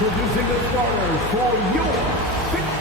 Introducing the starters for your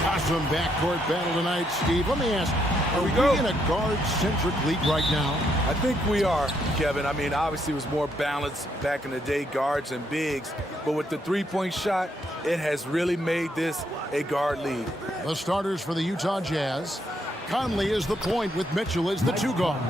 awesome backcourt battle tonight, Steve. Let me ask, are we in a guard-centric league right now? I think we are, Kevin. I mean, obviously it was more balanced back in the day, guards and bigs. But with the three-point shot, it has really made this a guard league. The starters for the Utah Jazz. Conley is the point with Mitchell as the two guard.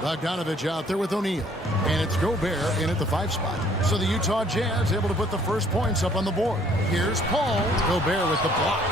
Bogdanovich out there with O'Neal. And it's Gobert in at the 5 spot. So the Utah Jazz able to put the first points up on the board. Here's Paul. Gobert with the block.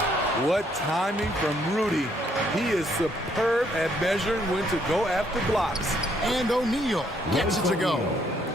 What timing from Rudy. He is superb at measuring when to go after blocks. And O'Neal gets it to go.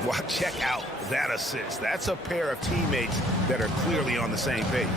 Well, check out that assist. That's a pair of teammates that are clearly on the same page.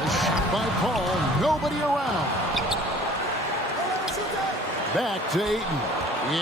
A shot by Paul. Nobody around. Back to Ayton.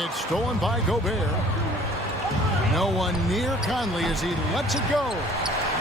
It's stolen by Gobert. No one near Conley as he lets it go.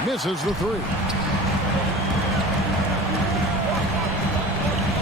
Misses the three.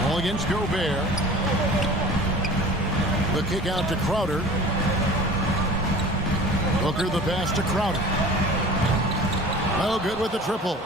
All against Gobert. The kick out to Crowder. Booker the pass to Crowder. No good with the triple.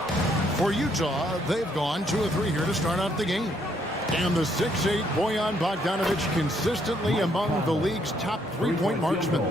For Utah, they've gone 2-3 here to start out the game. And the 6'8" Bojan Bogdanovich consistently among the league's top three-point marksmen.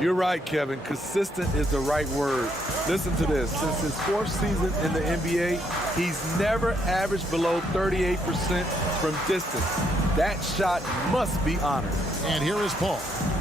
You're right, Kevin. Consistent is the right word. Listen to this. Since his 4th season in the NBA, he's never averaged below 38% from distance. That shot must be honored. And here is Paul.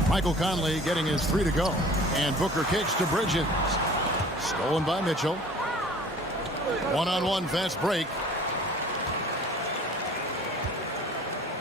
Michael Conley getting his 3 to go. And Booker kicks to Bridges. Stolen by Mitchell. One-on-one fast break.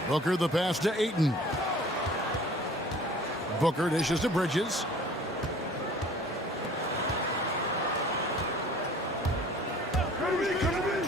Booker the pass to Ayton. Booker dishes to Bridges.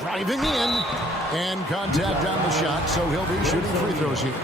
Driving in. And contact on the shot, so he'll be shooting free throws here.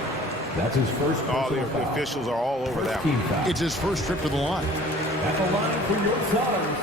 That's his first. Oh, the officials are all over that one. It's his first trip to the line. At the line for your starters,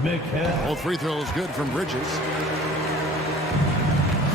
McHale. Both free throws good from Bridges.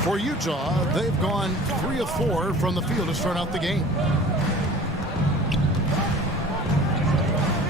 For Utah, they've gone 3 of 4 from the field to start out the game.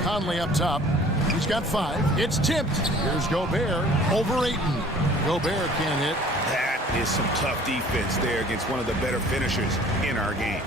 Conley up top. He's got 5. It's tipped. Here's Gobert over Ayton. Gobert can't hit. That is some tough defense there against one of the better finishers in our game.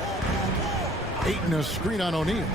Ayton a screen on O'Neal.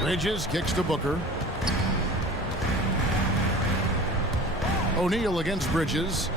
Bridges kicks to Booker. O'Neal against Bridges.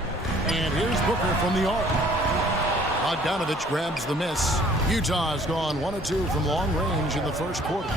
And here's Booker from the arc. Bogdanovich grabs the miss. Utah has gone 1 of 2 from long range in the first quarter.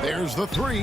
There's the 3.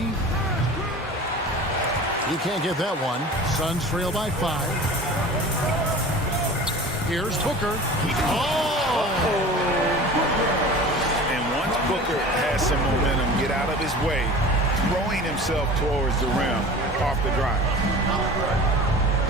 You can't get that one. Suns trail by 5. Here's Booker. And once Booker has some momentum, get out of his way, throwing himself towards the rim off the drive.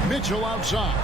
Mitchell outside.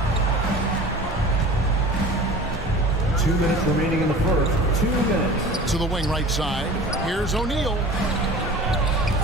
2 minutes remaining in the first. 2 minutes. To the wing right side. Here's O'Neal.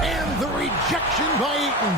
And the rejection by Ayton.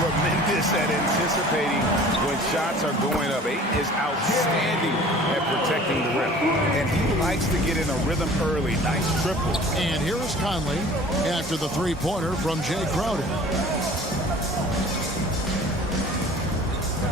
Tremendous at anticipating when shots are going up. Ayton is outstanding at protecting the rim. And he likes to get in a rhythm early. Nice triple. And here is Conley after the three-pointer from Jay Crowder.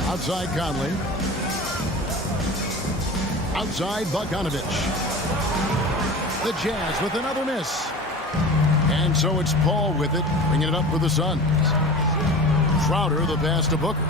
Outside Conley. Outside Bogdanovich. The Jazz with another miss. And so it's Paul with it, bringing it up for the Suns. Crowder the pass to Booker.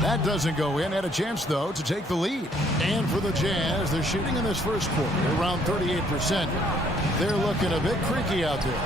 That doesn't go in. Had a chance, though, to take the lead. And for the Jazz, they're shooting in this first quarter around 38%. They're looking a bit creaky out there.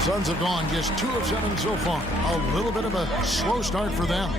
Suns have gone just 2 of 7 so far. A little bit of a slow start for them.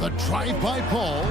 The drive by Paul.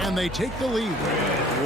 And they take the lead.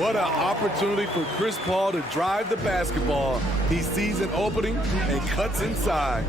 What an opportunity for Chris Paul to drive the basketball. He sees an opening and cuts inside.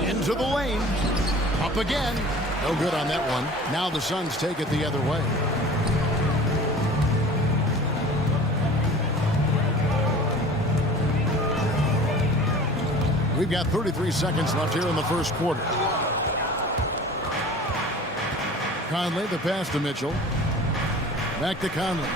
Into the lane. Up again. No good on that one. Now the Suns take it the other way. We've got 33 seconds left here in the first quarter. Conley, the pass to Mitchell. Back to Conley.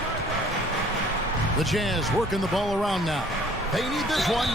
The Jazz working the ball around now. They need this one.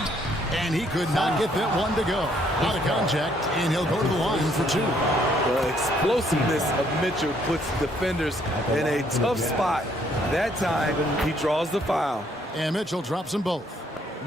And he could not get that one to go. Out of contact, and he'll go to the line for 2. The explosiveness of Mitchell puts defenders in a tough spot. That time, he draws the foul. And Mitchell drops them both.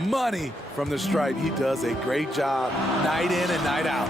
Money from the stripe. He does a great job night in and night out.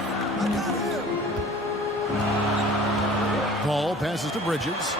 Paul passes to Bridges.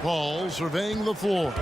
Paul surveying the floor.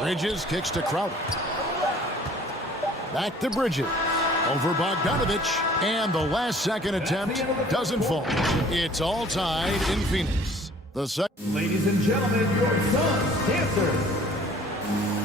Bridges kicks to Crowder. Back to Bridges. Over Bogdanovich. And the last second attempt doesn't fall. It's all tied in Phoenix. The second. Ladies and gentlemen, your son's dancer.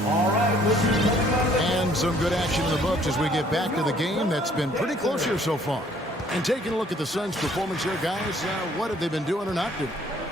All right, this is coming out of the... And some good action in the books as we get back to the game that's been pretty close here so far. And taking a look at the Suns' performance here, guys, what have they been doing or not doing?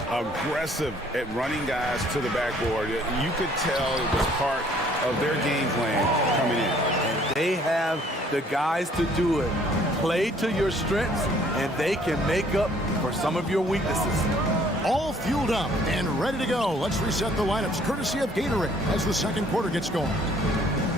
Aggressive at running guys to the backboard. You could tell it was part of their game plan coming in. They have the guys to do it. Play to your strengths, and they can make up for some of your weaknesses. All fueled up and ready to go. Let's reset the lineups, courtesy of Gatorade, as the second quarter gets going.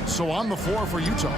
So on the floor for Utah,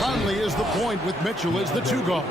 Conley is the point with Mitchell as the 2 guard.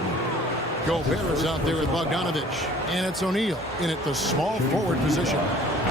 Gobert is out there with Bogdanovich, and it's O'Neal in at the small forward position.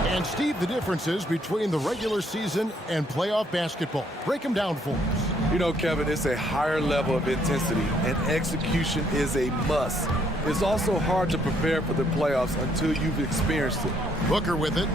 And Steve, the differences between the regular season and playoff basketball. Break them down for us. You know, Kevin, it's a higher level of intensity, and execution is a must. It's also hard to prepare for the playoffs until you've experienced it. Booker with it.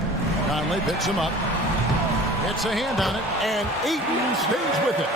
Conley picks him up. Gets a hand on it, and Ayton stays with it.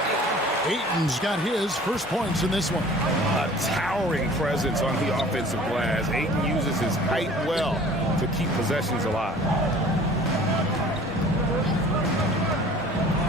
Ayton's got his first points in this one. A towering presence on the offensive glass. Ayton uses his height well to keep possessions alive.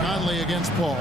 Conley against Paul.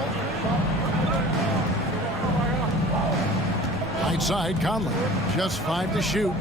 Right side, Conley. Just 5 to shoot.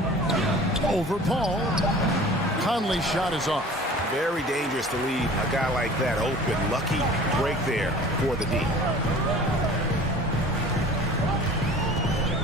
Over Paul. Conley's shot is off. Very dangerous to leave a guy like that open. Lucky break there for the D.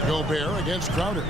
Gobert against Crowder.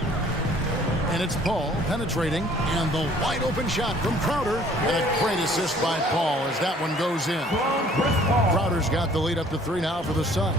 And it's Paul penetrating. And the wide open shot from Crowder. And a great assist by Paul as that one goes in. Crowder's got the lead up to 3 now for the Suns.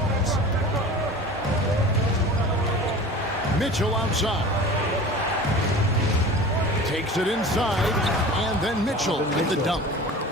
Mitchell outside. Takes it inside. And then Mitchell with the dunk.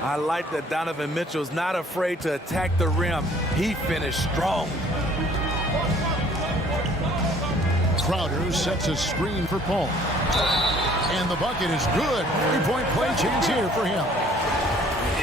I like that Donovan Mitchell's not afraid to attack the rim. He finished strong. Crowder sets a screen for Paul. And the bucket is good. 3-point play chance here for him.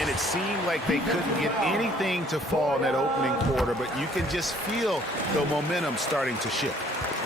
And it seemed like they couldn't get anything to fall in that opening quarter, but you can just feel the momentum starting to shift.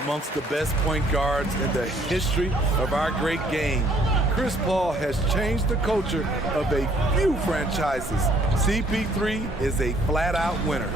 Amongst the best point guards in the history of our great game, Chris Paul has changed the culture of a few franchises. CP3 is a flat-out winner.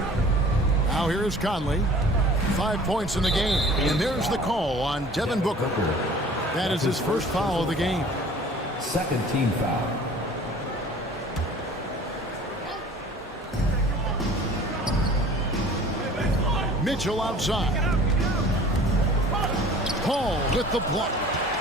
Now here's Conley. 5 points in the game. And there's the call on Devin Booker. That is his first foul of the game. Second team foul. Mitchell outside. Paul with the block.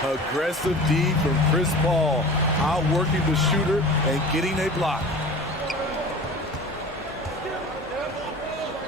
Aggressive D from Chris Paul, outworking the shooter and getting a block.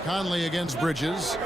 Conley against Bridges.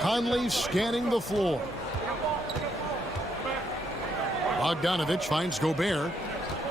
Conley scanning the floor. Bogdanovich finds Gobert.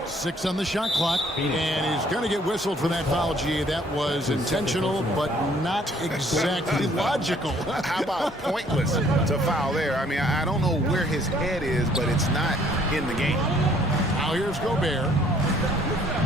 6 on the shot clock. And he's going to get whistled for that foul, G. That was intentional, but not exactly logical. How about pointless to foul there? I mean, I don't know where his head is, but it's not in the game. Now here's Gobert.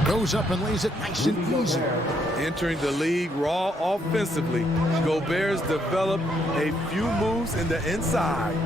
Goes up and lays it nice and easy. Entering the league raw offensively, Gobert's developed a few moves in the inside.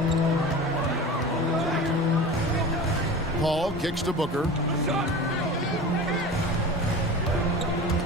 Paul kicks to Booker.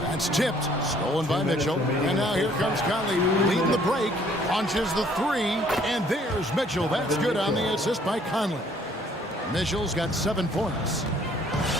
That's tipped. Stolen by Mitchell. And now here comes Conley leading the break. Launches the 3. And there's Mitchell. That's good on the assist by Conley. Mitchell's got 7 points.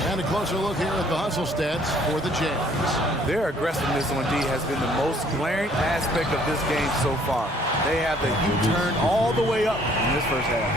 And a closer look here at the hustle stats for the Jazz. Their aggressiveness on D has been the most glaring aspect of this game so far. They have the U-turn all the way up in this first half.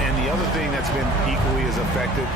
And the other thing that's been equally as effective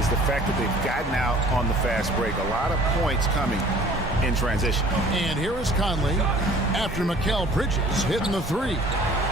is the fact that they've gotten out on the fast break. A lot of points coming in transition. And here is Conley after Mikal Bridges hitting the three.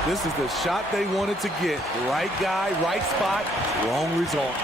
This is the shot they wanted to get. Right guy, right spot, wrong result.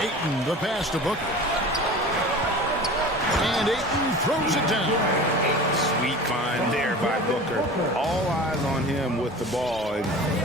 Ayton, the pass to Booker. And Ayton throws it down. Sweet find there by Booker. All eyes on him with the ball, and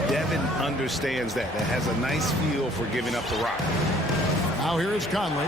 Devin understands that. It has a nice feel for giving up the rock. Now here is Conley.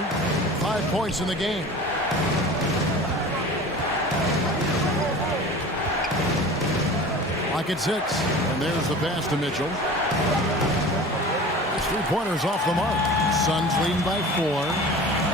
5 points in the game. Like at 6. And there's the pass to Mitchell. His three-pointers off the mark. Suns leading by 4.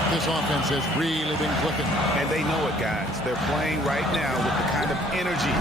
This offense has really been clicking. And they know it, guys. They're playing right now with the kind of energy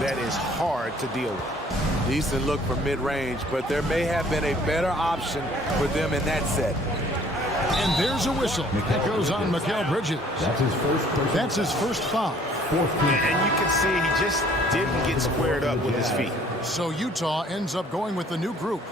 that is hard to deal with. Decent look for mid-range, but there may have been a better option for them in that set. And there's a whistle. That goes on Mikal Bridges. That's his first foul. And you can see he just didn't get squared up with his feet. So Utah ends up going with the new group.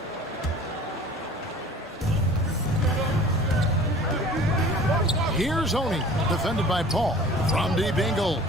Here's Oni, defended by Paul. From deep Ingles.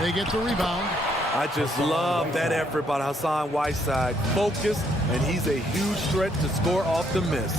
They get the rebound. I just love that effort by Hassan Whiteside. Focused, and he's a huge threat to score off the miss.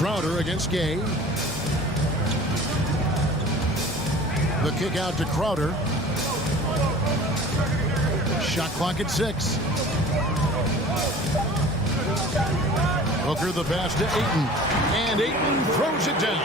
Crowder against Gay. The kick out to Crowder. Shot clock at 6. Booker the pass to Ayton. And Ayton throws it down.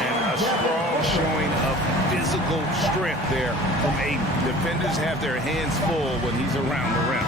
And a strong showing of physical strength there from Ayton. Defenders have their hands full when he's around the rim.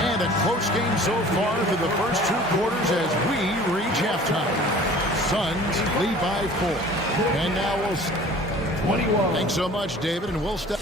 And a close game so far through the first 2 quarters as we reach halftime. Suns lead by 4. And now we'll... 21. Thanks so much, David, and we'll step...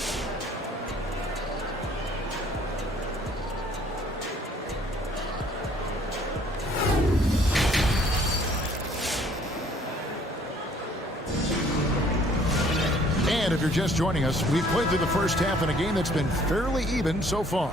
And if you're just joining us, we've played through the first half in a game that's been fairly even so far.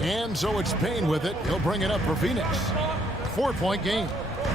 And so it's Payne with it. He'll bring it up for Phoenix. 4-point game.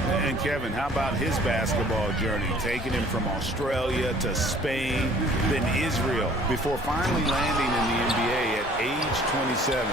And Kevin, how about his basketball journey? Taking him from Australia to Spain, then Israel, before finally landing in the NBA at age 27.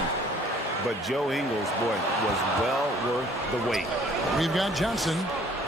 But Joe Ingles, boy, was well worth the wait. We've got Johnson.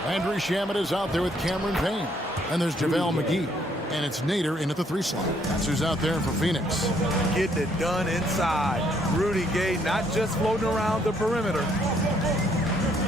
Landry Shamet is out there with Cameron Payne. And there's JaVale McGee. And it's Nader in at the 3 slot. That's who's out there for Phoenix. Getting it done inside. Rudy Gay not just floating around the perimeter.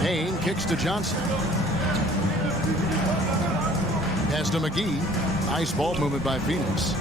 Payne kicks to Johnson. Pass to McGee. Nice ball movement by Phoenix.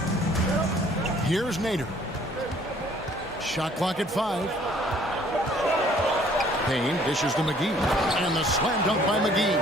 Here's Nader. Shot clock at 5. Payne dishes to McGee. And the slam dunk by McGee.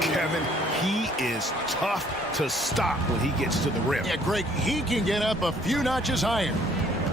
Kevin, he is tough to stop when he gets to the rim. Yeah, Greg, he can get up a few notches higher.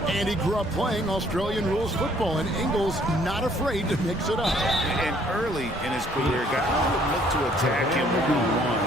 And he grew up playing Australian rules football, and Ingles not afraid to mix it up. And early in his career, guys would look to attack him one-on-one.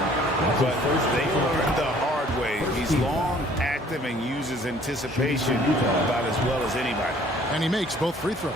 But they learned the hard way. He's long, active, and uses anticipation about as well as anybody. And he makes both free throws.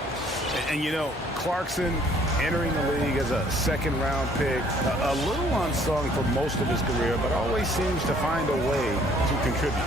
And you know, Clarkson entering the league as a second-round pick, a little unsung for most of his career, but always seems to find a way to contribute.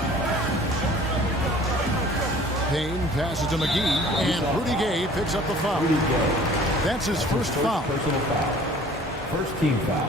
Payne passes to McGee, and Rudy Gay picks up the foul. That's his first foul. Personal foul. First team foul.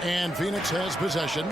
And Phoenix has possession.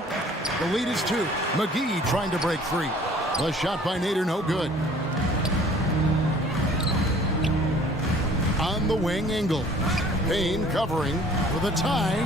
The lead is 2. McGee trying to break free. The shot by Nader, no good. On the wing, Ingles. Payne covering with a tie.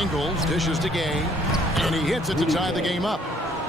Ingles dishes to Gay, and he hits it to tie the game up.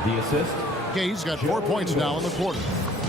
The assist. Gay's got 4 points now in the quarter.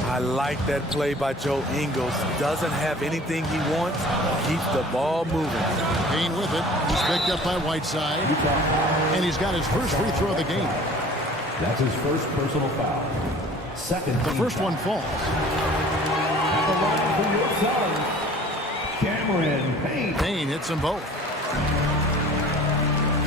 I like that play by Joe Ingles. Doesn't have anything he wants. Keeps the ball moving. Payne with it. He's picked up by Whiteside. And he's got his first free throw of the game. That's his first personal foul. Second. The first one falls. the line for your Suns, Cameron Payne. Payne hits them both.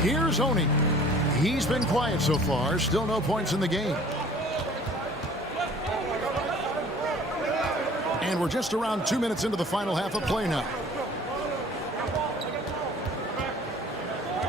Here's Oni. He's been quiet so far. Still no points in the game. And we're just around 2 minutes into the final half of play now.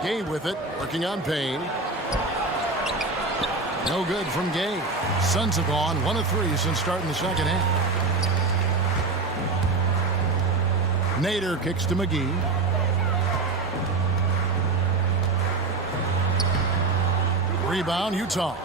Gay with it, working on Payne. No good from Gay. Suns have gone 1 of 3 since starting the second half. Nader kicks to McGee. Rebound, Utah.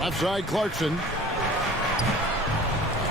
Left side, Clarkson.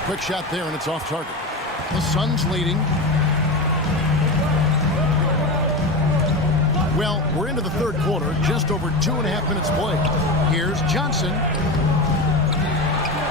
Quick shot there, and it's off target. The Suns leading. Well, we're into the third quarter, just over 2.5 minutes played. Here's Johnson.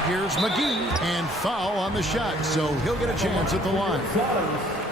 Here's McGee, and foul on the shot, so he'll get a chance at the line.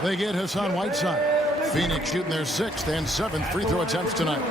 They get Hassan Whiteside. Phoenix shooting their 6th and 7th free throw attempts tonight.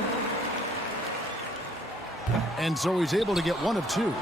And so he's able to get 1 of 2.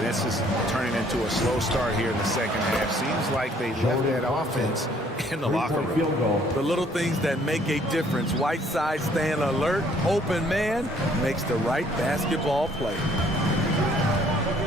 This is turning into a slow start here in the second half. Seems like they left that offense in the locker room. Field goal. The little things that make a difference. Whiteside staying alert, open man, makes the right basketball play.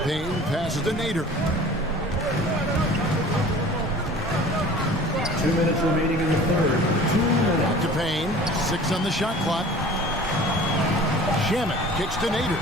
Payne passes to Nader. 2 minutes remaining in the third. 2 minutes. To Payne. 6 on the shot clock. Shamet kicks to Nader.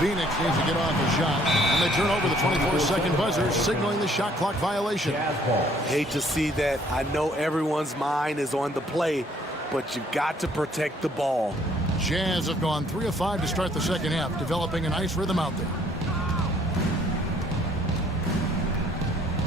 Phoenix needs to get off the shot. And they turn over the 24-second buzzer, signaling the shot clock violation. Jazz ball. Hate to see that. I know everyone's mind is on the play, but you got to protect the ball. Jazz have gone 3 of 5 to start the second half, developing a nice rhythm out there.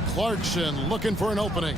Clarkson looking for an opening.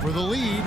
For the lead.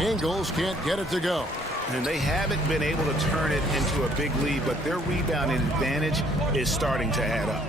Ingles can't get it to go. And they haven't been able to turn it into a big lead, but their rebounding advantage is starting to add up.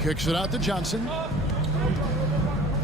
Kicks it out to Johnson.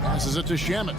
Passes it to Shamet.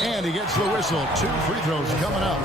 And he gets the whistle. 2 free throws coming up.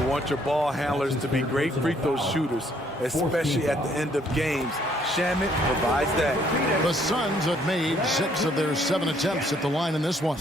You want your ball handlers to be great free throw shooters, especially at the end of games. Shamet provides that. The Suns have made 6 of their 7 attempts at the line in this one.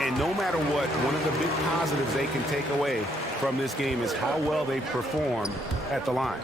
And no matter what, one of the big positives they can take away from this game is how well they perform at the line.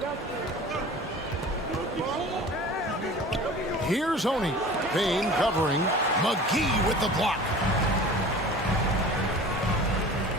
Here's Oni. Payne covering. McGee with the block.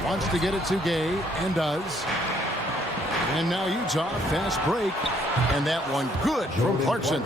Wants to get it to Gay, and does. And now Utah, fast break. And that one good from Clarkson.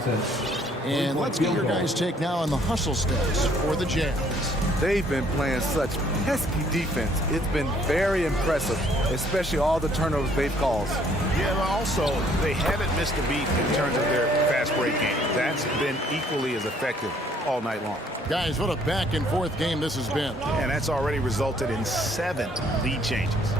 And let's get your guys' take now on the hustle stats for the Jazz. They've been playing such pesky defense. It's been very impressive, especially all the turnovers they've caused. Yeah, but also, they haven't missed a beat in terms of their fast break game. That's been equally as effective all night long. Guys, what a back-and-forth game this has been. And that's already resulted in 7 lead changes.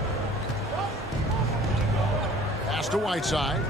Pass to Whiteside.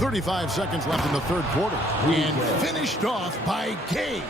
35 seconds left in the third quarter. And finished off by Gay.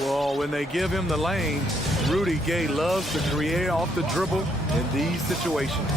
Well, when they give him the lane, Rudy Gay loves to create off the dribble in these situations.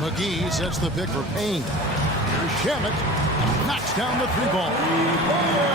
McGee sets the pick for Payne. Here's Shamet. Knocks down the 3-ball.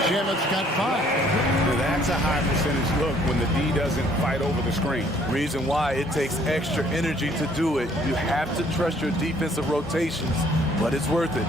Shamet's got 5. Well, that's a high percentage look when the D doesn't fight over the screen. Reason why it takes extra energy to do it. You have to trust your defensive rotations, but it's worth it.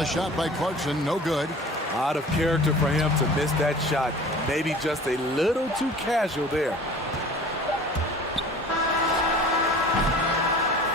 A shot by Clarkson, no good. Out of character for him to miss that shot. Maybe just a little too casual there.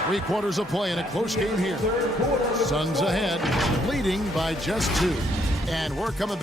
3 quarters of play in a close game here. Suns ahead, leading by just 2. And we're coming.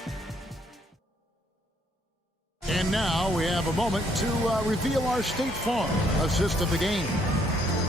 And now we have a moment to reveal our State Farm assist of the game.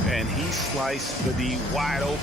And he sliced the D wide open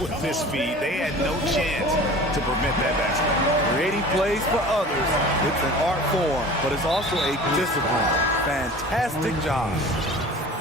with this feed. They had no chance to prevent that basket. Creating plays for others. It's an art form, but it's also a discipline. Fantastic job.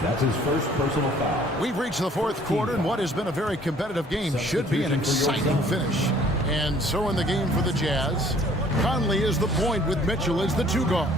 That's his first personal foul. We've reached the 4th quarter, and what has been a very competitive game should be an exciting finish. And so in the game for the Jazz, Conley is the point with Mitchell as the 2 guard.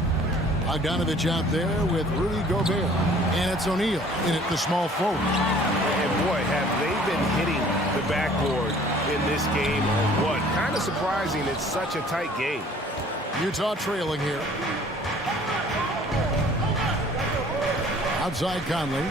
Bogdanovich out there with Rudy Gobert. And it's O'Neal in at the small forward. And boy, have they been hitting the backboard in this game or what? Kind of surprising it's such a tight game. Utah trailing here. Outside Conley.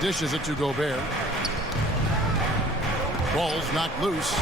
Dishes it to Gobert. Ball's knocked loose.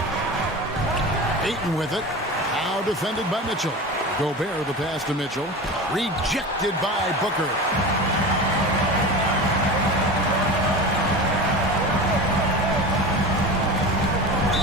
Ayton with it. Now defended by Mitchell. Gobert the pass to Mitchell. Rejected by Booker.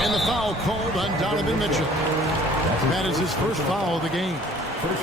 And the foul called on Donovan Mitchell. That is his first foul of the game.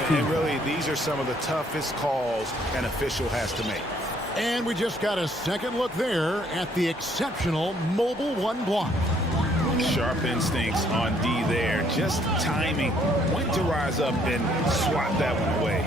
And really, these are some of the toughest calls an official has to make. And we just got a second look there at the exceptional mobile one block. Sharp instincts on D there. Just timing when to rise up and swat that one away.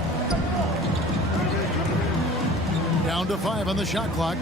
Down to 5 on the shot clock.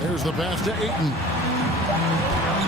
There's the pass to Ayton.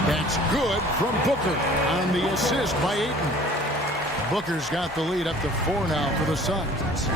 That's good from Booker on the assist by Ayton. Booker's got the lead up to 4 now for the Suns.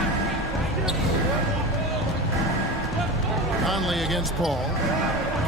Conley against Paul.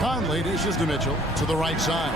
Conley dishes to Mitchell to the right side.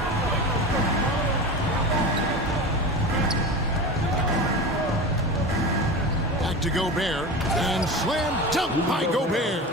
Back to Gobert and slam dunk by Gobert.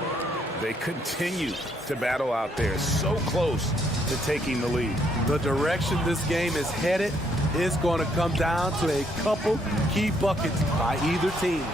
They continue to battle out there, so close to taking the lead. The direction this game is headed is going to come down to a couple key buckets by either team.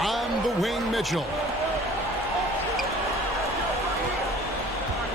On the wing, Mitchell.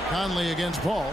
Conley against Paul.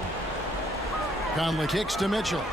Conley kicks to Mitchell.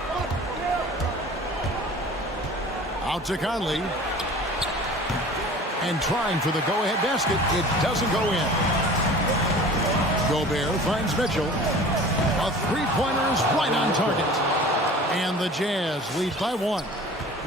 Out to Conley. And trying for the go-ahead basket. It doesn't go in. Gobert finds Mitchell. A three-pointer is right on target. And the Jazz lead by 1.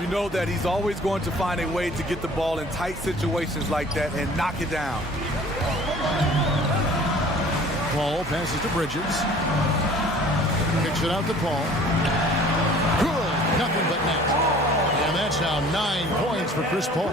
You know that he's always going to find a way to get the ball in tight situations like that and knock it down. Paul passes to Bridges. Kicks it out to Paul. Good. Nothing but net. And that's now 9 points for Chris Paul.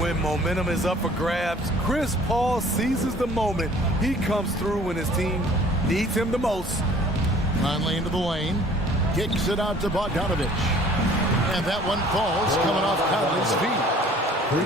When momentum is up for grabs, Chris Paul seizes the moment. He comes through when his team needs him the most. Conley into the lane. Kicks it out to Bogdanovich. And that one falls coming off Conley's feet.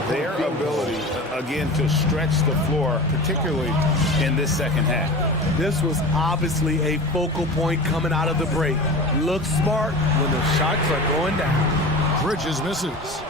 Their ability, again, to stretch the floor, particularly in this second half. This was obviously a focal point coming out of the break. Looks smart when the shots are going down. Bridges misses.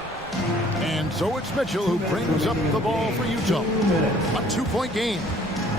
And so it's Mitchell who brings up the ball for Utah. A 2-point game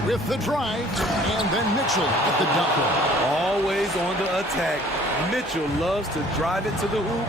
with the drive, and then Mitchell at the dunk. Always on the attack. Mitchell loves to drive it to the hoop,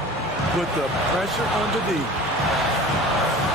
put the pressure underneath.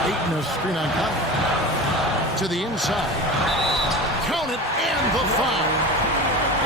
Ayton a screen on Conley. To the inside. Count it, and the foul.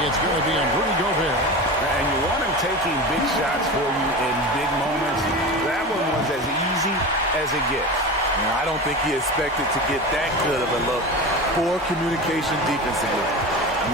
It's going to be on Rudy Gobert. And you want him taking big shots for you in big moments. That one was as easy as it gets. Now, I don't think he expected to get that good of a look. Poor communication defensively.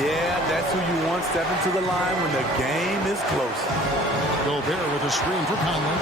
Yeah, that's who you want stepping to the line when the game is close. Gobert with a screen for Conley.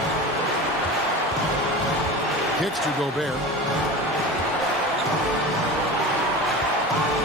Kicks to Gobert.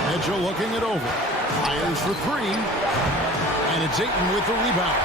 Mitchell looking it over. Fires for 3. And it's Ayton with the rebound.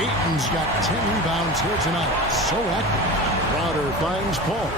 Ayton's got 10 rebounds here tonight. So active. Crowder finds Paul.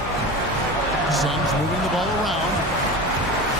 Suns moving the ball around.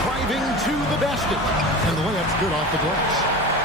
Driving to the basket. And the layup's good off the glass.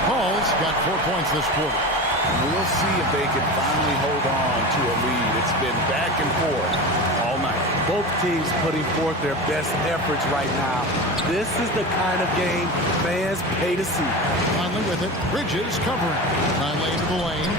Paul's got 4 points this quarter. We'll see if they can finally hold on to a lead. It's been back and forth all night. Both teams putting forth their best efforts right now. This is the kind of game fans pay to see. Conley with it. Bridges covering. Conley into the lane.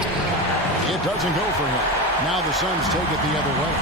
It doesn't go for him. Now the Suns take it the other way.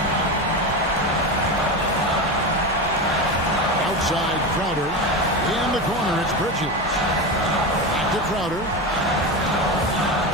Outside Crowder. In the corner, it's Bridges. Back to Crowder.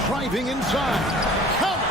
Driving inside. Count it.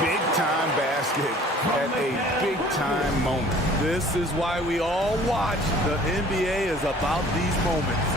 Big time basket at a big time moment. This is why we all watch. The NBA is about these moments.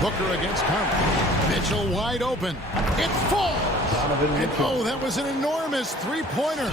Booker against Conley. Mitchell wide open. It falls. And, oh, that was an enormous three-pointer.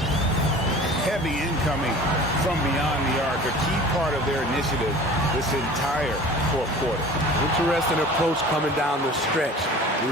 Heavy incoming from beyond the arc, a key part of their initiative this entire fourth quarter. Interesting approach coming down the stretch,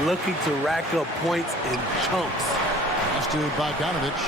looking to rack up points in chunks. Pass to Bogdanovich.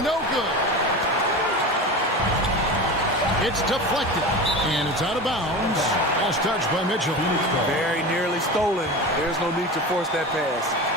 No good. It's deflected, and it's out of bounds. Last touch by Mitchell. Very nearly stolen. There's no need to force that pass.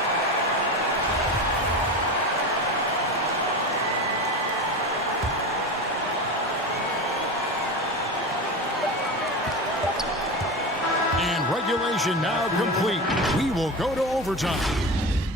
Regulation now complete. We will go to overtime.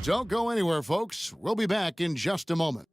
Don't go anywhere, folks. We'll be back in just a moment.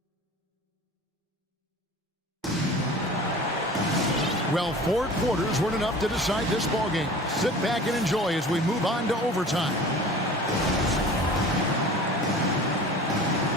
Well, 4 quarters weren't enough to decide this ballgame. Sit back and enjoy as we move on to overtime.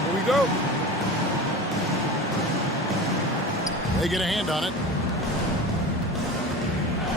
Here we go. They get a hand on it.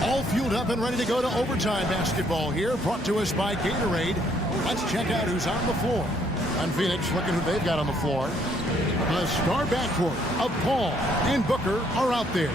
All fueled up and ready to go to overtime basketball here, brought to us by Gatorade. Let's check out who's on the floor. On Phoenix, looking who they've got on the floor. The star backcourt of Paul and Booker are out there.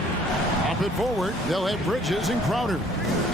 Up it forward, they'll have Bridges and Crowder.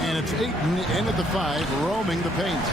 And it's Ayton in at the 5, roaming the paint.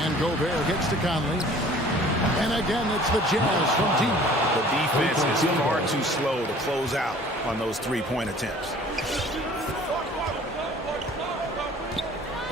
And Gobert gets to Conley. And again, it's the Jazz from deep. The defense is far too slow to close out on those three-point attempts.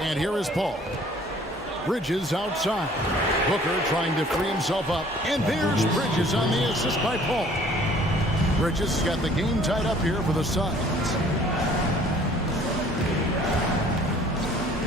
And here is Paul. Bridges outside. Booker trying to free himself up. And there's Bridges on the assist by Paul. Bridges has got the game tied up here for the Suns.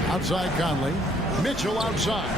Outside Conley. Mitchell outside.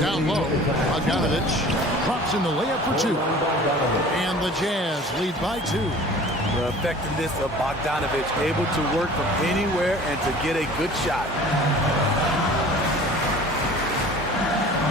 Down low. Bogdanovich drops in the layup for 2. And the Jazz lead by 2. The effectiveness of Bogdanovich, able to work from anywhere and to get a good shot.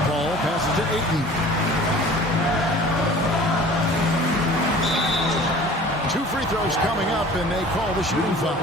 Ball passes to Ayton. 2 free throws coming up, and they call the shooting foul.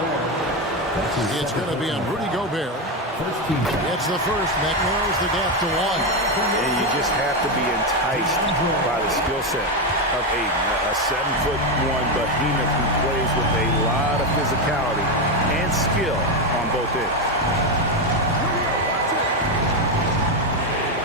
It's going to be on Rudy Gobert. It's the first that narrows the gap to 1. And you just have to be enticed by the skill set of Ayton, a 7'1" behemoth who plays with a lot of physicality and skill on both ends.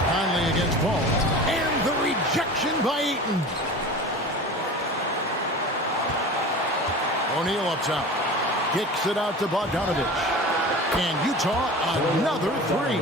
Conley against Paul. And the rejection by Ayton. O'Neal up top. Kicks it out to Bogdanovich. And Utah, another 3.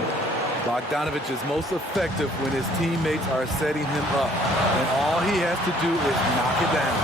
Bogdanovich is most effective when his teammates are setting him up. And all he has to do is knock it down.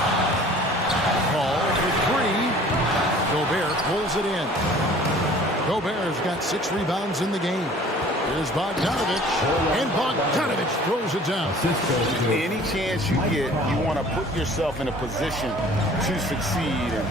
Paul for 3. Gobert pulls it in. Gobert's got 6 rebounds in the game. Here's Bogdanovich. And Bogdanovich throws it down. Any chance you get, you want to put yourself in a position to succeed, and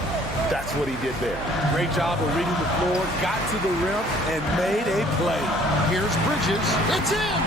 that's what he did there. Great job of reading the floor, got to the rim, and made a play. Here's Bridges. It's in!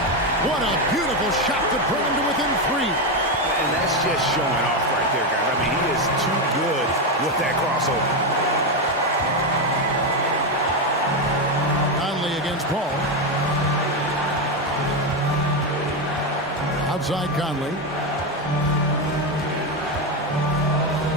What a beautiful shot to bring him to within 3. And that's just showing off right there, guys. I mean, he is too good with that crossover. Conley against Paul. Outside Conley.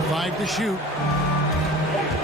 5 to shoot.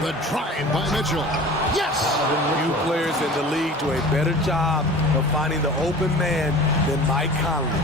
The drive by Mitchell. Yes! Few players in the league do a better job of finding the open man than Mike Conley.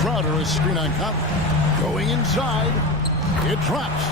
Crowder is screen on Conley. Going inside. It drops.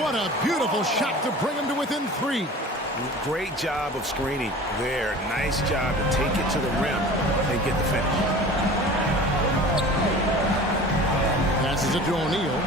What a beautiful shot to bring him to within 3. Great job of screening there. Nice job to take it to the rim and get the finish. Passes it to O'Neal.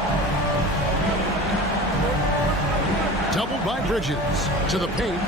Doubled by Bridges. To the paint.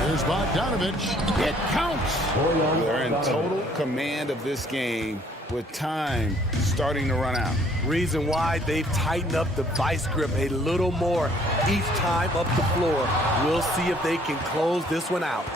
There's Bogdanovich. It counts. They're in total command of this game with time starting to run out. Reason why they've tightened up the vice grip a little more each time up the floor. We'll see if they can close this one out.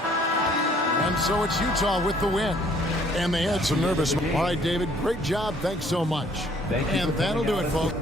And so it's Utah with the win. And they had some nervous. All right, David, great job. Thanks so much. And that'll do it, folks.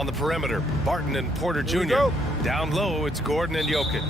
On the perimeter, Barton and Porter Jr. go. Down low, it's Gordon and Jokic.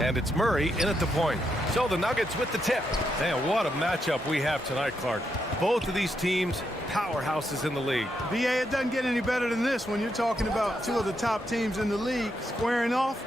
And it's Murray in at the point. So the Nuggets with the tip. Man, what a matchup we have tonight, Clark. Both of these teams, powerhouses in the league. BA, it doesn't get any better than this when you're talking about two of the top teams in the league squaring off.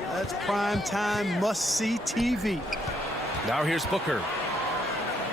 That's prime time must-see TV. Now here's Booker.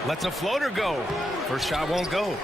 Lets a floater go. First shot won't go.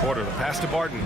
Porter, the pass to Barton.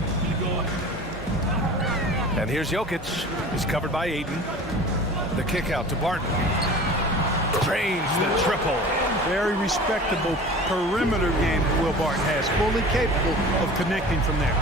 And here's Jokic. He's covered by Ayton. The kick out to Barton. Drains the triple. Very respectable perimeter game Will Barton has. Fully capable of connecting from there.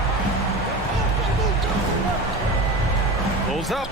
Pulls up.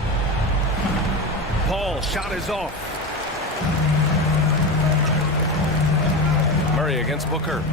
Paul, shot is off. Murray against Booker.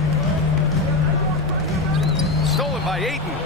Stolen by Ayton.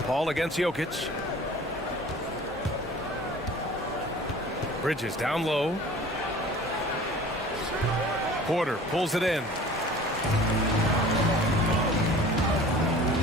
Paul against Jokic. Bridges down low. Porter pulls it in.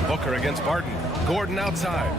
Booker against Barton. Gordon outside.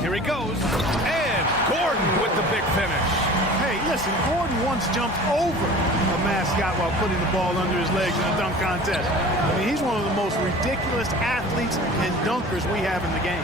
Here he goes. And Gordon with the big finish. Hey, listen, Gordon once jumped over a mascot while putting the ball under his legs in a dunk contest. I mean, he's one of the most ridiculous athletes and dunkers we have in the game.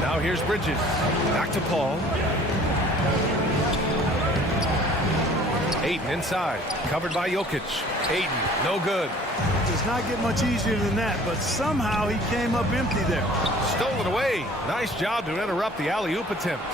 Now here's Bridges. Back to Paul. Ayton inside. Covered by Jokic. Ayton, no good. It does not get much easier than that, but somehow he came up empty there. Stolen away. Nice job to interrupt the alley-oop attempt.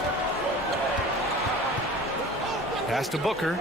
Pass to Booker.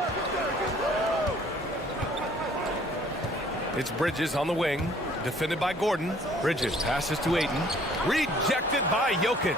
It's Bridges on the wing. Defended by Gordon. Bridges passes to Ayton. Rejected by Jokic.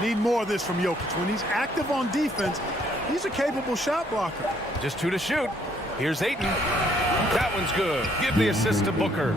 Need more of this from Jokic. When he's active on defense, he's a capable shot blocker. Just 2 to shoot. Here's Ayton. That one's good. Give the assist to Booker.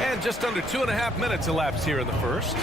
And just under 2.5 minutes elapsed here in the first.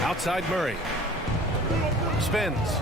Outside Murray. Spins.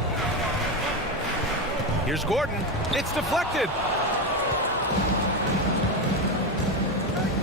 Here's Gordon. It's deflected.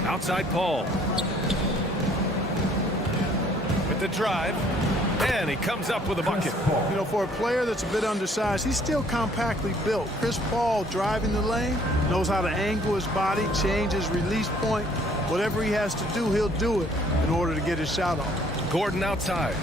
Outside Paul. With the drive. And he comes up with a bucket. You know, for a player that's a bit undersized, he's still compactly built. Chris Paul driving the lane, knows how to angle his body, change his release point. Whatever he has to do, he'll do it in order to get his shot off. Gordon outside.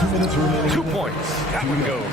2 minutes remaining. 2 points. That one goes.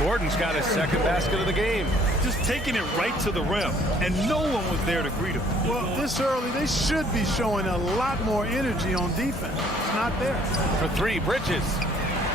Gordon's got his second basket of the game. Just taking it right to the rim, and no one was there to greet him. Well, this early, they should be showing a lot more energy on defense. It's not there. For 3, Bridges.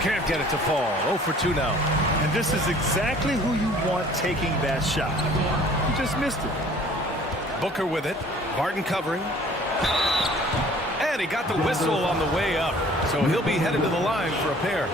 Can't get it to fall. 0 for 2 now. And this is exactly who you want taking that shot. He just missed it. Booker with it. Barton covering. And he got the whistle on the way up. So he'll be headed to the line for a pair.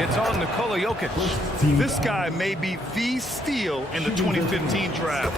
It's on Nikola Jokic. This guy may be the steal in the 2015 draft.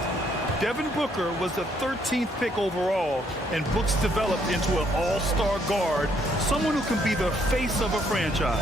Devin Booker was the 13th pick overall, and Brooks developed into an all-star guard, someone who can be the face of a franchise.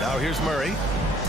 Now here's Murray.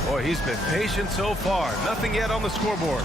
Boy, he's been patient so far. Nothing yet on the scoreboard.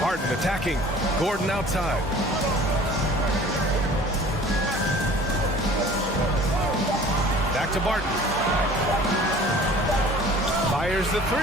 Barton attacking. Gordon outside. Back to Barton. Fires the 3.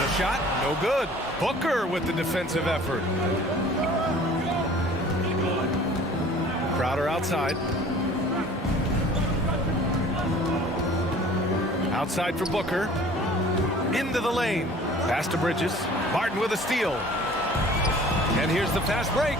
The shot, no good. Booker with the defensive effort. Crowder outside. Outside for Booker. Into the lane. Pass to Bridges. Barton with a steal. And here's the fast break.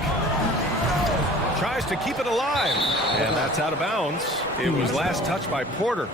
Tries to keep it alive. And that's out of bounds. It was last touched by Porter.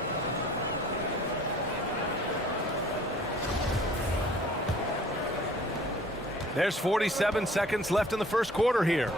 There's 47 seconds left in the first quarter here.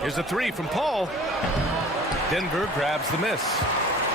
Here's a 3 from Paul. Denver grabs the miss.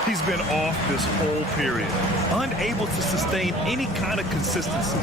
He's been off this whole period, unable to sustain any kind of consistency.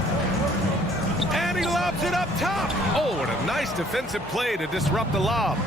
And he lobs it up top. Oh, and a nice defensive play to disrupt the lob.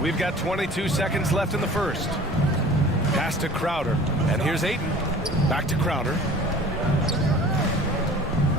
We've got 22 seconds left in the first. Pass to Crowder. And here's Ayton. Back to Crowder.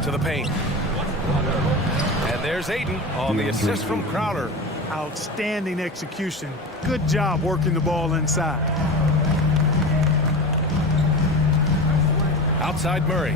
To the paint. And there's Ayton on the assist from Crowder. Outstanding execution. Good job working the ball inside. Outside Murray.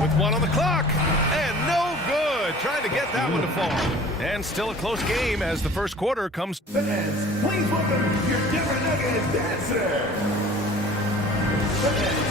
With 1 on the clock. And no good. Trying to get that one to fall. And still a close game as the first quarter comes. Fans, please welcome your Denver Nuggets dancer.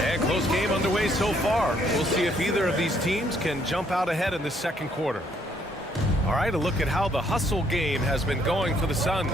And close game underway so far. We'll see if either of these teams can jump out ahead in the second quarter. All right, a look at how the hustle game has been going for the Suns.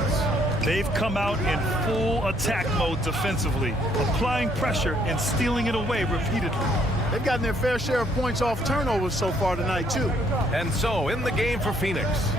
They've come out in full attack mode defensively, applying pressure and stealing it away repeatedly. They've gotten their fair share of points off turnovers so far tonight, too. And so, in the game for Phoenix,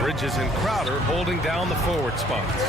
Bridges and Crowder holding down the forward spots.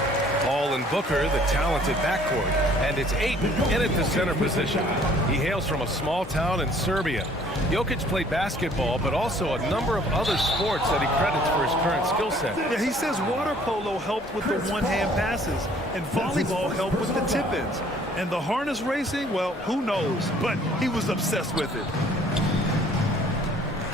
Paul and Booker, the talented backcourt. And it's Ayton in at the center position. He hails from a small town in Serbia. Jokic played basketball, but also a number of other sports that he credits for his current skill set. Yeah, he says water polo helped with the one-hand passes, and volleyball helped with the tip-ins. And the harness racing, well, who knows? But he was obsessed with it.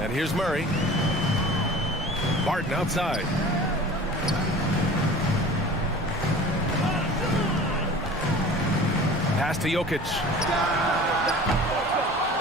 And here's Murray. Barton outside. Pass to Jokic.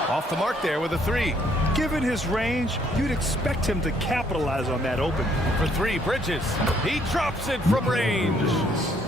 Off the mark there with a three. Given his range, you'd expect him to capitalize on that open. For three, Bridges. He drops it from range.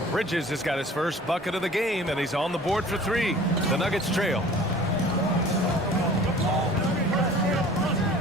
Bridges has got his first bucket of the game, and he's on the board for three. The Nuggets trail.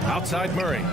Outside Murray.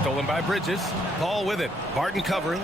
Stolen by Bridges. Paul with it. Barton covering.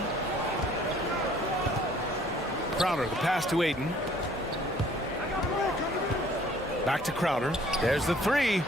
Crowder, the pass to Ayton. Back to Crowder. There's the three.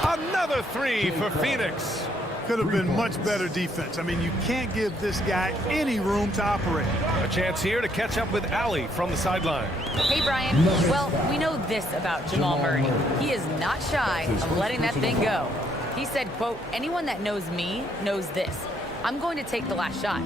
Another three for Phoenix. Could have been much better defense. I mean, you can't give this guy any room to operate. A chance here to catch up with Allie from the sideline. Hey, Brian. Well, we know this about Jamal Murray. He is not shy of letting that thing go. He said, quote, anyone that knows me knows this. I'm going to take the last shot.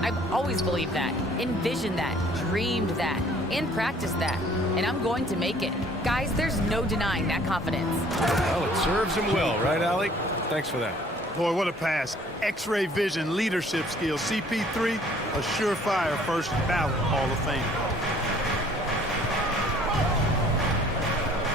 I've always believed that, envisioned that, dreamed that, and practiced that. And I'm going to make it. Guys, there's no denying that confidence. Well, it serves him well, right, Allie? Thanks for that. Boy, what a pass. X-ray vision, leadership skills. CP3, a surefire first ballot Hall of Fame.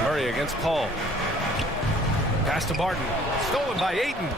Murray against Paul. Pass to Barton. Stolen by Ayton.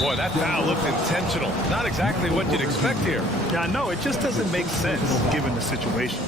Boy, that foul looked intentional. Not exactly what you'd expect here. Yeah, I know. It just doesn't make sense given the situation.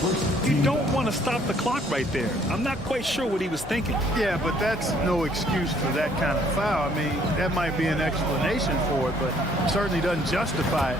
You don't want to stop the clock right there. I'm not quite sure what he was thinking. Yeah, but that's no excuse for that kind of foul. I mean, that might be an explanation for it, but it certainly doesn't justify it.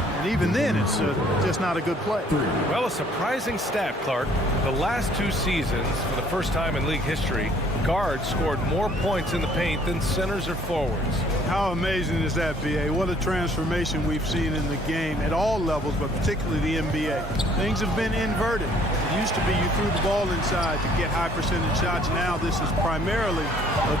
And even then, it's just not a good play. Well, a surprising stat, Clark. The last two seasons, for the first time in league history, guards scored more points in the paint than centers or forwards. How amazing is that, B.A.? What a transformation we've seen in the game at all levels, but particularly the NBA. Things have been inverted. It used to be you threw the ball inside to get high percentage shots. Now this is primarily a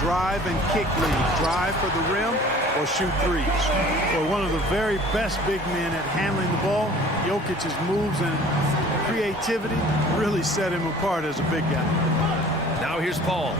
drive and kick league. Drive for the rim or shoot threes. For one of the very best big men at handling the ball, Jokic's moves and creativity really set him apart as a big guy. Now here's Paul.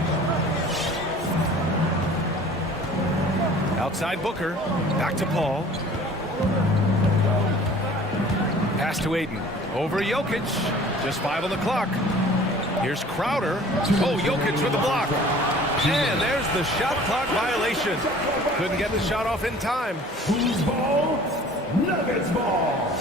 Outside Booker. Back to Paul. Pass to Ayton. Over Jokic. Just 5 on the clock. Here's Crowder. Oh, Jokic with the block. And there's the shot clock violation. Couldn't get the shot off in time. Who's ball? Nuggets ball.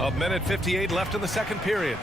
A minute 58 left in the second period.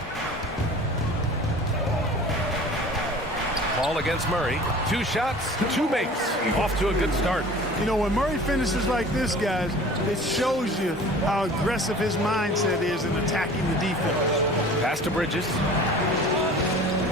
Paul against Murray. 2 shots, 2 makes. Off to a good start. You know, when Murray finishes like this, guys, it shows you how aggressive his mindset is in attacking the defense. Pass to Bridges.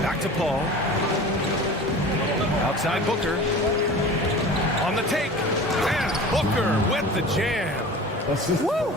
Back to Paul. Outside Booker. On the take. And Booker with the jam. assist. Woo!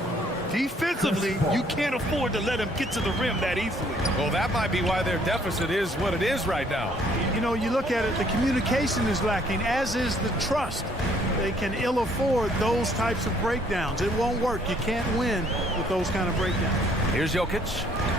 Defensively, you can't afford to let him get to the rim that easily. Well, that might be why their deficit is what it is right now. You know, you look at it, the communication is lacking, as is the trust. They can ill afford those types of breakdowns. It won't work. You can't win with those kind of breakdowns. Here's Jokic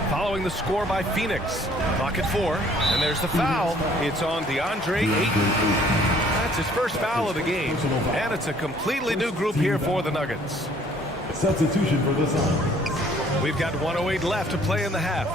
following the score by Phoenix. Clock at 4, and there's the foul. It's on DeAndre Ayton. That's his first foul of the game, and it's a completely new group here for the Nuggets. Substitution for the Suns. We've got 1:08 left to play in the half.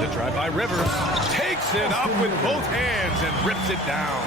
The drive by Rivers takes it up with both hands and rips it down.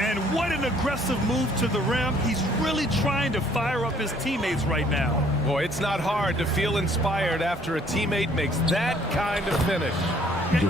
And what an aggressive move to the rim. He's really trying to fire up his teammates right now. Boy, it's not hard to feel inspired after a teammate makes that kind of finish.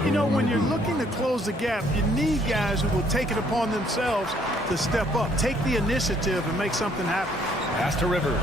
You know, when you're looking to close the gap, you need guys who will take it upon themselves to step up, take the initiative, and make something happen. Pass to Rivers.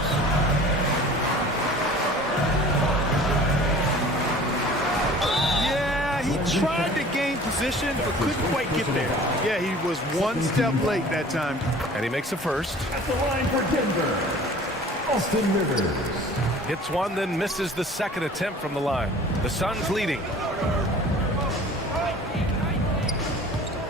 He tried to gain position, but couldn't quite get there. Yeah, he was one step late that time. And he makes a first. At the line for Denver, Austin Rivers. Hits one, then misses the second attempt from the line. The Suns leading.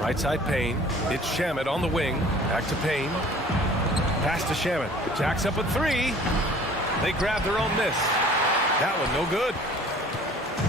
Right side Payne. It's Shamet on the wing. Back to Payne. Pass to Shamet. Jacks up a 3. They grab their own miss. That one no good.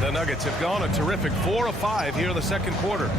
The Nuggets have gone a terrific 4 of 5 here in the second quarter.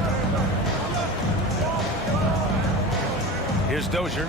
Here's Dozier.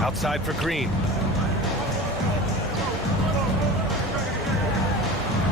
Outside for Green.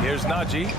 Here's Najee.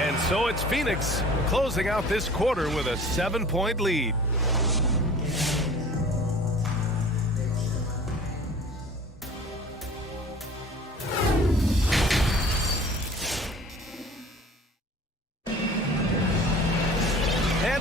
And so it's Phoenix closing out this quarter with a 7-point lead.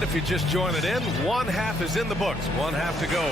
If you just join it in, one half is in the books. One half to go.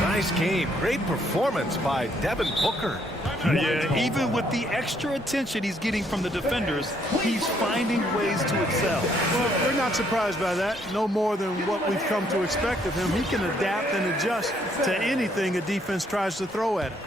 Nice game. Great performance by Devin Booker. Yeah, even with the extra attention he's getting from the defenders, he's finding ways to excel. Well, we're not surprised by that. No more than what we've come to expect of him. He can adapt and adjust to anything a defense tries to throw at him.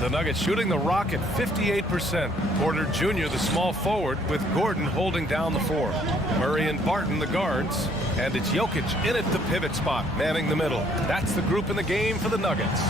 The Nuggets shooting the rock at 58%. Porter Jr., the small forward, with Gordon holding down the 4. Murray and Barton, the guards. And it's Jokic in at the pivot spot, manning the middle. That's the group in the game for the Nuggets.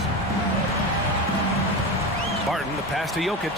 Barton, the pass to Jokic.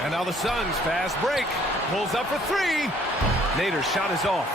And now the Suns, fast break. Pulls up for 3. Nader's shot is off.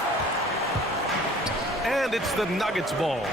And it's the Nuggets ball.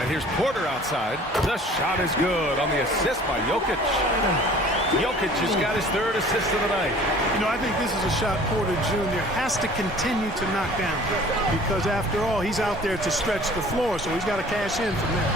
And here's Porter outside. The shot is good on the assist by Jokic. Jokic has got his 3rd assist of the night. You know, I think this is a shot Porter Jr. has to continue to knock down because, after all, he's out there to stretch the floor, so he's got to cash in from there.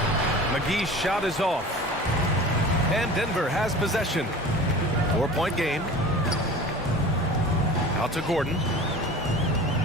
McGee's shot is off. And Denver has possession. 4-point game. Out to Gordon.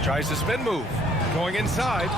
Tries the spin move. Going inside.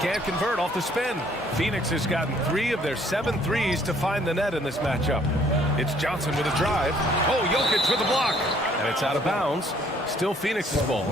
Can't convert off the spin. Phoenix has gotten 3 of their 7 threes to find the net in this matchup. It's Johnson with a drive. Oh, Jokic with a block. And it's out of bounds. Still Phoenix's ball.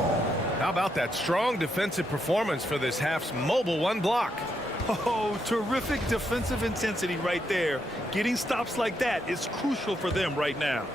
How about that strong defensive performance for this half's mobile 1 block? Oh, terrific defensive intensity right there. Getting stops like that is crucial for them right now.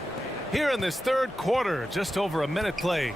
Here in this 3rd quarter, just over a minute play.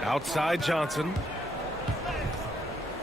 Outside Johnson.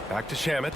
Back to Shamet.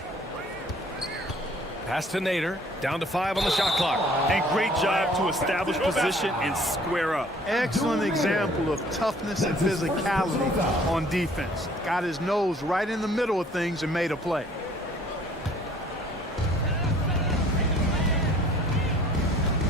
Pass to Nader. Down to 5 on the shot clock. And great job to establish position and square up. Excellent example of toughness and physicality on defense. Got his nose right in the middle of things and made a play.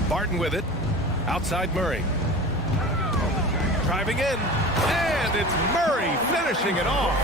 Barton with it. Outside Murray. Driving in. And it's Murray finishing it off.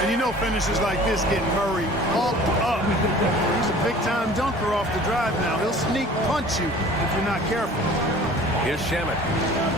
And you know finishes like this get Murray all up. He's a big-time dunker off the drive now. He'll sneak punch you if you're not careful. Here's Shamet.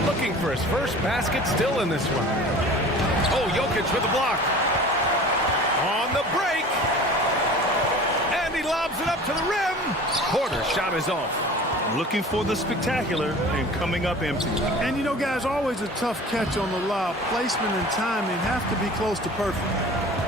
Looking for his first basket still in this one. Oh, Jokic with the block. On the break. And he lobs it up to the rim. Porter's shot is off. Looking for the spectacular and coming up empty. And you know, guys, always a tough catch on the lob. Placement and timing have to be close to perfect.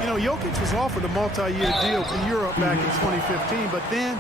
You know, Jokic was offered a multi-year deal in Europe back in 2015, but then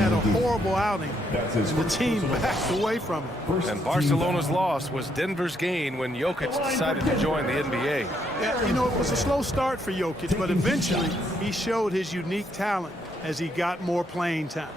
had a horrible outing. The team backed away from it. And Barcelona's loss was Denver's gain when Jokic decided to join the NBA. Yeah, you know, it was a slow start for Jokic, but eventually he showed his unique talent as he got more playing time.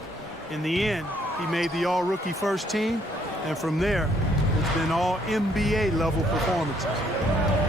In the end, he made the all-rookie first team, and from there, it's been all NBA level performances.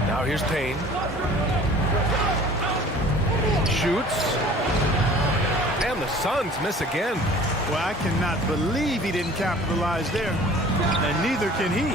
Now here's Payne. Shoots. And the Suns miss again. Well, I cannot believe he didn't capitalize there, and neither can he.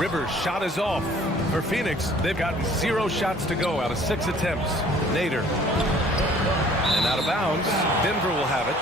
Rivers' shot is off. For Phoenix, they've gotten 0 shots to go out of 6 attempts. Nader. And out of bounds, Denver will have it.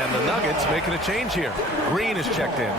And the Nuggets making a change here. Green is checked in.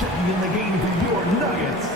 Checking in the game for your Nuggets.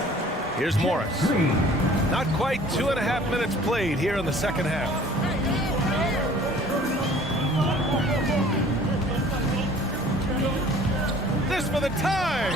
Here's Morris. Green. Not quite 2.5 minutes played here in the second half. This for the tie.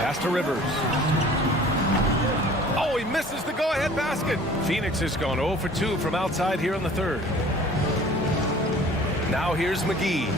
Pass to Rivers. Oh, he misses the go-ahead basket. Phoenix has gone 0 for 2 from outside here in the third. Now here's McGee.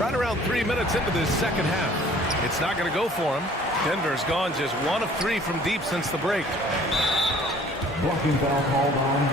Right around 3 minutes into this second half. It's not going to go for him. Denver's gone just 1 of 3 from deep since the break. Blocking foul called on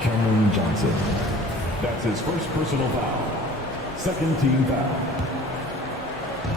Cameron Johnson. That's his first personal foul. Second team foul.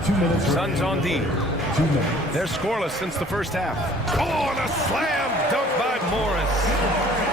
2 minutes. Suns on D. 2 minutes. They're scoreless since the first half. Oh, and a slam dunk by Morris.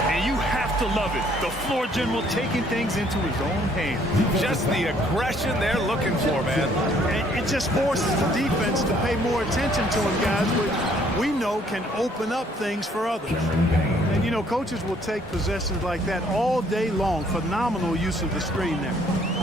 And you have to love it. The floor general taking things into his own hands. Just the aggression they're looking for, man. And it just forces the defense to pay more attention to him, guys, which we know can open up things for others. And, you know, coaches will take possessions like that all day long. Phenomenal use of the screen there.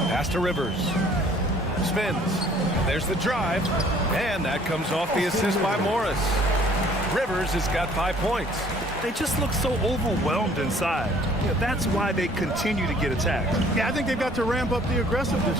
Pass to Rivers. Spins. There's the drive. And that comes off the assist by Morris. Rivers has got 5 points. They just look so overwhelmed inside. Yeah, that's why they continue to get attacked. Yeah, I think they've got to ramp up the aggressiveness.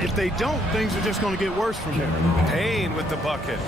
If they don't, things are just going to get worse from here. Payne with the bucket.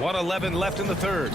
1:11 left in the third.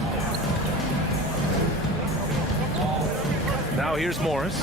Now here's Morris.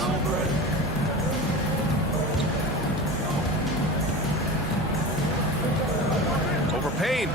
Over Payne.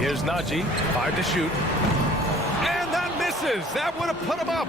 Here's Najee, 5 to shoot. And that misses. That would have put him up.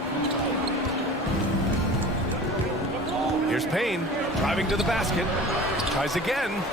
Here's Payne, driving to the basket. Tries again.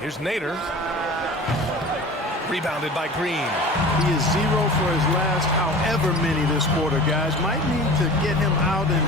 Here's Nader. Rebounded by Green. He is 0 for his last however many this quarter, guys. Might need to get him out and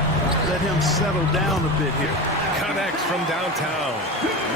let him settle down a bit here. Connects from downtown.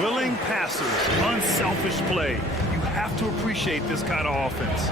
Willing passers, unselfish play. You have to appreciate this kind of offense.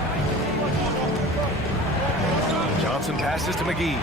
Johnson passes to McGee.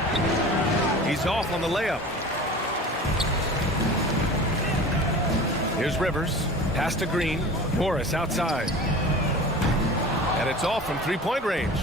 He's off on the layup. Here's Rivers. Pass to Green. Morris outside. And it's off from three-point range.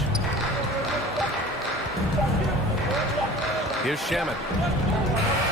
Here's Shamet.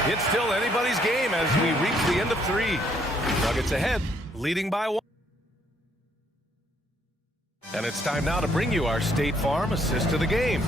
It's still anybody's game as we reach the end of 3. Nuggets ahead, leading by 1. And it's time now to bring you our State Farm assist of the game.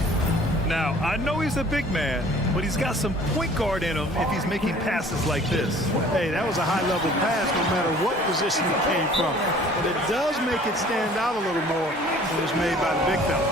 Now, I know he's a big man, but he's got some point guard in him if he's making passes like this. Hey, that was a high-level pass no matter what position it came from. But it does make it stand out a little more when it's made by the big fella.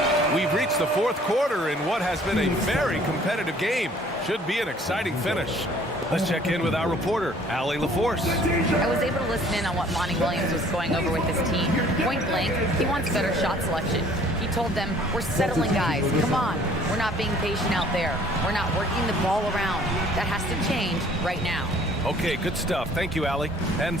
We've reached the 4th quarter in what has been a very competitive game. Should be an exciting finish. Let's check in with our reporter, Allie LaForce. I was able to listen in on what Monty Williams was going over with his team. Point blank, he wants better shot selection. He told them, we're settling guys. Come on. We're not being patient out there. We're not working the ball around. That has to change right now. Okay, good stuff. Thank you, Allie. And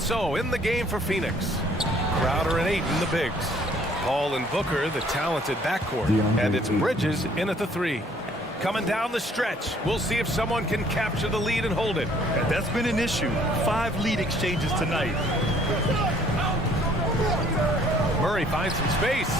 so, in the game for Phoenix, Crowder and Ayton, the bigs. Paul and Booker, the talented backcourt. And it's Bridges in at the 3. Coming down the stretch. We'll see if someone can capture the lead and hold it. And that's been an issue. 5 lead exchanges tonight. Murray finds some space.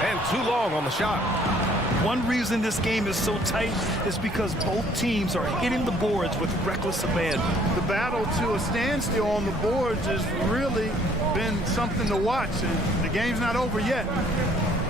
And too long on the shot. One reason this game is so tight is because both teams are hitting the boards with reckless abandon. The battle to a standstill on the boards has really been something to watch, and the game's not over yet.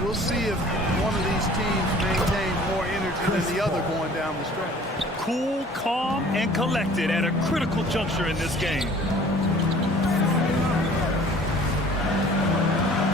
We'll see if one of these teams maintains more energy than the other going down the stretch. Cool, calm, and collected at a critical juncture in this game.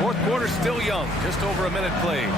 Fourth quarter still young, just over a minute played.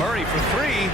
Murray for three.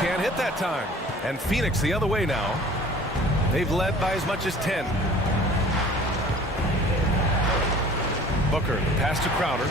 Can't hit that time. And Phoenix the other way now. They've led by as much as 10. Booker, pass to Crowder.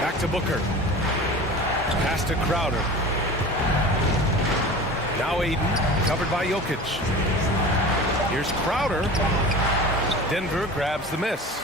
Back to Booker. Pass to Crowder. Now Aiden, covered by Jokic. Here's Crowder. Denver grabs the miss.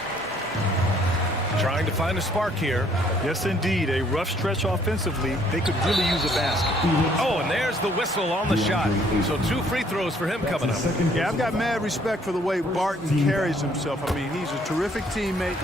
Trying to find a spark here. Yes, indeed. A rough stretch offensively. They could really use a basket. Oh, and there's the whistle on the shot. So 2 free throws for him coming up. Yeah, I've got mad respect for the way Barton carries himself. I mean, he's a terrific teammate.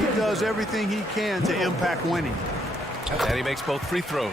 He does everything he can to impact winning. And he makes both free throws.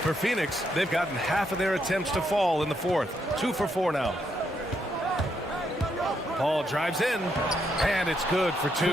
For Phoenix, they've gotten half of their attempts to fall in the fourth. 2 for 4 now. Paul drives in, and it's good for 2.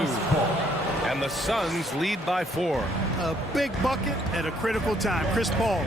And the Suns lead by 4. A big bucket at a critical time. Chris Paul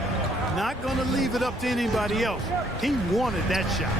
not going to leave it up to anybody else. He wanted that shot.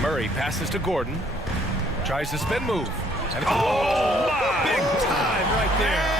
Murray passes to Gordon. Tries to spin move. And Oh, my! big time right there.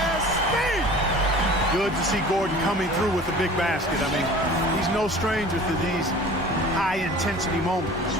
Good to see Gordon coming through with a big basket. I mean, he's no stranger to these high-intensity moments.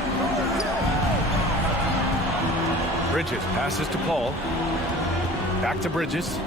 Bridges passes to Paul. Back to Bridges.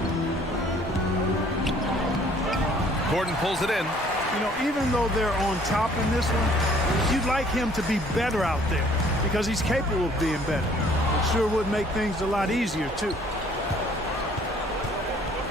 Gordon pulls it in. You know, even though they're on top in this one, you'd like him to be better out there because he's capable of being better. It sure would make things a lot easier, too.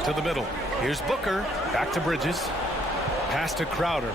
To the middle. Here's Booker. Back to Bridges. Pass to Crowder.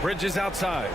Bridges outside.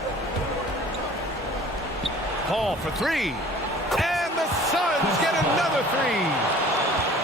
Paul for 3. And the Suns get another 3.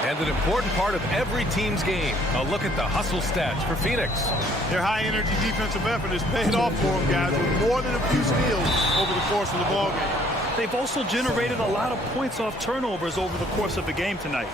And an important part of every team's game. A look at the hustle stats for Phoenix. Their high-energy defensive effort is paying off for them, guys, with more than a few steals over the course of the ballgame. They've also generated a lot of points off turnovers over the course of the game tonight.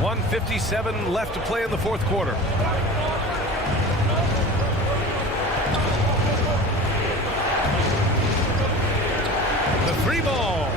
1:57 left to play in the fourth quarter. The 3 ball.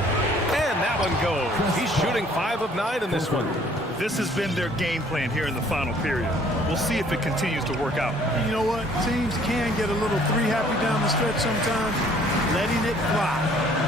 And that one goes. He's shooting 5 of 9 in this one. This has been their game plan here in the final period. We'll see if it continues to work out. You know what? Teams can get a little three-happy down the stretch sometimes, letting it fly.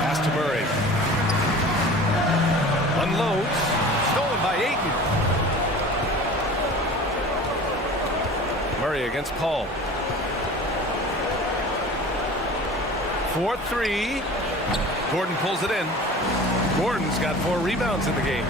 Pass to Murray. Unloads. Stolen by Ayton. Murray against Paul. 4-3. Gordon pulls it in. Gordon's got 4 rebounds in the game.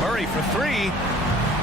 Murray for 3.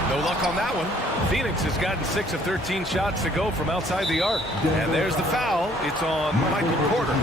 No luck on that one. Phoenix has gotten 6 of 13 shots to go from outside the arc. And there's the foul. It's on Michael Porter.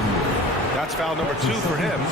That's foul number 2 for him.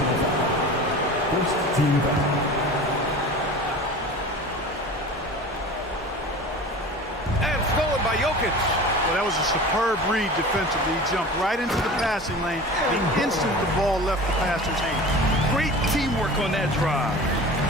First team foul. And stolen by Jokic. Well, that was a superb read defensively. He jumped right into the passing lane the instant the ball left the passer's hand. Great teamwork on that drive,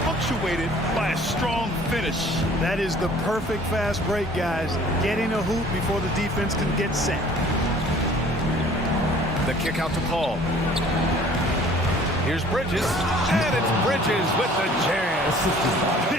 punctuated by a strong finish. That is the perfect fast break, guys. Getting a hoop before the defense can get set. The kick out to Paul. Here's Bridges, and it's Bridges with the jam.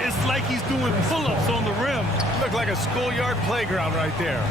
It's like he's doing pull-ups on the rim. Looked like a schoolyard playground right there.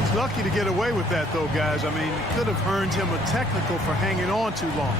He's lucky to get away with that, though, guys. I mean, it could have earned him a technical for hanging on too long.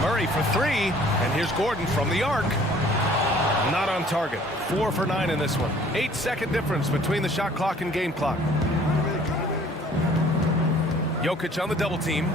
Murray for 3, and here's Gordon from the arc. Not on target. 4 for 9 in this one. 8-second difference between the shot clock and game clock. Jokic on the double team.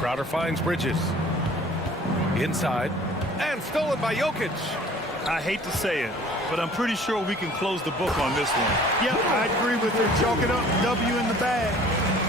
Crowder finds Bridges. Inside. And stolen by Jokic. I hate to say it, but I'm pretty sure we can close the book on this one. Yep, I agree with it. Chalk it up. W in the bag.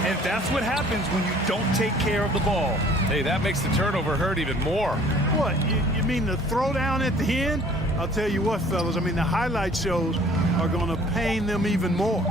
And that's what happens when you don't take care of the ball. Hey, that makes the turnover hurt even more. What, you mean the throwdown at the end? I'll tell you what, fellas, I mean, the highlight shows are going to pain them even more.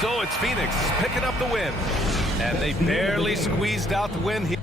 So it's Phoenix picking up the win. And they barely squeezed out the win here.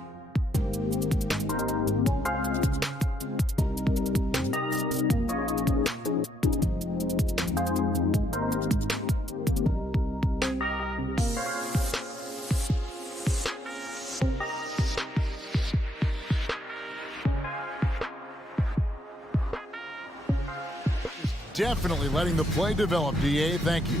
Definitely letting the play develop, DA. Thank you.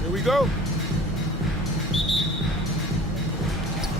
Here we go.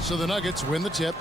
So the Nuggets win the tip.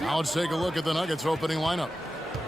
Now let's take a look at the Nuggets opening lineup.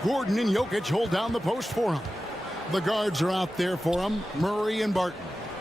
Gordon and Jokic hold down the post for him. The guards are out there for him, Murray and Barton.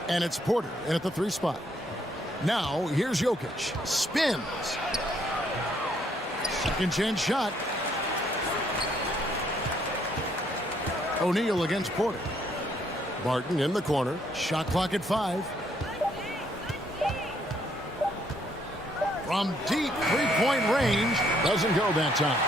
And it's Porter in at the 3 spot. Now here's Jokic. Spins. Second chance shot. O'Neal against Porter. Barton in the corner. Shot clock at 5. From deep three-point range. Doesn't go that time.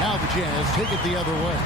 Now the Jazz take it the other way.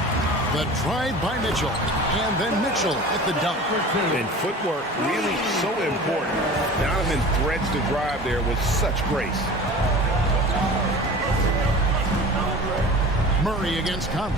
The drive by Mitchell. And then Mitchell at the dunk. And footwork really so important. Donovan threads the drive there with such grace. Murray against Conley.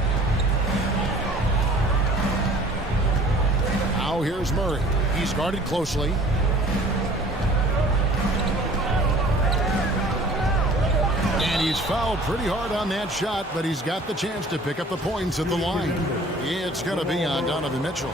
Now here's Murray. He's guarded closely. And he's fouled pretty hard on that shot, but he's got the chance to pick up the points at the line. It's going to be on Donovan Mitchell.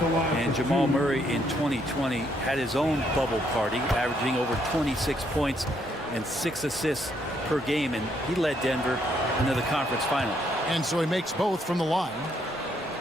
And Jamal Murray in 2020 had his own bubble party, averaging over 26 points and 6 assists per game, and he led Denver into the conference final. And so he makes both from the line.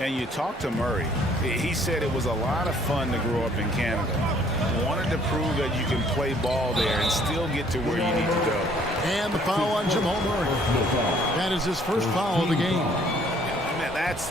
And you talk to Murray. He said it was a lot of fun to grow up in Canada. Wanted to prove that you can play ball there and still get to where you need to go. And the foul on Jamal Murray. That is his first foul of the game.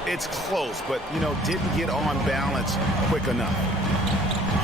It's close, but, didn't get on balance quick enough.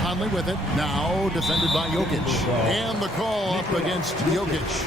Conley with it. Now defended by Jokic. And the call up against Jokic.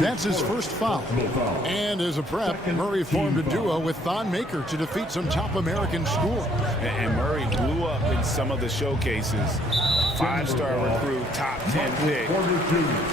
That's his first foul. And as a prep, Murray formed a duo with Thon Maker to defeat some top American schools. And Murray blew up in some of the showcases. 5-star recruit, top 10 pick.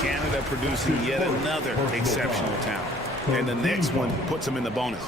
Canada producing yet another exceptional talent. And the next one puts him in the bonus.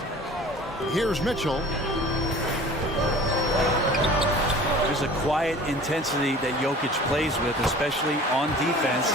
Here's Mitchell. There's a quiet intensity that Jokic plays with, especially on defense.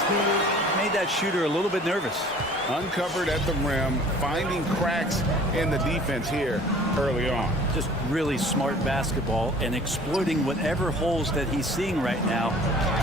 Made that shooter a little bit nervous. Uncovered at the rim, finding cracks in the defense here early on. Just really smart basketball and exploiting whatever holes that he's seeing right now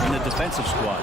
in the defensive squad.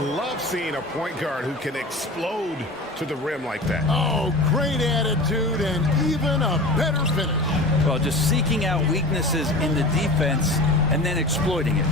Love seeing a point guard who can explode to the rim like that. Oh, great attitude and even a better finish. Well, just seeking out weaknesses in the defense and then exploiting it.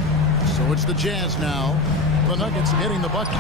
So it's the Jazz now. The Nuggets getting the bucket.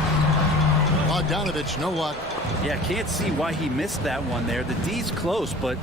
Bogdanovich, no luck. Yeah, can't see why he missed that one there. The D's close, but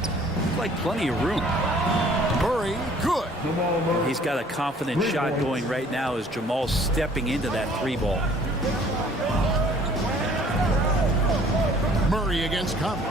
like plenty of room. Murray, good. He's got a confident shot going right now as Jamal's stepping into that 3-ball. Murray against Conley.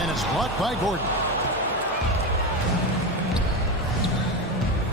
And it's blocked by Gordon.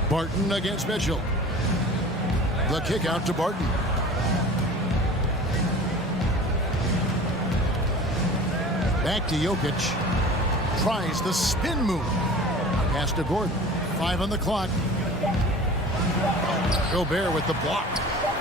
Barton against Mitchell. The kick out to Barton. Back to Jokic. Tries the spin move. Pass to Gordon. 5 on the clock. Gobert with the block.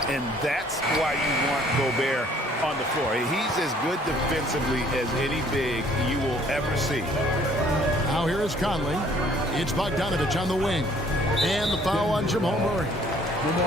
And that's why you want Gobert on the floor. He's as good defensively as any big you will ever see. Now here is Conley. It's Bogdanovich on the wing. And the foul on Jamal Murray.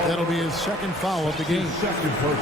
That'll be his second foul of the game.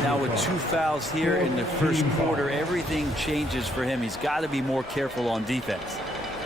Now with 2 fouls here in the first quarter, everything changes for him. He's got to be more careful on defense.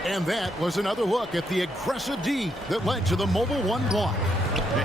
And that was another look at the aggressive D that led to the Mobile One block.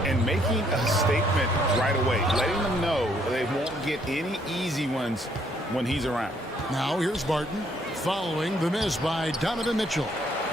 And making a statement right away, letting them know they won't get any easy ones when he's around. Now here's Barton following the miss by Donovan Mitchell.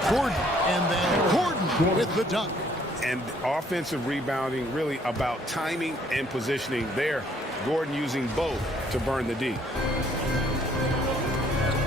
Gordon, and then Gordon with the dunk. And offensive rebounding really about timing and positioning there. Gordon using both to burn the D.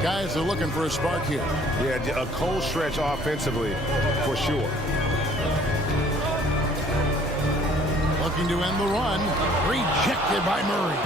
Guys are looking for a spark here. Yeah, a cold stretch offensively for sure. Looking to end the run. Rejected by Murray.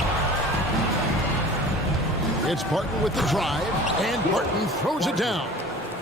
It's Barton with the drive, and Barton throws it down.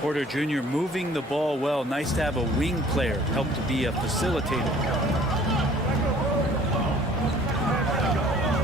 Porter Jr. moving the ball well. Nice to have a wing player help to be a facilitator.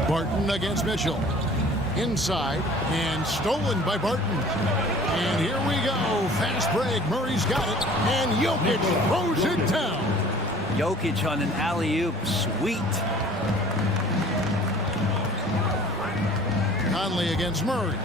Barton against Mitchell. Inside and stolen by Barton. And here we go. Fast break. Murray's got it. And Jokic throws it down. Jokic on an alley-oop. Sweet. Conley against Murray.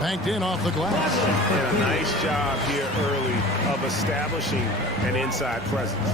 Banked in off the glass. And a nice job here early of establishing an inside presence.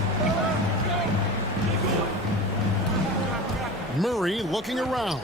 Murray looking around.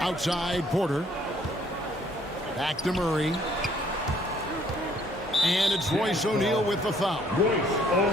Outside Porter. Back to Murray. And it's Royce O'Neal with the foul.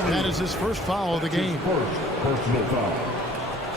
That is his first foul of the game. First personal foul.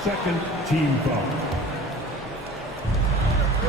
Second team foul.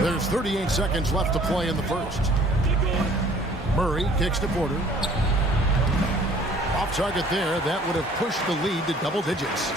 There's 38 seconds left to play in the first. Murray kicks to Porter. Off target there. That would have pushed the lead to double digits.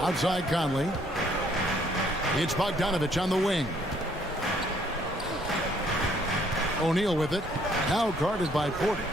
Outside Conley. It's Bogdanovich on the wing. O'Neal with it. Now guarded by Porter.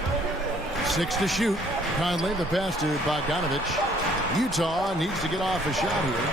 6 to shoot. Conley, the pass to Bogdanovich. Utah needs to get off a shot here.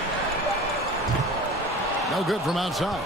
No good from outside.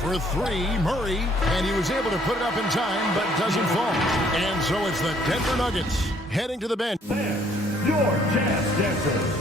For three, Murray, and he was able to put it up in time, but doesn't fall. And so it's the Denver Nuggets heading to the bench. Your Jazz Dancers.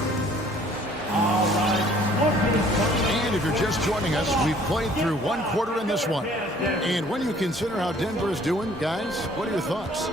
All right. And if you're just joining us, we've played through one quarter in this one. And when you consider how Denver is doing, guys, what are your thoughts?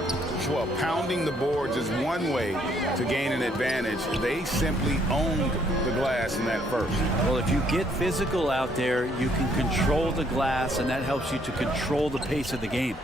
Well, pounding the boards is one way to gain an advantage. They simply owned the glass in that first. Well, if you get physical out there, you can control the glass, and that helps you to control the pace of the game.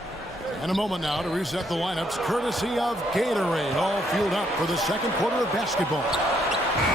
And a moment now to reset the lineups, courtesy of Gatorade, all fueled up for the second quarter of basketball.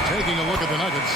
Taking a look at the Nuggets.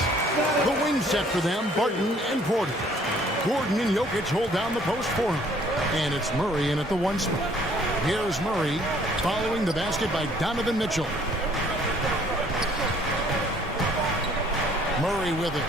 The wing set for them, Barton and Porter. Gordon and Jokic hold down the post for him. And it's Murray in at the one spot. Here's Murray following the basket by Donovan Mitchell. Murray with it.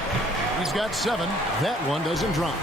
He's got 7. That one doesn't drop.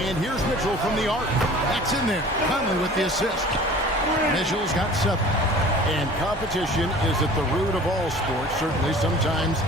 And here's Mitchell from the arc. That's in there. Conley with the assist. Mitchell's got 7. And competition is at the root of all sports. Certainly sometimes,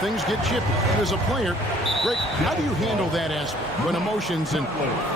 things get chippy. And as a player, Rick, how do you handle that aspect when emotions and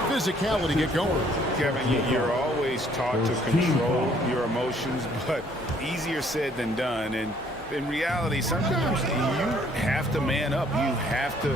physicality get going? Kevin, you're always taught to control your emotions, but easier said than done. And in reality, sometimes you have to man up. You have to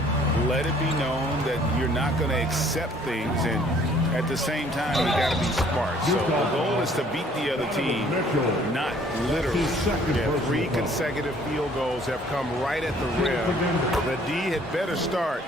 let it be known that you're not going to accept things, and at the same time, you got to be smart. So the goal is to beat the other team, not literally. Yeah, 3 consecutive field goals have come right at the rim. The D had better start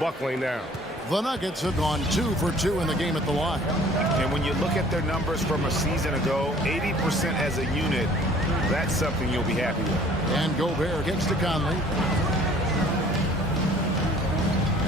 buckling down. The Nuggets have gone 2 for 2 in the game at the line. And when you look at their numbers from a season ago, 80% as a unit, that's something you'll be happy with. And Gobert kicks to Conley.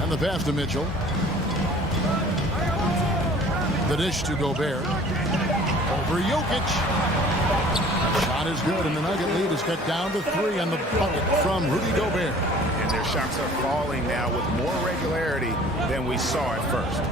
And the pass to Mitchell. The dish to Gobert. Over Jokic. Shot is good, and the Nugget lead is cut down to 3 on the bucket from Rudy Gobert. And their shots are falling now with more regularity than we saw at first.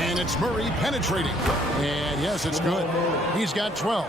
And it's Murray penetrating. And yes, it's good. He's got 12.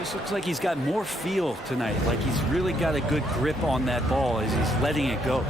This looks like he's got more feel tonight, like he's really got a good grip on that ball as he's letting it go.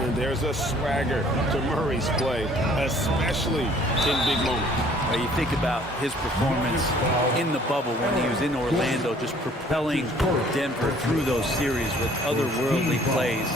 And there's a swagger to Murray's play, especially in big moments. You think about his performance in the bubble when he was in Orlando, just propelling Denver through those series with otherworldly plays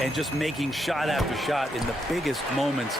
and just making shot after shot in the biggest moments.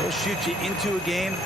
He'll shoot you into a game.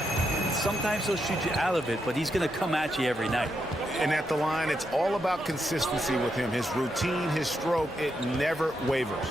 Sometimes he'll shoot you out of it, but he's going to come at you every night. And at the line, it's all about consistency with him. His routine, his stroke, it never wavers.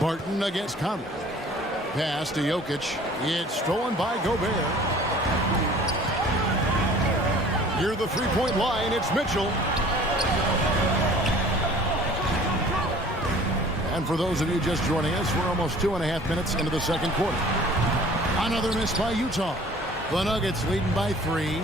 Barton against Conley. Pass to Jokic. It's stolen by Gobert. Near the three-point line, it's Mitchell. And for those of you just joining us, we're almost 2.5 minutes into the second quarter. Another miss by Utah. The Nuggets leading by 3.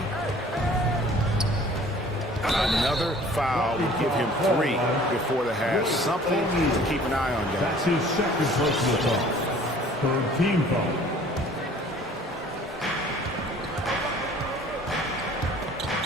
Another foul will give him 3 before the half. Something to keep an eye on, guys. That's his second personal foul. Third team foul.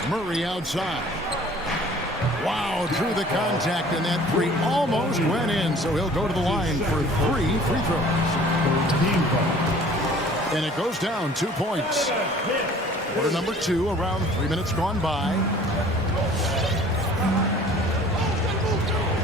Murray outside. Wow, drew the contact, and that three almost went in, so he'll go to the line for 3 free throws. And it goes down 2 points. Quarter number 2, around 3 minutes gone by.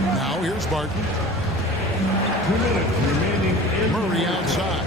Now here's Barton. 2 minutes remaining in Murray outside.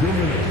2 minutes.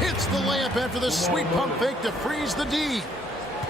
Hits the layup after the sweet pump fake to freeze the D.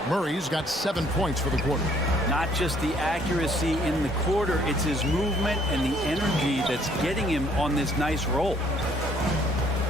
Murray's got 7 points for the quarter. Not just the accuracy in the quarter, it's his movement and the energy that's getting him on this nice roll.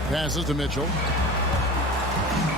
Passes to Mitchell.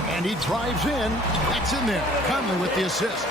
And he drives in. That's in there. Conley with the assist.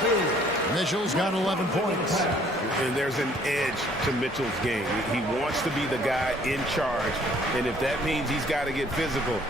Mitchell's got 11 points. And there's an edge to Mitchell's game. He wants to be the guy in charge. And if that means he's got to get physical,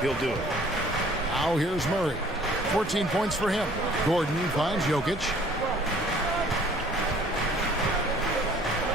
he'll do it. Now here's Murray. 14 points for him. Gordon finds Jokic.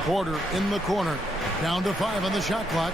Porter in the corner. Down to 5 on the shot clock.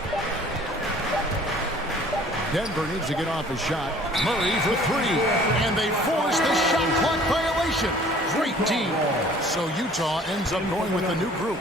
Denver needs to get off his shot. Murray for 3. And they force the shot clock violation. Great team. So Utah ends up going with the new group.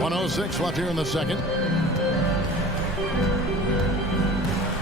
1:06 left here in the second.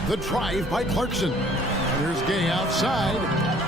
The drive by Clarkson. Here's Gay outside.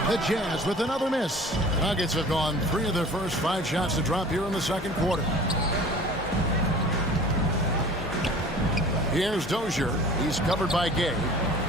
The Jazz with another miss. Nuggets have gone 3 of their first 5 shots to drop here in the second quarter. Here's Dozier. He's covered by Gay.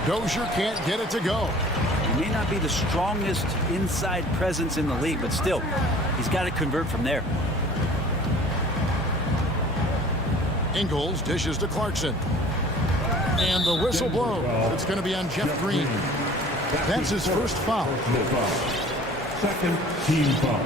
Dozier can't get it to go. He may not be the strongest inside presence in the league, but still, he's got to convert from there. Ingles dishes to Clarkson. And the whistle blows. It's going to be on Jeff Green. That's his first foul. Second team foul.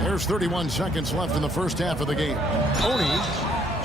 There's 31 seconds left in the first half of the game. Oni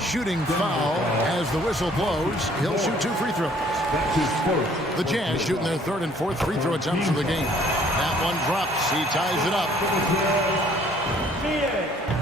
shooting foul as the whistle blows. He'll shoot 2 free throws. That's his first. The Jazz shooting their 3rd and 4th free throw attempts of the game. That one drops. He ties it up.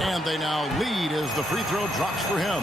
And they now lead as the free throw drops for him.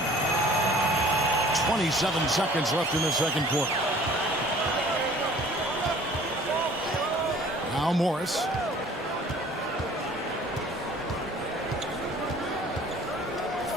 27 seconds left in the second quarter. Now Morris.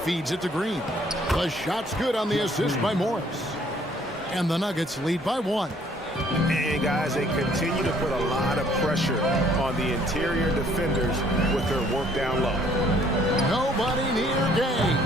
Feeds it to Green. The shot's good on the assist by Morris. And the Nuggets lead by 1. And guys, they continue to put a lot of pressure on the interior defenders with their work down low. Nobody near Gay.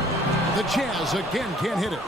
The Jazz again can't hit it.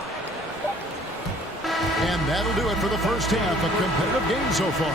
And that'll do it for the first half. A competitive game so far.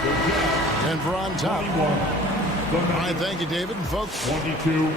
Denver on top. 21. All right, thank you, David. And folks, 22.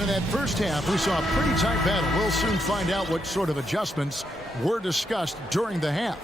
and in that first half, we saw a pretty tight battle. We'll soon find out what sort of adjustments were discussed during the half.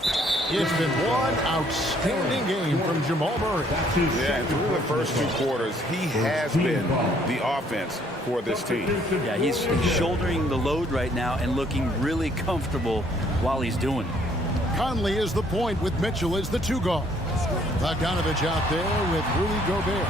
It's been one outstanding game from Jamal Murray. Yeah, and through the first 2 quarters, he has been the offense for this team. Yeah, he's shouldering the load right now and looking really comfortable while he's doing it. Conley is the point with Mitchell as the 2 guard. Bogdanovich out there with Rudy Gobert.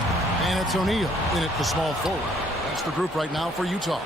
And it's O'Neal in at the small forward. That's the group right now for Utah.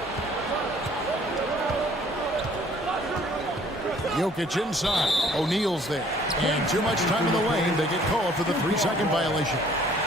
Jokic inside. O'Neal's there. And too much time in the lane. They get called for the 3-second violation.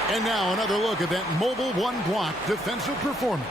And now another look at that mobile 1-block defensive performance.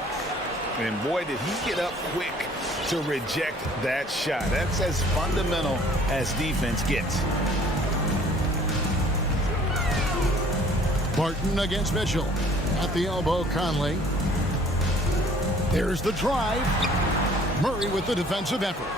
And boy, did he get up quick to reject that shot. That's as fundamental as defense gets. Barton against Mitchell. At the elbow, Conley. There's the drive. Murray with the defensive effort.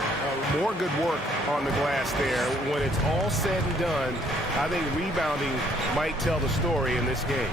More good work on the glass there. When it's all said and done, I think rebounding might tell the story in this game.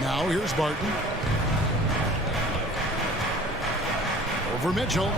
Now here's Barton. Over Mitchell.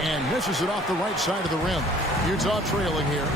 And misses it off the right side of the rim. Utah trailing here.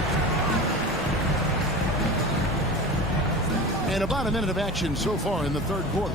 And about a minute of action so far in the third quarter.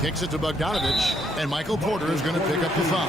Kicks it to Bogdanovich, and Michael Porter is going to pick up the foul.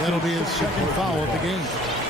That'll be his second foul of the game.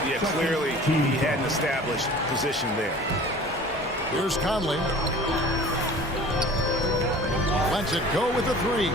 Yeah, clearly he hadn't established position there. Here's Conley. Lets it go with a three.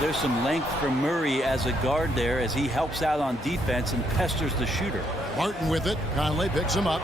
There's some length from Murray as a guard there as he helps out on defense and pesters the shooter. Martin with it. Conley picks him up.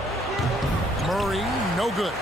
Murray, no good.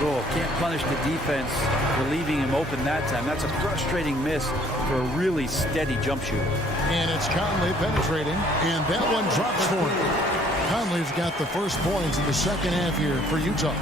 Oh, can't punish the defense for leaving him open that time. That's a frustrating miss for a really steady jump shooter. And it's Conley penetrating, and that one drops for him. Conley's got the first points in the second half here for Utah.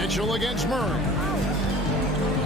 Mitchell against Murray.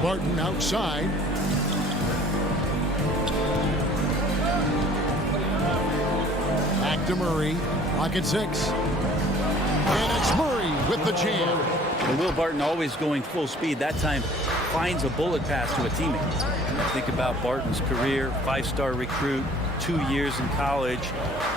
Barton outside. Back to Murray. Lock at 6. And it's Murray with the jam. And Will Barton always going full speed. That time finds a bullet pass to a teammate. Think about Barton's career, 5-star recruit, 2 years in college,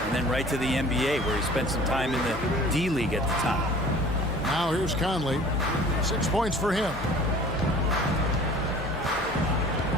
and then right to the NBA where he spent some time in the D-League at the time. Now here's Conley. 6 points for him.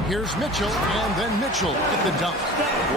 Here's Mitchell, and then Mitchell at the dunk.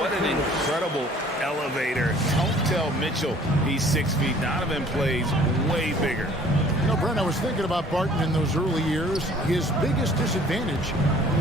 What an incredible elevator. Don't tell Mitchell he's 6 feet. Donovan plays way bigger. You know, Brent, I was thinking about Barton in those early years. His biggest disadvantage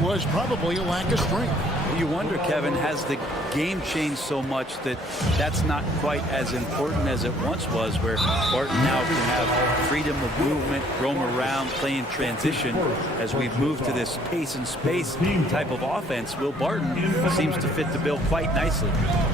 was probably a lack of strength. You wonder, Kevin, has the game changed so much that that's not quite as important as it once was, where Barton now can have freedom of movement, roam around, play in transition. As we've moved to this pace and space type of offense, Will Barton seems to fit the bill quite nicely.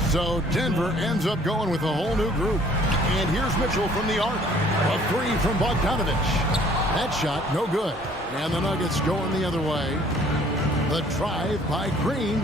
So Denver ends up going with a whole new group. And here's Mitchell from the arc. A three from Bogdanovich. That shot, no good. And the Nuggets going the other way. The drive by Green.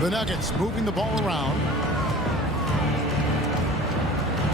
The Nuggets moving the ball around.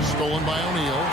Stolen by O'Neal.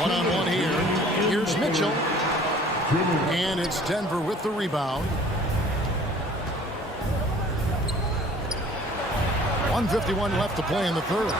One-on-one here. Here's Mitchell. And it's Denver with the rebound. 1:51 left to play in the third.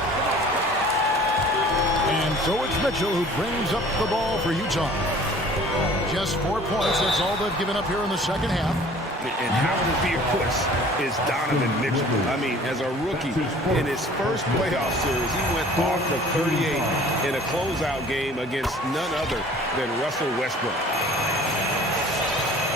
And so it's Mitchell who brings up the ball for Utah. Just 4 points. That's all they've given up here in the second half. And how to be, of course, is Donovan Mitchell. I mean, as a rookie, in his first playoff series, he went off for 38 in a closeout game against none other than Russell Westbrook.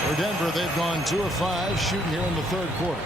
For Denver, they've gone 2 of 5 shooting here in the third quarter.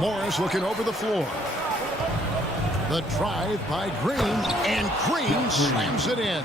Morris looking over the floor. The drive by Green, and Green slams it in.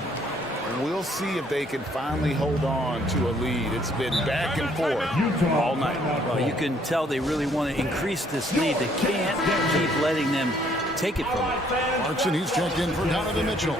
We'll see if they can finally hold on to a lead. It's been back and forth all night. Well, you can tell they really want to increase this lead. They can't keep letting them take it from them. Clarkson, he's checked in for Donovan Mitchell.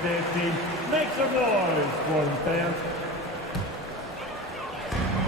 Make some noise for the fans.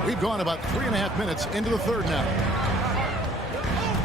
We've gone about 3.5 minutes into the third now.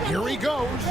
Here he goes.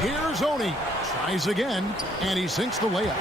Here's Oni. Tries again, and he sinks the layup.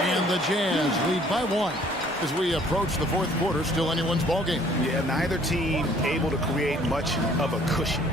And the Jazz lead by 1. As we approach the fourth quarter, still anyone's ballgame. Yeah, neither team able to create much of a cushion.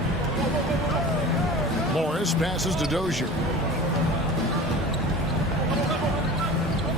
Morris passes to Dozier.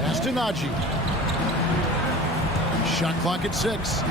Pass to Najee. Shot clock at 6.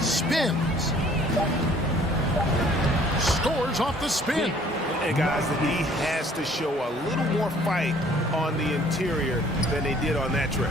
Spins. Scores off the spin. And guys, he has to show a little more fight on the interior than they did on that trip.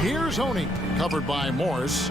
Here's Oni, covered by Morris.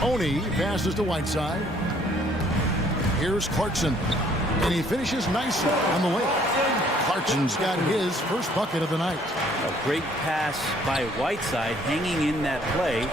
Oni passes to Whiteside. Here's Clarkson, and he finishes nicely on the layup. Clarkson's got his first bucket of the night. A great pass by Whiteside, hanging in that play.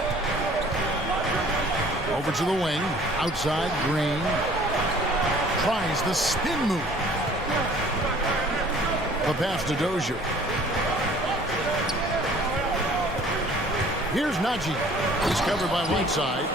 Over to the wing, outside, Green. Tries the spin move. The pass to Dozier. Here's Najee. He's covered by Whiteside.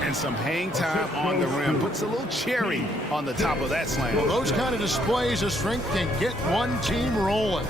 And some hang time on the rim. Puts a little cherry on the top of that slam. Well, those kind of displays of strength can get one team rolling.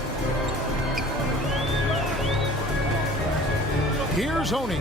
Here's Oni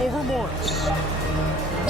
over Morris.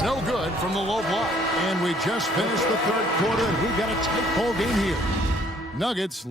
No good from the low block. And we just finished the third quarter, and we've got a tight ball game here. Nuggets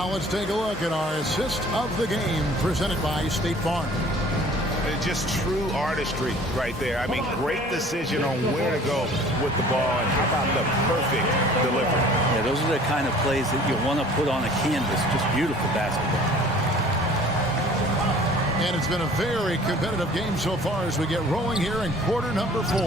Now let's take a look at our assist of the game presented by State Farm. Just true artistry right there. I mean, great decision on where to go with the ball, and how about the perfect delivery. Yeah, those are the kind of plays that you want to put on a canvas. Just beautiful basketball. And it's been a very competitive game so far as we get rolling here in quarter number 4.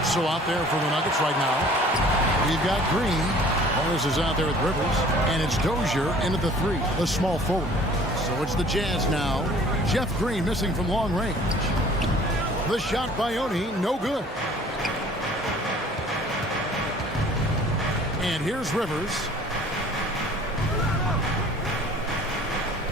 So out there for the Nuggets right now, we've got Green. Morris is out there with Rivers. And it's Dozier into the 3, the small forward. So it's the Jazz now. Jeff Green missing from long range. The shot by Oni, no good. And here's Rivers.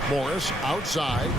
Morris outside.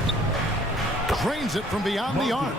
Drains it from beyond the arc.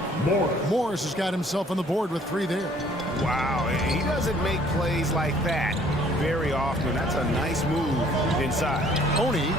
Morris has got himself on the board with 3 there. Wow, he doesn't make plays like that very often. That's a nice move inside. Oni.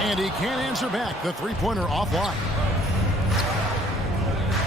And he can't answer back. The three-pointer offline.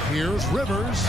Here's Rivers.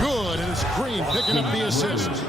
Good, and it's Green picking up the assist.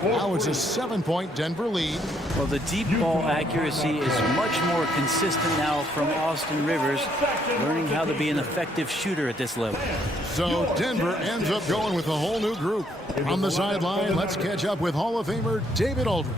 Now it's a 7-point Denver lead. Well, the deep ball accuracy is much more consistent now from Austin Rivers, learning how to be an effective shooter at this level. So Denver ends up going with a whole new group. On the sideline, let's catch up with Hall of Famer David Aldridge.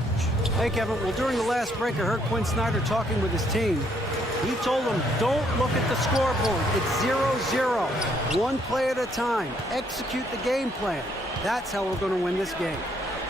Hey, Kevin. Well, during the last break, I heard Quinn Snyder talking with his team. He told them, don't look at the scoreboard. It's 0-0. One play at a time. Execute the game plan. That's how we're going to win this game.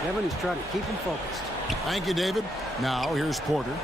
Kevin is trying to keep him focused. Thank you, David. Now, here's Porter.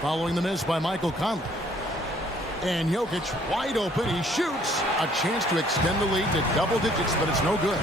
Following the miss by Michael Conley. And Jokic wide open. He shoots. A chance to extend the lead to double digits, but it's no good.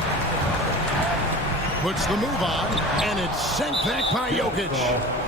Puts the move on, and it's sent back by Jokic.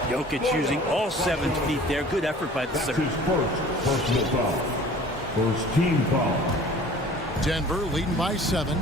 Jokic using all 7 feet there. Good effort by the That's center. his first personal foul. First team foul. Denver leading by 7.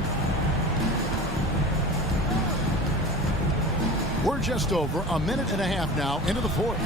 We're just over a minute and a half now into the 4th.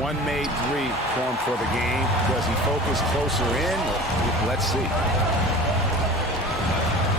One made 3 for him for the game. Does he focus closer in? Let's see.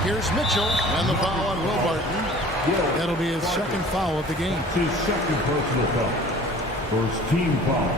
Here's Mitchell, and the foul on Will Barton. That'll be his second foul of the game. His second personal foul. First team foul.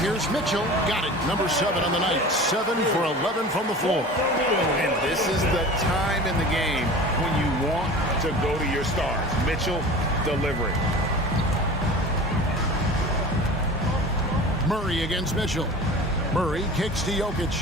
Here's Mitchell. Got it. Number 7 on the night. 7 for 11 from the floor. And this is the time in the game when you want to go to your stars. Mitchell delivering. Murray against Mitchell. Murray kicks to Jokic.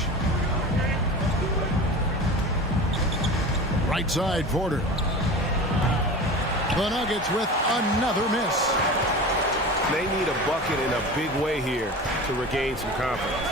Right side, Porter. The Nuggets with another miss. They need a bucket in a big way here to regain some confidence.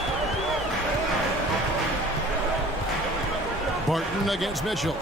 Barton against Mitchell.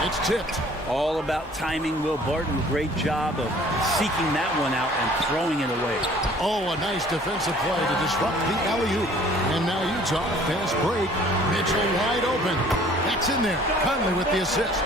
It's tipped. All about timing. Will Barton, a great job of seeking that one out and throwing it away. Oh, a nice defensive play to disrupt the alley-oop. And now Utah, fast break. Mitchell wide open. That's in there. Conley with the assist.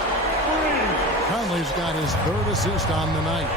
Conley's got his 3rd assist on the night.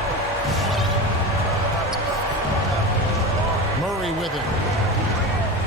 Murray with it.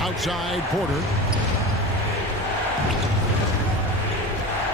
Outside, Porter.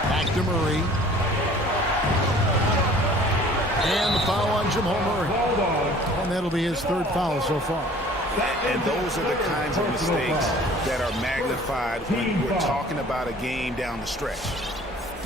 Back to Murray. And the foul on Jamal Murray. And that'll be his 3rd foul so far. And those are the kinds of mistakes that are magnified when we're talking about a game down the stretch.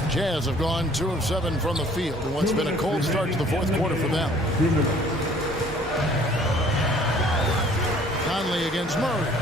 Jazz have gone 2 of 7 from the field in what's been a cold start to the 4th quarter for them. Conley against Murray.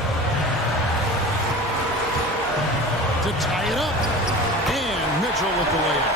To tie it up. And Mitchell with the layup.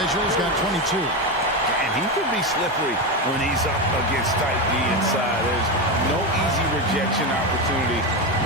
Mitchell's got 22. And he can be slippery when he's up against tight D inside. There's no easy rejection opportunity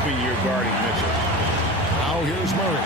when you're guarding Mitchell. Now here's Murray.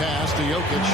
Pass to Jokic.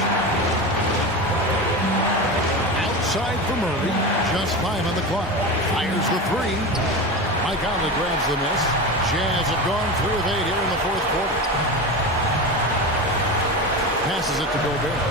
Outside for Murray. Just 5 on the clock. Fires the 3. Mike Conley grabs the miss. Jazz have gone 3 of 8 here in the 4th quarter. Passes it to Gobert.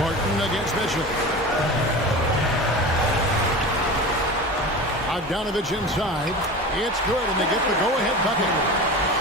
Barton against Mitchell. Bogdanovich inside. It's good, and they get the go-ahead bucket.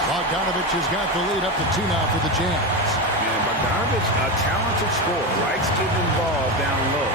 Bogdanovich has got the lead up to 2 now for the Jazz. And Bogdanovich, a talented scorer, likes getting involved down low.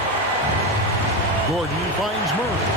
Gordon finds Murray.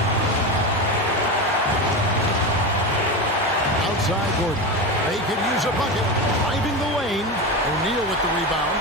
Outside Gordon. They could use a bucket. Driving the lane. O'Neal with the rebound.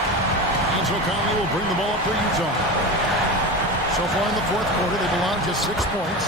And so Conley will bring the ball up for Utah. So far in the fourth quarter, they belong to 6 points.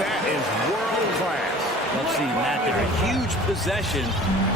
That is world class. Love seeing that there. A huge possession,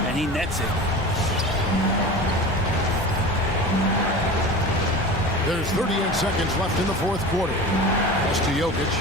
and he nets it. There's 38 seconds left in the fourth quarter. Pass to Jokic.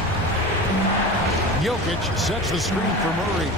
Jokic sets the screen for Murray.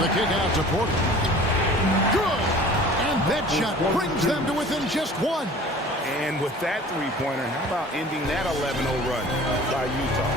The kick out to Porter. Good! And that shot brings them to within just 1. And with that three-pointer, how about ending that 11-0 run by Utah?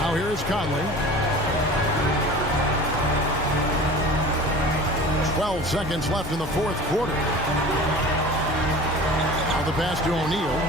Now here is Conley. 12 seconds left in the fourth quarter. Now the pass to O'Neal.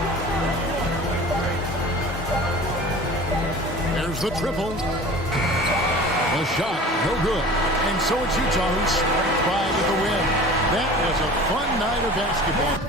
There's the triple. The shot, no good. And so it's Utah who's scraped by with the win. That is a fun night of basketball.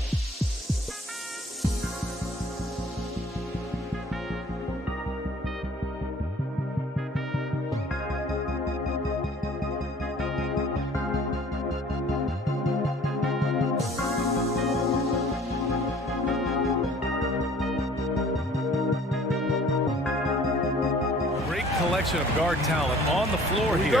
selection of guard talent on the floor here.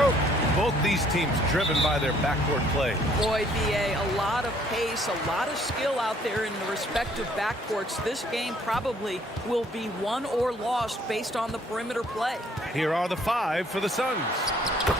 Both these teams driven by their backcourt play. Boy, B.A., a lot of pace, a lot of skill out there in the respective backcourts. This game probably will be won or lost based on the perimeter play. Here are the 5 for the Suns.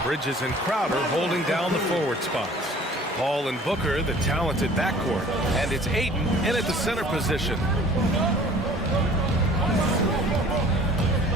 Bridges and Crowder holding down the forward spots. Paul and Booker, the talented backcourt. And it's Ayton in at the center position.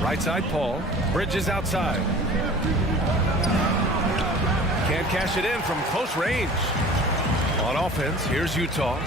Right side, Paul. Bridges outside. Can't cash it in from close range. On offense, here's Utah.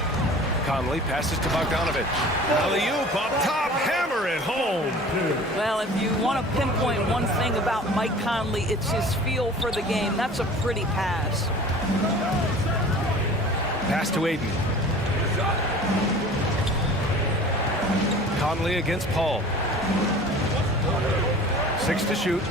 Conley passes to Bogdanovic. Alley-oop up top, hammer it home. Well, if you want to pinpoint one thing about Mike Conley, it's his feel for the game. That's a pretty pass. Pass to Ayton. Conley against Paul. 6 to shoot.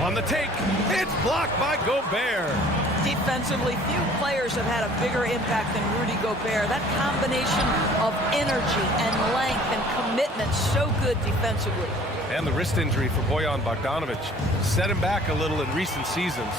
On the take, it's blocked by Gobert. Defensively, few players have had a bigger impact than Rudy Gobert. That combination of energy and length and commitment, so good defensively. And the wrist injury for Bojan Bogdanovic set him back a little in recent seasons.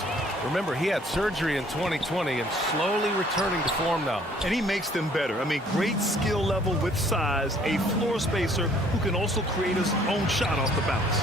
Remember, he had surgery in 2020 and slowly returning to form now. And he makes them better. I mean, great skill level with size, a floor spacer who can also create his own shot off the bounce.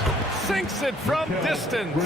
Sinks it from distance.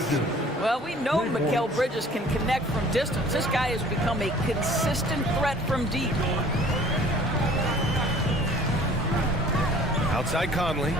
Well, we know Mikal Bridges can connect from distance. This guy has become a consistent threat from deep. Outside Conley.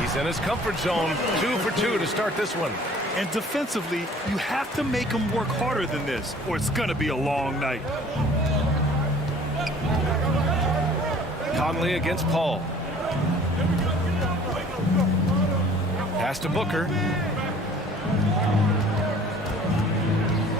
He's in his comfort zone. 2 for 2 to start this one. And defensively, you have to make him work harder than this, or it's going to be a long night. Conley against Paul. Pass to Booker.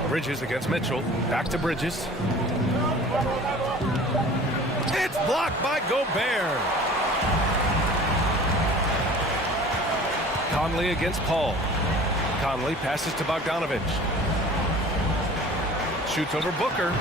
Bridges against Mitchell. Back to Bridges. It's blocked by Gobert. Conley against Paul. Conley passes to Bogdanovic. Shoots over Booker.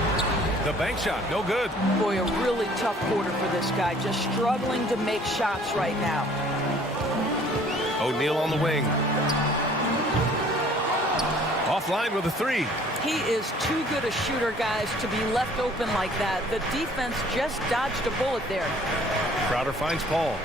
The bank shot, no good. Boy, a really tough quarter for this guy. Just struggling to make shots right now. O'Neal on the wing. Offline with a 3. He is too good a shooter, guys, to be left open like that. The defense just dodged a bullet there. Crowder finds Paul.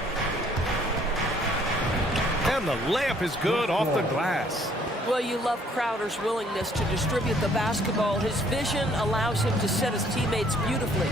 And the layup is good off the glass. Well, you love Crowder's willingness to distribute the basketball. His vision allows him to set his teammates beautifully.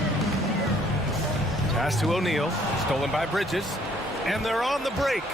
Pass to O'Neal, stolen by Bridges, and they're on the break.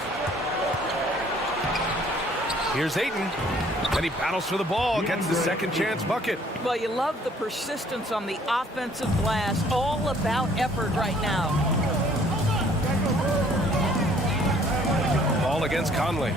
Here's Ayton, and he battles for the ball, gets the second chance bucket. Well, you love the persistence on the offensive glass. All about effort right now. Ball against Conley.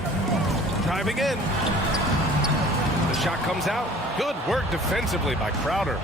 Driving in. The shot comes out. Good work defensively by Crowder.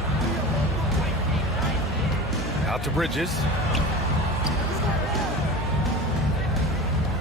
Out to Bridges.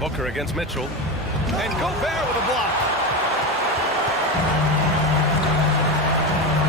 Booker against Mitchell. And Gobert with a block.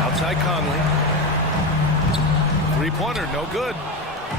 Outside Conley. Three-pointer, no good.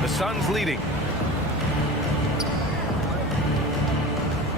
The Suns leading.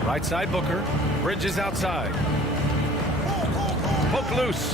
Right side Booker. Bridges outside. Poke loose.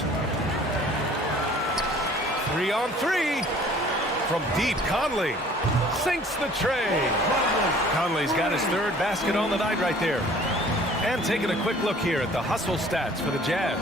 3-on-3. From deep, Conley sinks the tray. Conley's got his third basket on the night right there. And taking a quick look here at the hustle stats for the Jazz.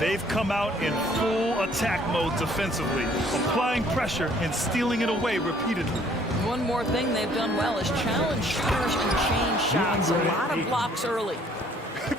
They've come out in full attack mode defensively, applying pressure and stealing it away repeatedly. One more thing they've done well is challenge shooters to change shots. A lot of blocks early.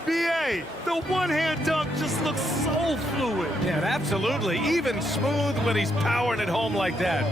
B.A., the one-hand dunk just looks so fluid. Yeah, absolutely. Even smooth when he's powering it home like that.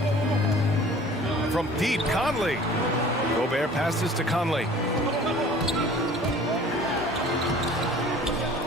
From deep, Conley. Gobert passes to Conley.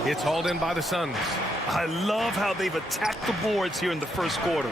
It's hauled in by the Suns. I love how they've attacked the boards here in the first quarter.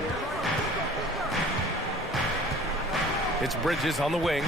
It's Bridges on the wing.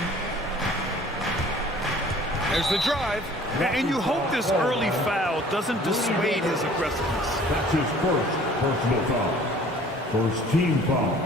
There's the drive. And you hope this early foul doesn't dissuade his aggressiveness. That's his first personal foul. First team foul.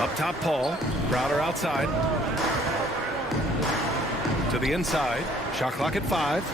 Up top, Paul. Crowder outside. To the inside. Shot clock at 5.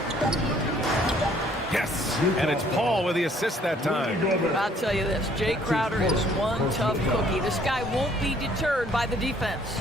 Yes, and it's Paul with the assist that time. I'll tell you this, Jay Crowder is one tough cookie. This guy won't be deterred by the defense.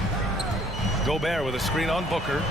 Gobert with a screen on Booker.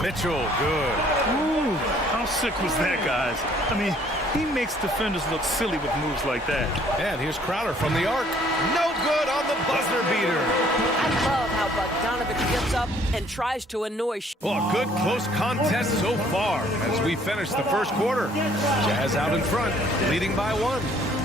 Mitchell, good. Ooh, how sick was that, guys? I mean, he makes defenders look silly with moves like that. And here's Crowder from the arc. No good on the buzzer beater. I love how Bogdanovich gets up and tries to annoy. Well, a good close contest so far as we finish the first quarter. Jazz out in front, leading by 1.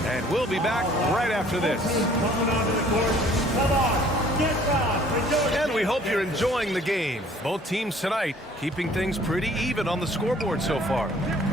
And we'll be back right after this. Coming onto the court. Come on, get up. And we hope you're enjoying the game. Both teams tonight keeping things pretty even on the scoreboard so far.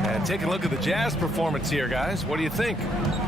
And take a look at the Jazz performance here, guys. What do you think?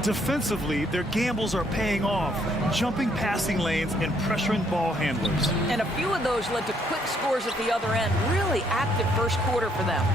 Defensively, their gambles are paying off, jumping passing lanes and pressuring ball handlers. And a few of those led to quick scores at the other end. Really active first quarter for them.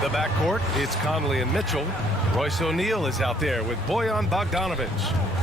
The backcourt, it's Conley and Mitchell. Royce O'Neal is out there with Bojan Bogdanovich.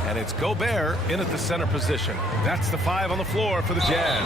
And it's Gobert in at the center position. That's the 5 on the floor for the Jazz.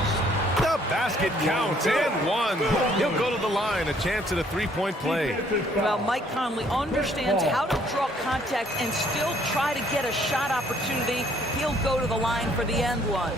The basket counts and 1. He'll go to the line, a chance at a 3-point play. Well, Mike Conley understands how to draw contact and still try to get a shot opportunity. He'll go to the line for the end one.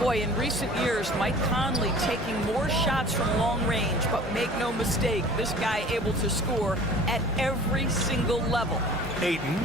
Boy, in recent years, Mike Conley taking more shots from long range, but make no mistake, this guy able to score at every single level. Ayton,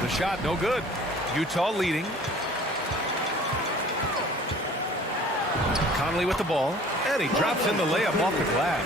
the shot no good. Utah leading. Conley with the ball, and he drops in the layup off the glass.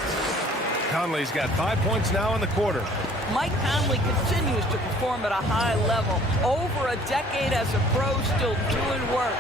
Conley's got 5 points now in the quarter. Mike Conley continues to perform at a high level. Over a decade as a pro, still doing work.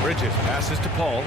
Bridges passes to Paul.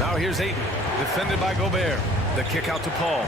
Now here's Ayton, defended by Gobert. The kick out to Paul.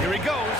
Here he goes.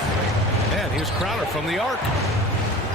And here's Crowder from the arc.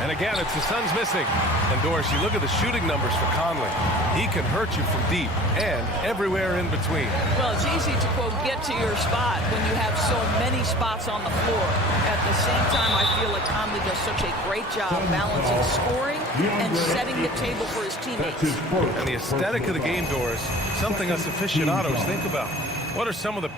And again, it's the Suns missing. And Doris, you look at the shooting numbers for Conley. He can hurt you from deep and everywhere in between. Well, it's easy to, quote, get to your spot when you have so many spots on the floor. At the same time, I feel like Conley does such a great job balancing scoring and setting the table for his teammates. And the aesthetic of the game, Doris, something us aficionados think about. What are some of the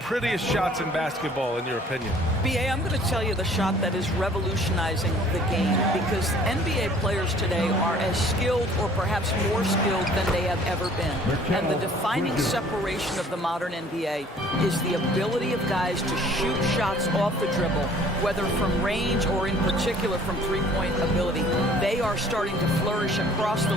prettiest shots in basketball, in your opinion? B.A., I'm going to tell you the shot that is revolutionizing the game, because NBA players today are as skilled or perhaps more skilled than they have ever been. And the defining separation of the modern NBA is the ability of guys to shoot shots off the dribble, whether from range or in particular from three-point ability. They are starting to flourish across the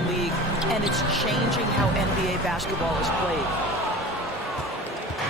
league, and it's changing how NBA basketball is played.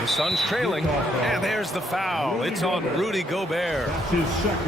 The Suns trailing, and there's the foul. It's on Rudy Gobert.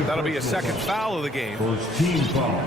That'll be a second foul of the game. Team foul.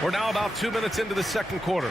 We're now about 2 minutes into the second quarter.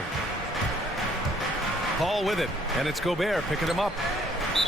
Paul with it, and it's Gobert picking him up.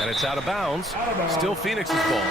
And it's out of bounds. Still Phoenix's ball.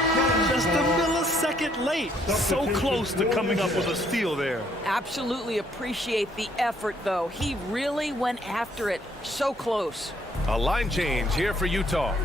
Just a millisecond late. So close to coming up with a steal there. Absolutely appreciate the effort, though. He really went after it. So close. A line change here for Utah.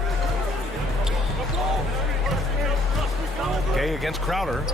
Gay against Crowder.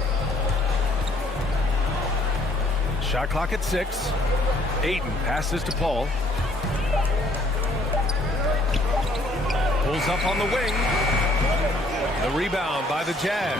Shot clock at 6. Ayton passes to Paul. Pulls up on the wing. The rebound by the Jazz.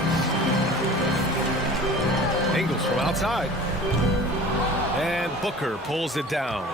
Ingles from outside. And Booker pulls it down.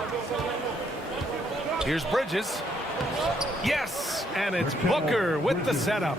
Here's Bridges. Yes, and it's Booker with the setup.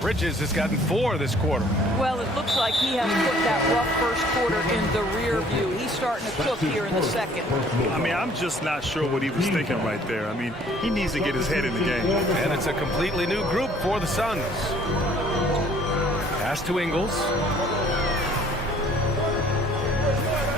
Bridges has gotten 4 this quarter. Well, it looks like he has put that rough first quarter in the rear view. He's starting to cook here in the second. I mean, I'm just not sure what he was thinking right there. I mean, he needs to get his head in the game. And it's a completely new group for the Suns. Pass to Ingles.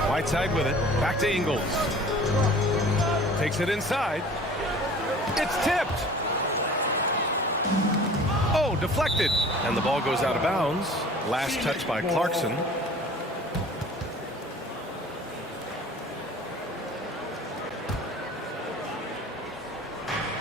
Whiteside with it. Back to Ingles. Takes it inside. It's tipped. Oh, deflected. And the ball goes out of bounds. Last touch by Clarkson.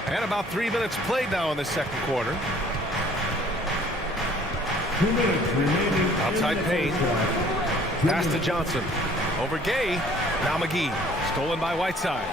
And about 3 minutes played now in the second quarter. 2 minutes remaining. Outside Payne. Pass to Johnson. Over Gay. Now McGee. Stolen by Whiteside.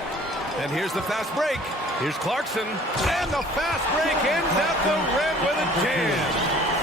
And here's the fast break. Here's Clarkson. And the fast break ends at the rim with a jam.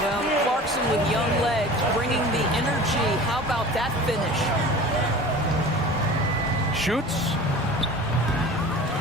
Well, Clarkson with young legs, bringing the energy. How about that finish? Shoots.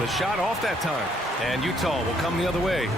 The shot off that time. And Utah will come the other way.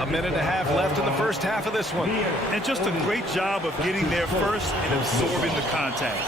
A minute and a half left in the first half of this one. And just a great job of getting there first and absorbing the contact.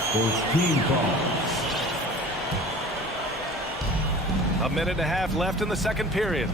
A minute and a half left in the second period.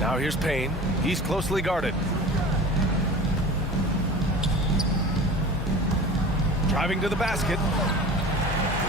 Now here's Payne. He's closely guarded. Driving to the basket.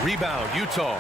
Rebound, Utah.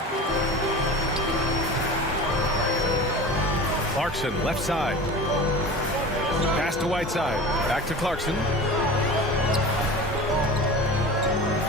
Clarkson, left side. Pass to Whiteside. Back to Clarkson.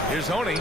Here's Honey.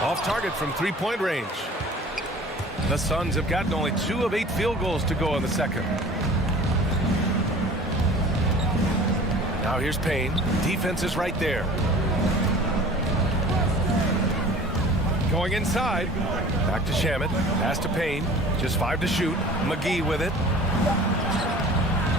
Off target from three-point range. The Suns have gotten only 2 of 8 field goals to go in the second. Now here's Payne. Defense is right there. Going inside. Back to Shamet. Pass to Payne. Just 5 to shoot. McGee with it.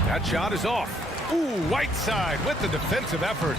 That shot is off. Ooh, Whiteside with the defensive effort.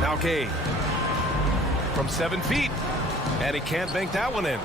Now Gay. From 7 feet. And he can't bank that one in.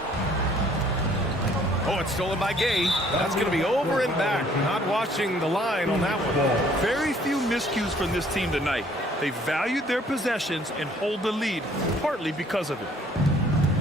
Oh, it's stolen by Gay. That's going to be over and back. Not watching the line on that one. Very few miscues from this team tonight. They valued their possessions and hold the lead, partly because of it.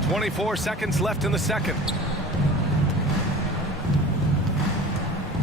24 seconds left in the second.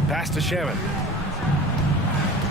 Pass to Shamet.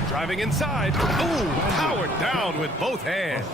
Driving inside. Ooh, powered down with both hands.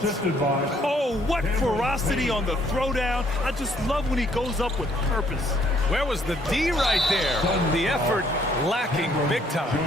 Oh, what ferocity on the throwdown. I just love when he goes up with purpose. Where was the D right there? The effort lacking big time.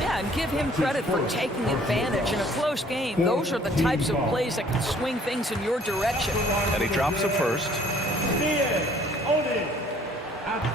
Yeah, and give him credit for taking advantage in a close game. Those are the types of plays that can swing things in your direction. And he drops it first.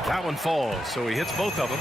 That one falls, so he hits both of them.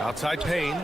Outside Payne.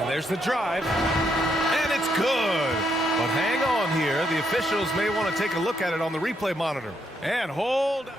And there's the drive. And it's good. But hang on here. The officials may want to take a look at it on the replay monitor. And hold.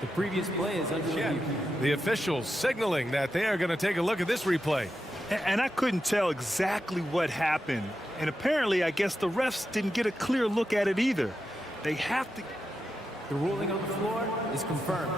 The previous play is under review. The officials signaling that they are going to take a look at this replay. And I couldn't tell exactly what happened. And apparently, I guess the refs didn't get a clear look at it either. They have to. The ruling on the floor is confirmed.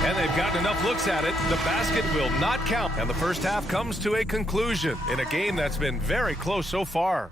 And they've gotten enough looks at it. The basket will not count. And the first half comes to a conclusion in a game that's been very close so far.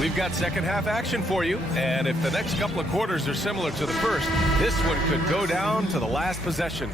We've got second half action for you. And if the next couple of quarters are similar to the first, this one could go down to the last possession.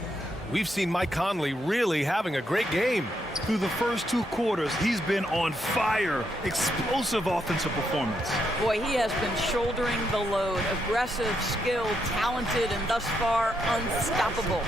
We've seen Mike Conley really having a great game. Through the first 2 quarters, he's been on fire. Explosive offensive performance. Boy, he has been shouldering the load. Aggressive, skilled, talented, and thus far, unstoppable.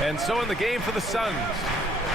And so in the game for the Suns,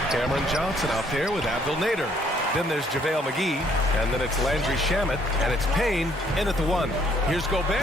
Cameron Johnson out there with Abdel Nader. Then there's JaVale McGee, and then it's Landry Shamet, and it's Payne in at the 1. Here's Gobert.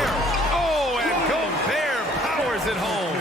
Oh, and Gobert powers it home.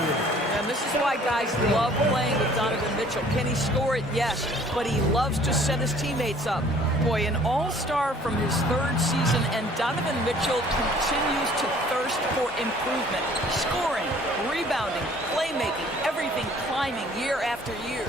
And this is why guys love playing with Donovan Mitchell. Can he score it? Yes, but he loves to set his teammates up. Boy, an all-star from his 3rd season, and Donovan Mitchell continues to thirst for improvement. Scoring, rebounding, playmaking, everything climbing year after year.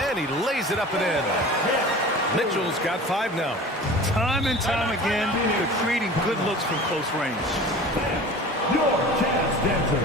And he lays it up and in. Mitchell's got 5 now. Time and time again, they're creating good looks from close range. Your Jazz Dancer.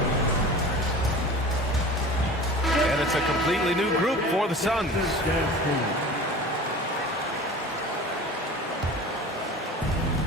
And it's a completely new group for the Suns.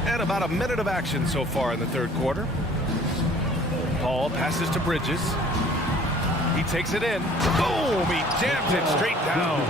And about a minute of action so far in the 3rd quarter. Paul passes to Bridges. He takes it in. Boom! He jams it straight down.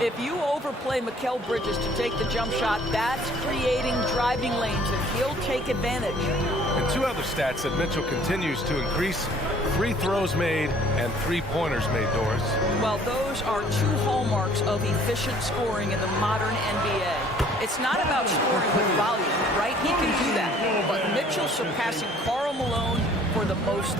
If you overplay Mikal Bridges to take the jump shot, that's creating driving lanes, and he'll take advantage. And two other stats that Mitchell continues to increase: free throws made and three-pointers made, Doris. Well, those are two hallmarks of efficient scoring in the modern NBA. It's not about scoring with volume, right? He can do that. But Mitchell surpassing Karl Malone for the most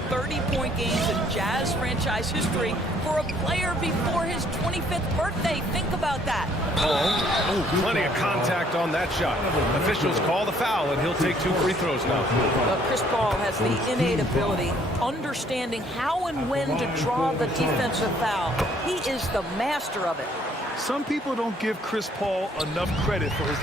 30-point games in Jazz franchise history for a player before his 25th birthday. Think about that. Oh, plenty of contact on that shot. Officials call the foul, and he'll take two free throws now. Well, Chris Paul has the innate ability, understanding how and when to draw the defensive foul. He is the master of it. Some people don't give Chris Paul enough credit for his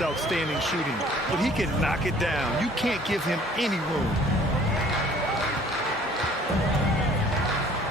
outstanding shooting, but he can knock it down. You can't give him any room.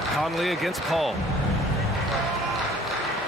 Conley against Paul.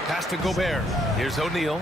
Pass to Gobert. Here's O'Neal.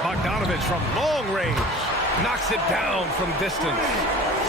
Bogdanovich from long range. Knocks it down from distance.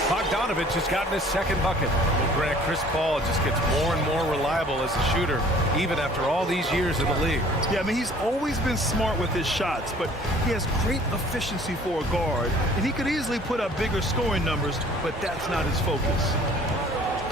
Bogdanovich has gotten his second bucket. Well, Grant, Chris Paul just gets more and more reliable as a shooter, even after all these years in the league. Yeah, I mean, he's always been smart with his shots, but he has great efficiency for a guard, and he could easily put up bigger scoring numbers, but that's not his focus.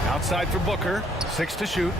Outside for Booker. 6 to shoot.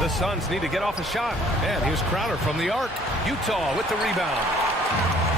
The Suns need to get off a shot. And here's Crowder from the arc. Utah with the rebound.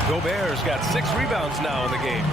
Gobert's got 6 rebounds now in the game.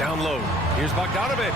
Down low. Here's Bogdanovich.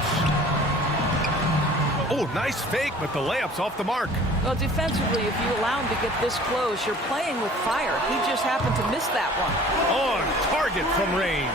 Oh, nice fake, but the layup's off the mark. Well, defensively, if you allow him to get this close, you're playing with fire. He just happened to miss that one. On target from range.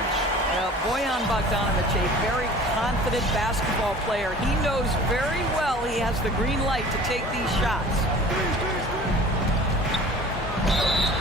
Bojan Bogdanovic, a very confident basketball player. He knows very well he has the green light to take these shots.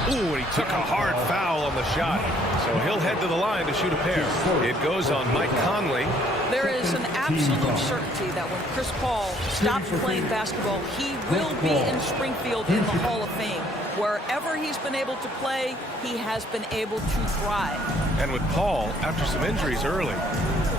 Ooh, and he took a hard foul on the shot. So he'll head to the line to shoot a pair. It goes on Mike Conley. There is an absolute certainty that when Chris Paul stops playing basketball, he will be in Springfield in the Hall of Fame. Wherever he's been able to play, he has been able to thrive. And with Paul, after some injuries early,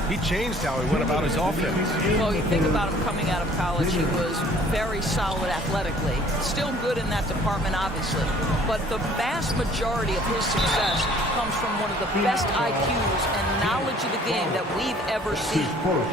he changed how he went about his offense. Well, you think about him coming out of college, he was very solid athletically. Still good in that department, obviously. But the vast majority of his success comes from one of the best IQs and knowledge of the game that we've ever seen.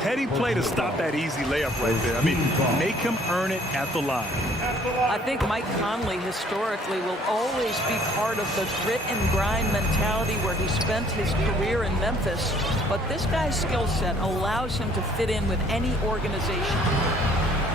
Heady play to stop that easy layup right there. I mean, make him earn it at the line. I think Mike Conley historically will always be part of the grit and grind mentality where he spent his career in Memphis. But this guy's skill set allows him to fit in with any organization.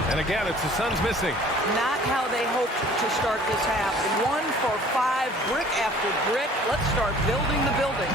And again, it's the Suns missing. Not how they hoped to start this half. 1 for 5, brick after brick. Let's start building the building.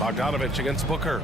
Bogdanovich against Booker.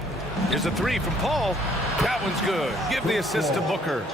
Here's a 3 from Paul. That one's good. Give the assist to Booker.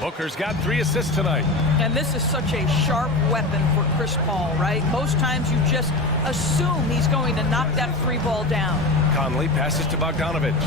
Booker's got 3 assists tonight. And this is such a sharp weapon for Chris Paul, right? Most times you just assume he's going to knock that 3 ball down. Conley passes to Bogdanovich.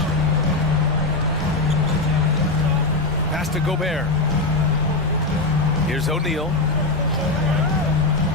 Pass to Gobert. Here's O'Neal.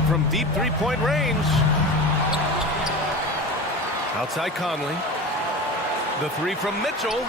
From deep 3-point range. Outside Conley. The 3 from Mitchell.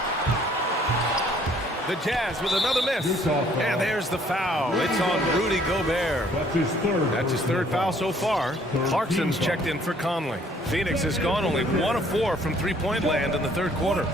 The Jazz with another miss. And there's the foul. It's on Rudy Gobert. That's his third foul so far. Clarkson's checked in for Conley. Phoenix has gone only 1 of 4 from 3-point land in the third quarter.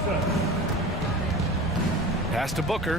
Pass to Booker.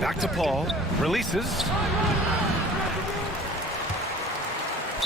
Back to Paul. Releases.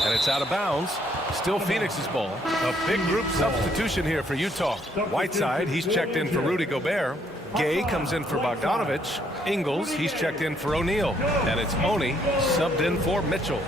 And it's out of bounds. Still Phoenix's ball. A big group substitution here for Utah. Whiteside, he's checked in for Rudy Gobert. Gay comes in for Bogdanovich. Ingles, he's checked in for O'Neal. And it's Oni subbed in for Mitchell.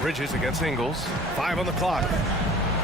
Bridges against Ingles. 5 on the clock.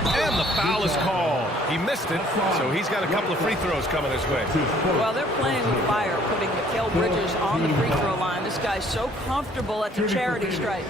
And the foul is called. He missed it, so he's got a couple of free throws coming his way. Well, they're playing with fire, putting Mikal Bridges on the free throw line. This guy's so comfortable at the charity stripe.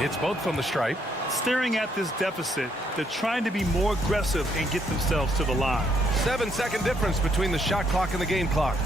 It's both from the stripe. Staring at this deficit, they're trying to be more aggressive and get themselves to the line. 7-second difference between the shot clock and the game clock.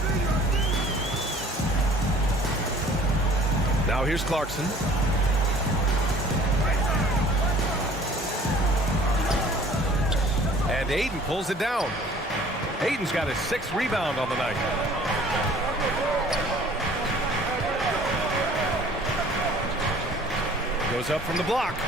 Now here's Clarkson. And Aiden pulls it down. Ayton's got his 6th rebound on the night. Goes up from the block.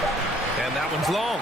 And that one's long.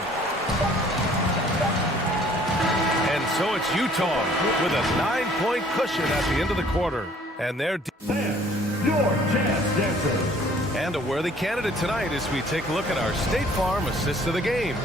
And so it's Utah with a 9-point cushion at the end of the quarter. And they're your Jazz Dancers. And a worthy candidate tonight as we take a look at our State Farm assist of the game.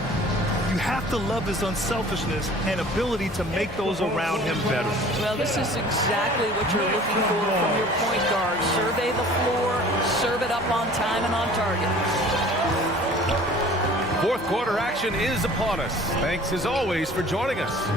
You have to love his unselfishness and ability to make those around him better. Well, this is exactly what you're looking for from your point guard. Survey the floor, serve it up on time and on target. Fourth quarter action is upon us. Thanks as always for joining us.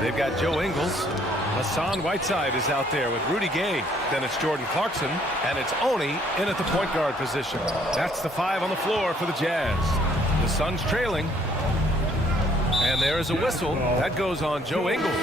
They've got Joe Ingles. Hassan Whiteside is out there with Rudy Gay. Then it's Jordan Clarkson. And it's Oni in at the point guard position. That's the 5 on the floor for the Jazz. The Suns trailing. And there is a whistle. That goes on Joe Ingles.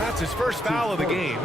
That's his first foul of the game.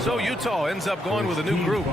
So Utah ends up going with a new group.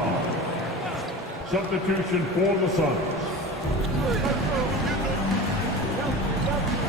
Substitution for the Suns.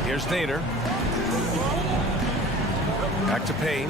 Here's Nader. Back to Payne.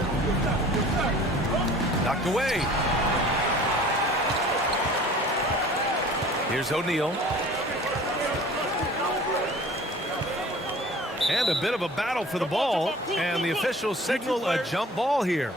Knocked away. Here's O'Neal. And a bit of a battle for the ball. And the officials signal a jump ball here.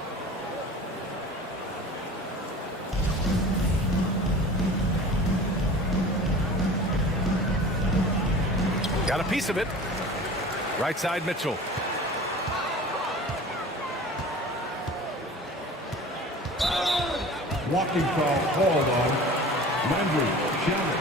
Got a piece of it. Right side, Mitchell. Walking foul called on Landry Shamet.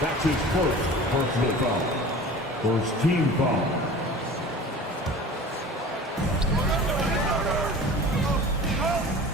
That's his first personal foul. First team foul.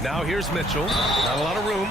Now here's Mitchell. Not a lot of room.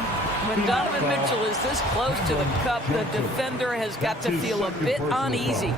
When Donovan Mitchell is this close to the cup, the defender has got to feel a bit uneasy.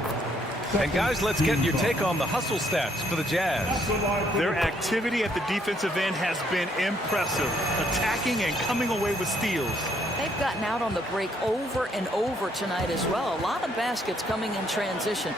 And guys, let's get your take on the hustle stats for the Jazz. Their activity at the defensive end has been impressive, attacking and coming away with steals. They've gotten out on the break over and over tonight as well. A lot of baskets coming in transition.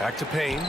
Back to Payne.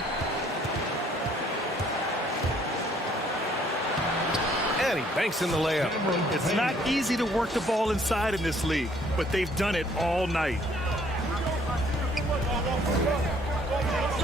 And he banks in the layup. It's not easy to work the ball inside in this league, but they've done it all night.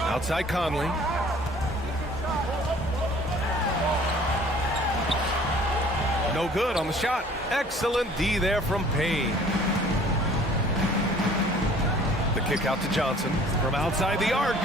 Outside Conley. No good on the shot. Excellent D there from Payne. The kick out to Johnson from outside the arc.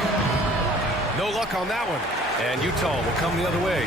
No luck on that one. And Utah will come the other way.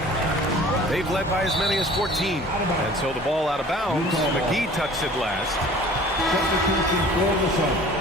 They've led by as many as 14. And so the ball out of bounds. McGee touched it last. Substitution for the Suns.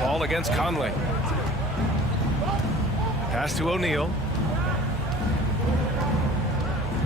Ball against Conley. Pass to O'Neal.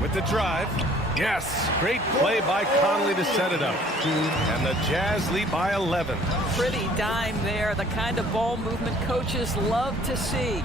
With the drive. Yes, great play by Conley to set it up. And the Jazz lead by 11. Pretty dime there, the kind of ball movement coaches love to see.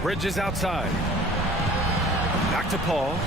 Bridges outside. Back to Paul.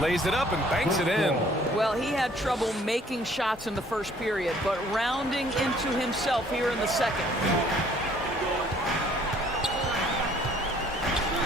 Lays it up and banks it in. Well, he had trouble making shots in the first period, but rounding into himself here in the second.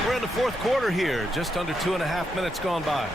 We're in the fourth quarter here, just under 2.5 minutes gone by.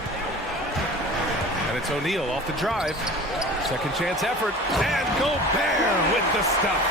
And it's O'Neal off the drive. Second chance effort. And Gobert with the stuff.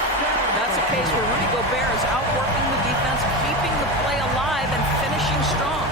That's a case where Rudy Gobert is outworking the defense, keeping the play alive and finishing strong.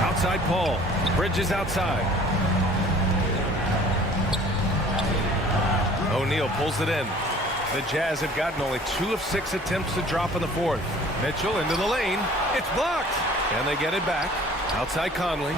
Outside Paul. Bridges outside. O'Neal pulls it in. The Jazz have gotten only 2 of 6 attempts to drop in the fourth. Mitchell into the lane. It's blocked. And they get it back. Outside Conley.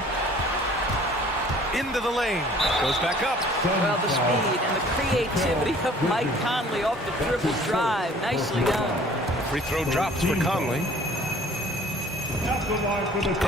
Into the lane. Goes back up. Well, the speed and the creativity of Mike Conley off the dribble drive. Nicely done. Free throw drops for Conley.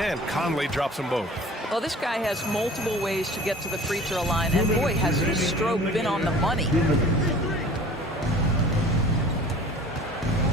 And Conley drops them both. Well, this guy has multiple ways to get to the free throw line. And boy, has his stroke been on the money.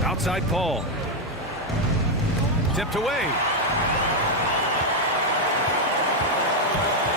Outside Paul. Tipped away.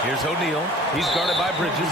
Here's O'Neal. He's guarded by Bridges.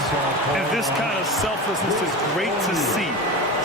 And this kind of selflessness is great to see.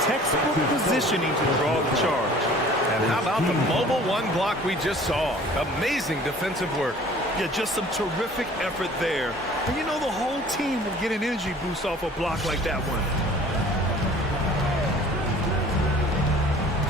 Textbook positioning to draw the charge. And how about the mobile one block we just saw? Amazing defensive work. Yeah, just some terrific effort there. And you know, the whole team will get an energy boost off a block like that one.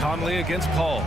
Conley against Paul.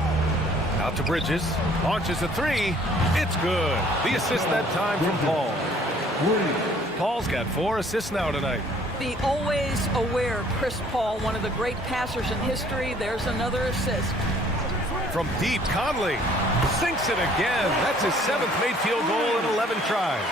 Out to Bridges. Launches a three. It's good. The assist that time from Paul. Paul's got 4 assists now tonight. The always aware Chris Paul, one of the great passers in history. There's another assist. From deep, Conley sinks it again. That's his 7th made field goal in 11 tries.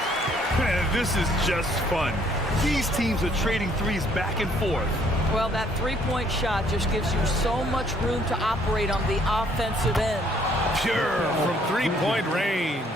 Man, this is just fun. These teams are trading threes back and forth. Well, that three-point shot just gives you so much room to operate on the offensive end. Pure from three-point range.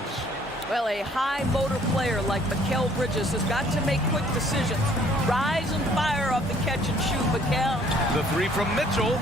Well, a high motor player like Mikal Bridges has got to make quick decisions. Rise and fire off the catch and shoot, Mikal. The three from Mitchell.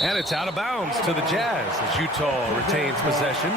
And it's out of bounds to the Jazz as Utah retains possession.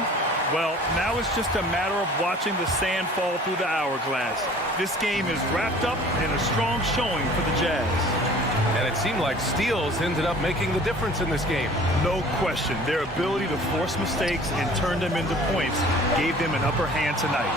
Well, now it's just a matter of watching the sand fall through the hourglass. This game is wrapped up in a strong showing for the Jazz. And it seemed like steals ended up making the difference in this game. No question. Their ability to force mistakes and turn them into points gave them an upper hand tonight.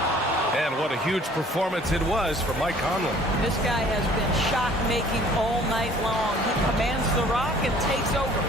And what a huge performance it was for Mike Conley. This guy has been shot-making all night long. He commands the rock and takes over.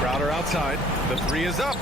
Crowder outside. The three is up.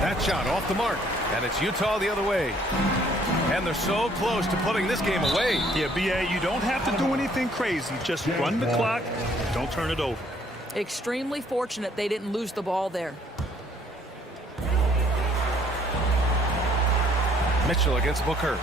That shot off the mark. And it's Utah the other way. And they're so close to putting this game away. Yeah, B.A., you don't have to do anything crazy. Just run the clock and don't turn it over. Extremely fortunate they didn't lose the ball there. Mitchell against Booker.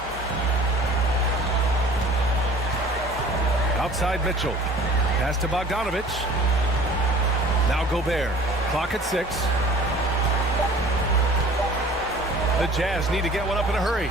Outside Mitchell. Pass to Bogdanovich. Now Gobert. Clock at 6. The Jazz need to get one up in a hurry.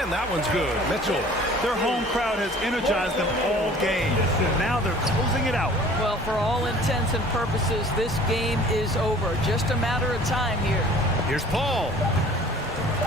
And that one's good. Mitchell. Their home crowd has energized them all game. Now they're closing it out. Well, for all intents and purposes, this game is over. Just a matter of time here. Here's Paul.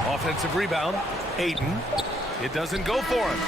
Offensive rebound. Ayton. It doesn't go for him.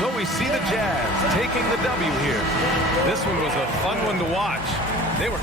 So we see the Jazz taking the W here. This one was a fun one to watch. They were...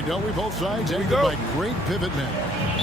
right, don't we? Both sides Here we ended go. by great pivot men.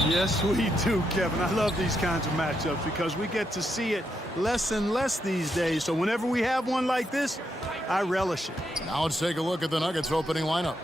Yes, we do, Kevin. I love these kinds of matchups because we get to see it less and less these days. So whenever we have one like this, I relish it. Now let's take a look at the Nuggets opening lineup.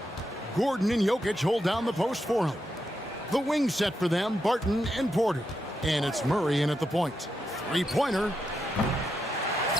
Gordon and Jokic hold down the post for him. The wing set for them, Barton and Porter. And it's Murray in at the point. Three-pointer.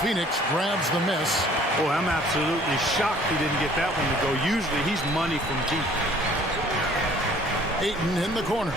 Phoenix grabs the miss. Boy, I'm absolutely shocked he didn't get that one to go. Usually he's money from deep. Ayton in the corner.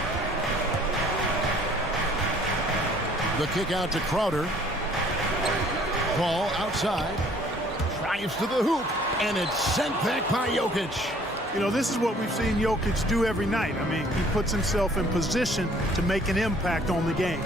The kick out to Crowder. Ball outside. Drives to the hoop. And it's sent back by Jokic. You know, this is what we've seen Jokic do every night. I mean, he puts himself in position to make an impact on the game.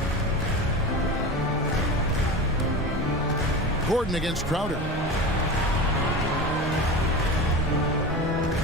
Gordon against Crowder.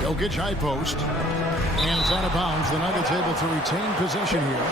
Jokic high post. And it's out of bounds. The Nuggets able to retain possession here.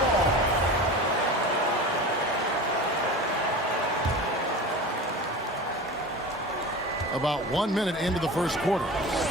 About 1 minute into the first quarter.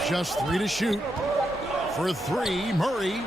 Just 3 to shoot. For 3, Murray.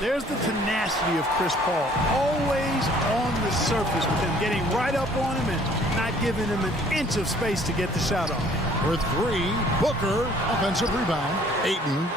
There's the tenacity of Chris Paul. Always on the surface with him, getting right up on him and not giving him an inch of space to get the shot off. For 3, Booker. Offensive rebound. Ayton.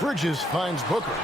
Bridges finds Booker.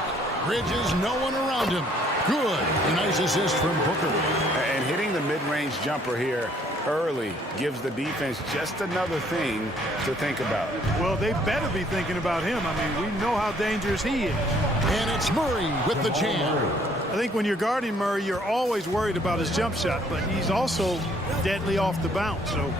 Bridges, no one around him. Good. A nice assist from Booker. And hitting the mid-range jumper here early gives the defense just another thing to think about. Well, they better be thinking about him. I mean, we know how dangerous he is. And it's Murray with the jam. I think when you're guarding Murray, you're always worried about his jump shot, but he's also deadly off the bounce, so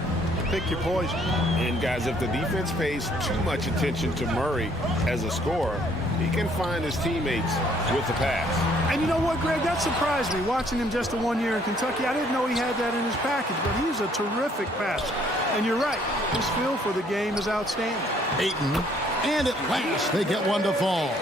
pick your poison. And guys, if the defense pays too much attention to Murray as a scorer, he can find his teammates with the pass. And you know what, Greg? That surprised me. Watching him just the 1 year in Kentucky, I didn't know he had that in his package, but he's a terrific passer. And you're right, his feel for the game is outstanding. Ayton, and at last they get one to fall.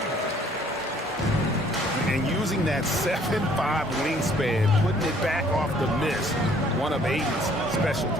And using that 7'5" wingspan, putting it back off the miss, one of Ayton's specialties.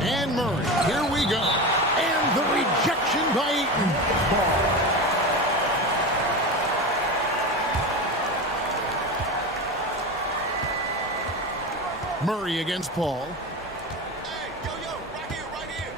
And Murray, here we go. And the rejection by Ayton. Murray against Paul. Hey, yo, right here.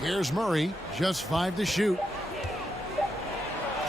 Here's Murray, just 5 to shoot.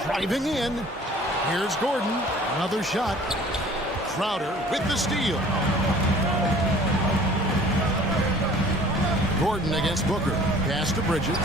Driving in. Here's Gordon, another shot. Crowder with the steal. Gordon against Booker. Pass to Bridges.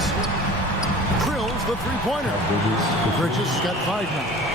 Drills the three-pointer. Bridges has got 5 now.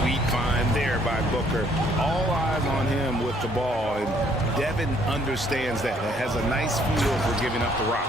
Sweet find there by Booker. All eyes on him with the ball, and Devin understands that. Has a nice feel for giving up the rock.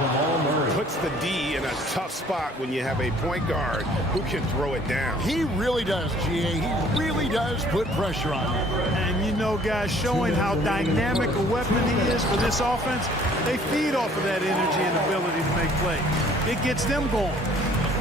Puts the D in a tough spot when you have a point guard who can throw it down. He really does, GA. He really does put pressure on him. And you know, guys, showing how dynamic a weapon he is for this offense, they feed off of that energy and ability to make plays. It gets them going.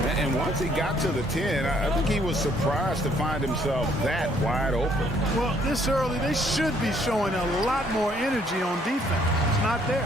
And once he got to the 10, I think he was surprised to find himself that wide open. Well, this early, they should be showing a lot more energy on defense. It's not there.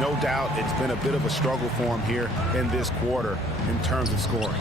No doubt it's been a bit of a struggle for him here in this quarter in terms of scoring.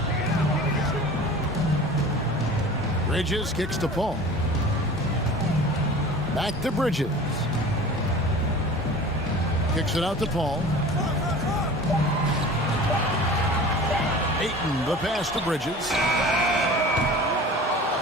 Bridges kicks to Paul. Back to Bridges. Kicks it out to Paul. Ayton, the pass to Bridges.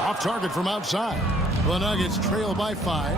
Off target from outside. The Nuggets trail by 5.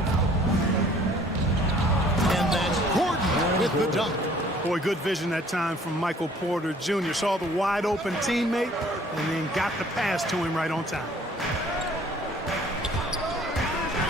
And that's Gordon with the dunk. Boy, good vision that time from Michael Porter Jr. Saw the wide open teammate and then got the pass to him right on time.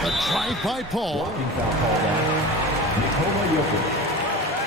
A drive by Paul. Blocking foul called on Nikola Jokic.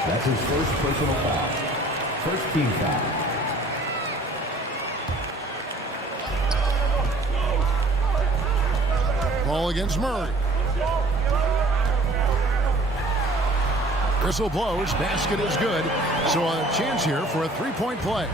That's his first personal foul. First team foul. Ball against Murray. Whistle blows. Basket is good. So a chance here for a three-point play.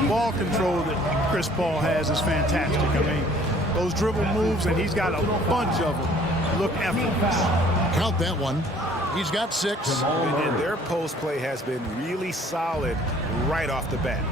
The ball control that Chris Paul has is fantastic. I mean, those dribble moves, and he's got a bunch of them, look effortless. Count that one. He's got 6. And their post play has been really solid right off the bat.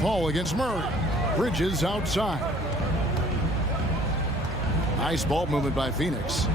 Paul against Murray. Bridges outside. Nice ball movement by Phoenix.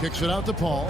Kicks it out to Paul.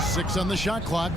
6 on the shot clock.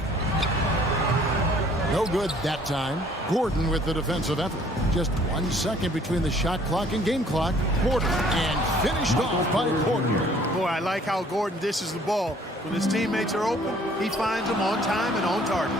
No good that time. Gordon with the defensive effort. Just 1 second between the shot clock and game clock. Porter, and finished off by Porter. Boy, I like how Gordon dishes the ball. When his teammates are open, he finds them on time and on target.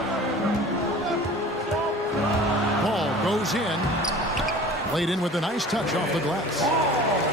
Paul goes in. Laid in with a nice touch off the glass.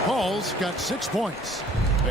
Paul's got 6 points.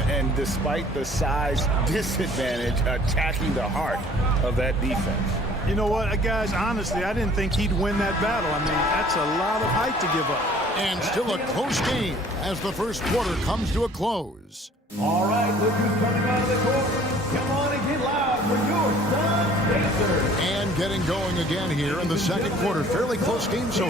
And despite the size disadvantage, attacking the heart of that defense. You know what, guys, honestly, I didn't think he'd win that battle. I mean, that's a lot of height to give up. And still a close game as the first quarter comes to a close. All right, look who's coming out of the court. Come on and get loud for your Sun Pacers. And getting going again here in the second quarter. Fairly close game so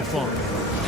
far.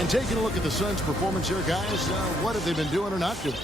And taking a look at the Suns' performance here, guys, what have they been doing or not doing?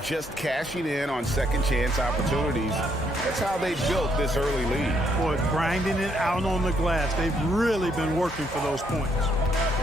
Just cashing in on second chance opportunities. That's how they built this early lead. Boy, grinding it out on the glass. They've really been working for those points.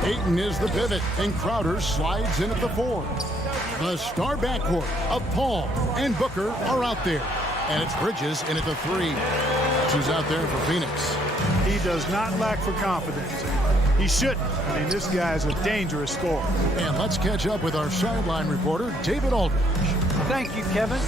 Ayton is the pivot, and Crowder slides in at the 4. The star backcourt of Paul and Booker are out there. And it's Bridges in at the 3. Who's out there for Phoenix. He does not lack for confidence. He shouldn't. I mean, this guy's a dangerous scorer. And let's catch up with our sideline reporter, David Aldridge. Thank you, Kevin.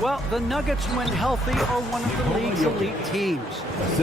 Well, the Nuggets, when healthy, are one of the league's elite teams.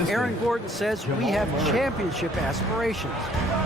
Aaron Gordon says we have championship aspirations.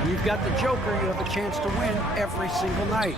You've got the Joker, you have a chance to win every single night.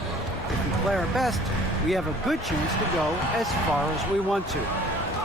If we play our best, we have a good chance to go as far as we want to.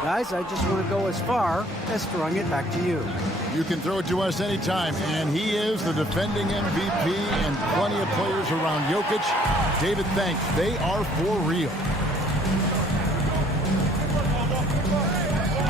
Guys, I just want to go as far as throwing it back to you. You can throw it to us anytime, and he is the defending MVP and plenty of players around Jokic. David, thanks. They are for real.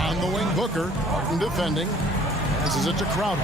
On the wing, Booker, defending. This is it to Crowder.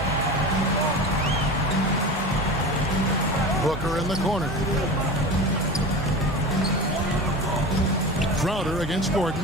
Booker in the corner. Crowder against Gordon.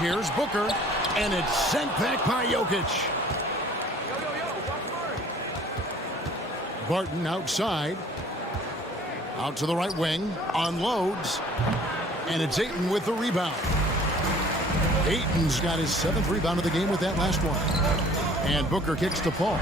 Here's Booker, and it's sent back by Jokic. Barton outside. Out to the right wing. Unloads. And it's Ayton with the rebound. Ayton's got his 7th rebound of the game with that last one. And Booker kicks to Paul.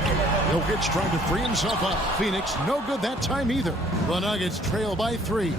Jokic trying to free himself up. Phoenix, no good that time either. The Nuggets trail by 3.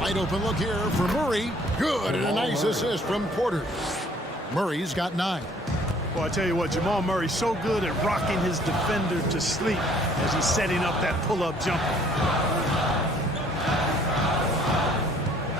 Wide open look here for Murray. Good, and a nice assist from Porter. Murray's got 9. Well, I tell you what, Jamal Murray's so good at rocking his defender to sleep as he's setting up that pull-up jumper.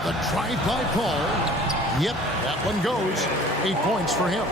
The drive by Paul. Yep, that one goes. 8 points for him.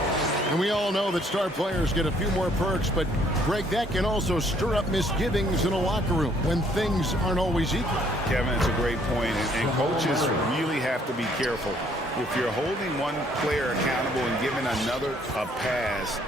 And we all know that star players get a few more perks, but Greg, that can also stir up misgivings in a locker room when things aren't always equal. Kevin, it's a great point, and coaches really have to be careful. If you're holding one player accountable and giving another a pass,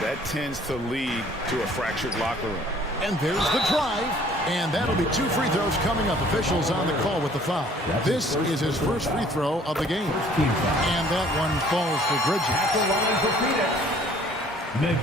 that tends to lead to a fractured locker room. And there's the drive, and that'll be 2 free throws coming up. Officials on the call with the foul. This is his first free throw of the game. And that one falls for Bridges.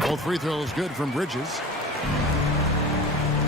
Both free throws good from Bridges.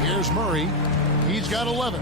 Here's Murray. He's got 11.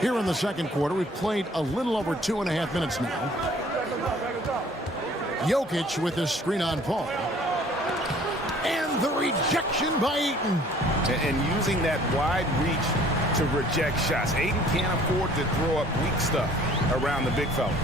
Here in the second quarter, we've played a little over 2.5 minutes now. Jokic with his screen on Paul. And the rejection by Ayton. And using that wide reach to reject shots. Ayton can't afford to throw up weak stuff around the big fella.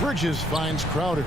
Bridges finds Crowder.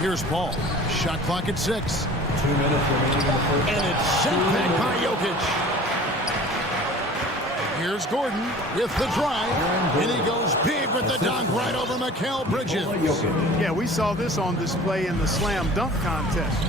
Here's Paul. Shot clock at 6. 2 minutes remaining in the first. And it's sent back by Jokic. Here's Gordon with the drive. And he goes big with the dunk right over Mikal Bridges. Yeah, we saw this on display in the slam dunk contest.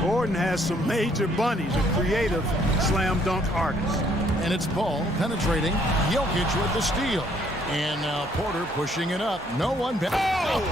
Gordon has some major bunnies, a creative slam dunk artist. And it's Paul penetrating. Jokic with the steal. And now Porter pushing it up. No one back. Oh!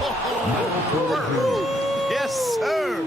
Yes, sir.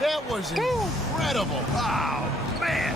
That was incredible. Oh, man.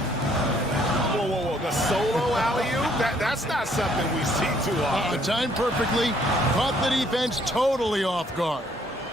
Whoa, whoa, whoa. The solo alley-oop? That's not something we see too often. Timed perfectly. Caught the defense totally off guard.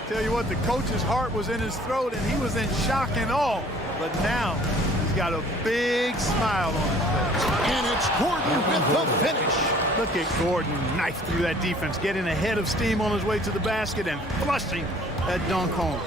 Tell you what, the coach's heart was in his throat, and he was in shock and awe. But now he's got a big smile on his face. And it's Gordon with the finish. Look at Gordon knife through that defense, getting ahead of steam on his way to the basket and flushing that dunk home.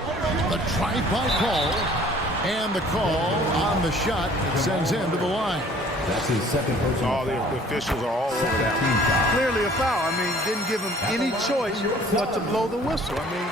The drive-by call, and the call on the shot that sends him to the line. That's his second personal All the officials are all over that. Clearly a foul. I mean, didn't give him any choice but to blow the whistle. I mean,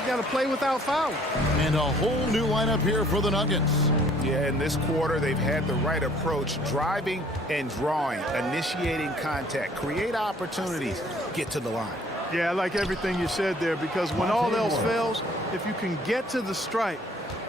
you got to play without fouling. And a whole new lineup here for the Nuggets. Yeah, in this quarter, they've had the right approach, driving and drawing, initiating contact, create opportunities, get to the line. Yeah, I like everything you said there, because when all else fails, if you can get to the stripe,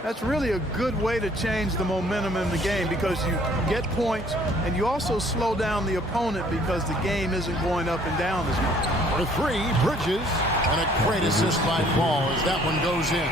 that's really a good way to change the momentum in the game, because you get points and you also slow down the opponent because the game isn't going up and down as much. For three, Bridges, and a great assist by Paul as that one goes in.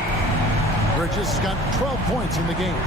Bridges has got 12 points in the game.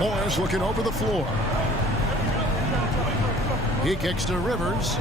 Morris looking over the floor. He kicks to Rivers.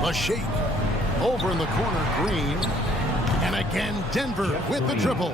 The shake. Over in the corner, Green. And again, Denver with the triple.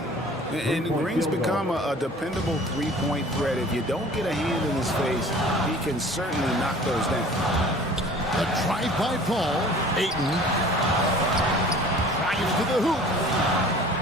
And Green's become a dependable three-point threat. If you don't get a hand in his face, he can certainly knock those down. The drive by Paul. Ayton drives to the hoop.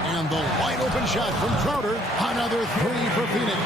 And the wide open shot from Crowder. Another three for Phoenix.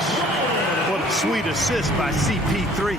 What a sweet assist by CP3.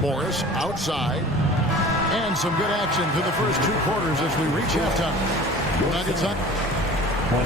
Morris outside. And some good action through the first two quarters as we reach halftime. Nuggets up.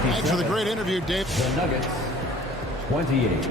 Thanks for the great interview, Dave. The Nuggets, 28.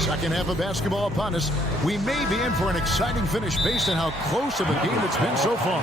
Second half of basketball upon us. We may be in for an exciting finish based on how close of a game it's been so far.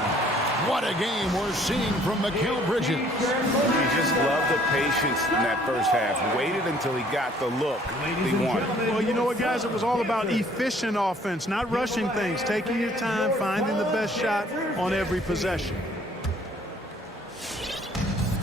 What a game we're seeing from Mikal Bridges. He just loved the patience in that first half. Waited until he got the look he wanted. Well, you know what, guys? It was all about efficient offense, not rushing things, taking your time, finding the best shot on every possession.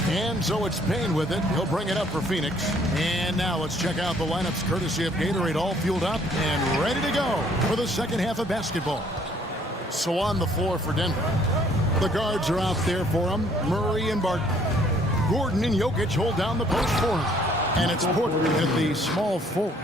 And so it's Payne with it. He'll bring it up for Phoenix. And now let's check out the lineups courtesy of Gatorade, all fueled up and ready to go for the second half of basketball. So on the floor for Denver. The guards are out there for him. Murray and Barton. Gordon and Jokic hold down the post for him. And it's Porter at the small forward.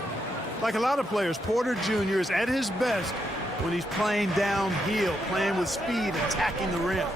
Like a lot of players, Porter Jr. is at his best when he's playing downhill, playing with speed, attacking the rim.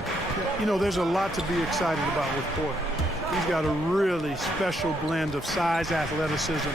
You know, there's a lot to be excited about with Porter. He's got a really special blend of size, athleticism,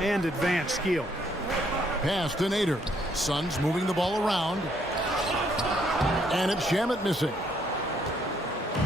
and advanced skill. Pass to Nader. Suns moving the ball around. And it's Shamet missing.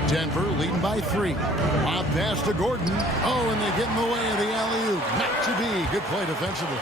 Denver leading by 3. Lob pass to Gordon. Oh, and they get in the way of the alley-oop. Not to be. Good play defensively.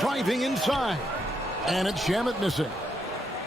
Driving inside. And it's Shamet missing.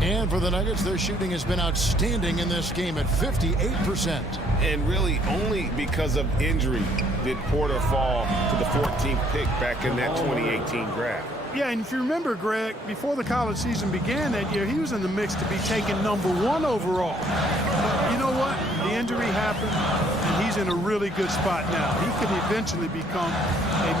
And for the Nuggets, their shooting has been outstanding in this game at 58%. And really only because of injury did Porter fall to the 14th pick back in that 2018 draft. Yeah, and if you remember, Greg, before the college season began that year, he was in the mix to be taken #1 overall. But you know what? The injury happened, and he's in a really good spot now. He could eventually become a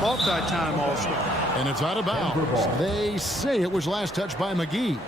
multi-time All-Star. And it's out of bounds. They say it was last touched by McGee.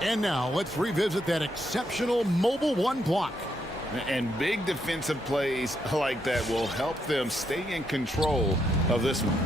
And now let's revisit that exceptional mobile one block. And big defensive plays like that will help them stay in control of this one.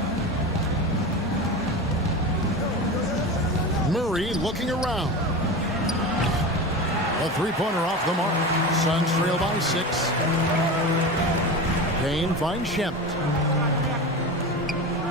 Murray looking around. A three-pointer off the mark. Suns trail by 6. Payne finds Shamet.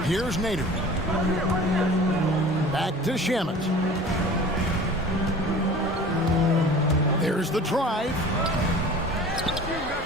Here's Nader. Back to Shamet. There's the drive.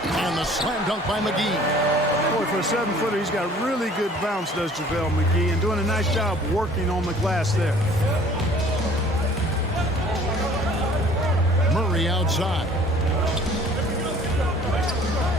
And the slam dunk by McGee. Boy, for a 7-footer, he's got really good bounce, does JaVale McGee, and doing a nice job working on the glass there. Murray outside.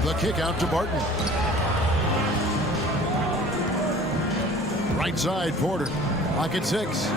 The kick out to Barton. Right side, Porter. Clock at 6.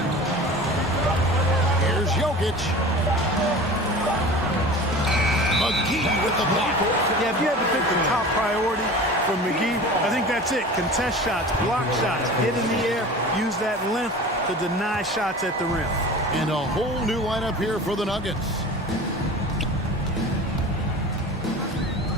Here's Jokic. McGee with the block. Yeah, if you had to pick the top priority for McGee, I think that's it. Contest shots, block shots, hit in the air, use that length to deny shots at the rim. And a whole new lineup here for the Nuggets.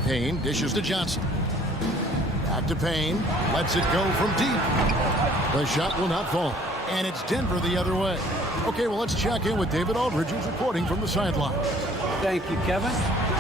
Payne dishes to Johnson. Back to Payne. Lets it go from deep. The shot will not fall. And it's Denver the other way. Okay, well, let's check in with David Aldridge, who's reporting from the sideline. Thank you, Kevin.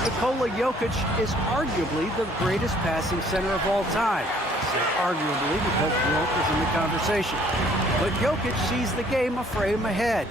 Nikola Jokic is arguably the greatest passing center of all time. I say arguably because Wilt is in the conversation. But Jokic sees the game a frame ahead.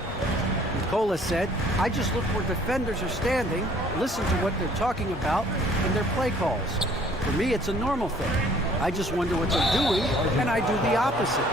Nikola said, I just look where defenders are standing, listen to what they're talking about, and their play calls. For me, it's a normal thing. I just wonder what they're doing, and I do the opposite.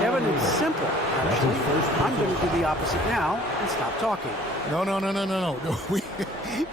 Kevin, it's simple, actually. I'm going to do the opposite now and stop talking. No.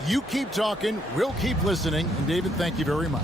You keep talking, we'll keep listening. And David, thank you very much.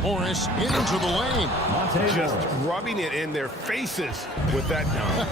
Morris into the lane. Just rubbing it in their faces with that dunk.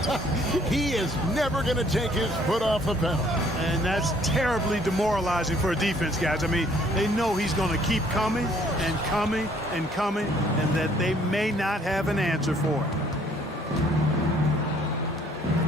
He is never going to take his foot off the pedal. And that's terribly demoralizing for a defense, guys. I mean, they know he's going to keep coming and coming and coming, and that they may not have an answer for it.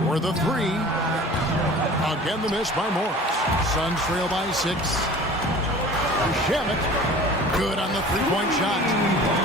For the three. Again, the miss by Morris. Suns trail by 6. Shamet. Good on the three-point shot.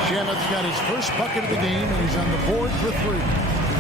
Shamet's got his first bucket of the game, and he's on the board for 3.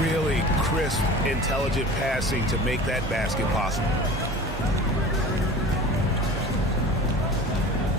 Really crisp, intelligent passing to make that basket possible.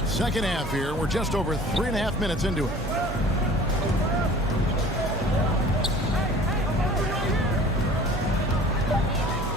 Second half here. We're just over 3.5 minutes into it.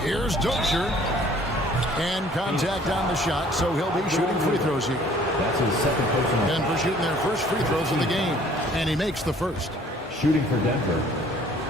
Here's Dozier. And contact on the shot, so he'll be shooting free throws here. That's his second personal. Denver shooting their first free throws of the game, and he makes the first. Shooting for Denver,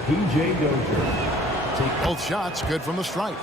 P.J. Dozier. Take both shots, good from the stripe.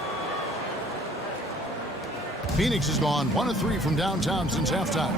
Phoenix has gone 1 of 3 from downtown since halftime.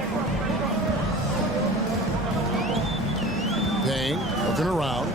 Payne looking around.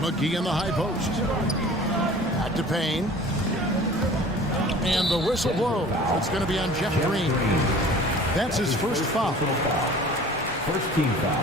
McGee in the high post. Back to Payne. And the whistle blows. It's going to be on Jeff Green. That's his first foul. First team foul.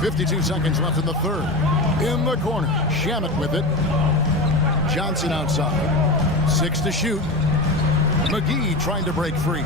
52 seconds left in the third. In the corner. Shamet with it. Johnson outside. 6 to shoot. McGee trying to break free.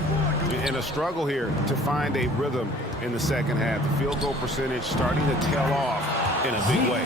And a struggle here to find a rhythm in the second half. The field goal percentage starting to tail off in a big way.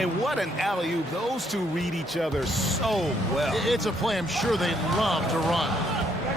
And what an alley-oop. Those two read each other so well. It's a play I'm sure they love to run.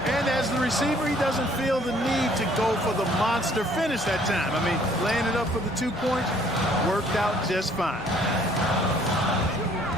And as the receiver, he doesn't feel the need to go for the monster finish that time. I mean, laying it up for the 2 points worked out just fine.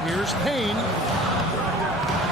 Here's Payne.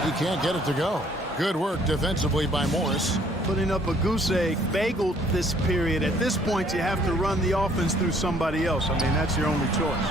He can't get it to go. Good work defensively by Morris. Putting up a goose egg, bageled this period. At this point, you have to run the offense through somebody else. I mean, that's your only choice.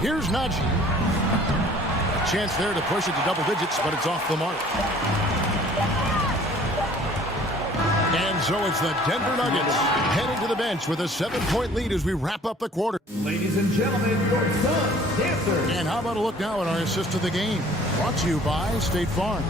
Here's Najee. A chance there to push it to double digits, but it's off the mark. And so it's the Denver Nuggets heading to the bench with a 7-point lead as we wrap up the quarter. Ladies and gentlemen, your Suns dancer. And how about a look now at our assist of the game? Brought to you by State Farm.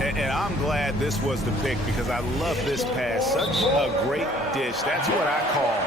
And I'm glad this was the pick because I love this pass. Such a great dish. That's what I call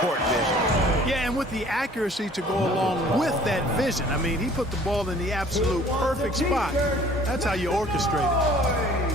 court vision. Yeah, and with the accuracy to go along with that vision. I mean, he put the ball in the absolute perfect spot. That's how you orchestrate it.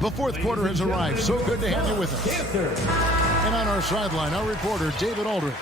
The fourth quarter has arrived. So good to have you with us. And on our sideline, our reporter, David Aldridge.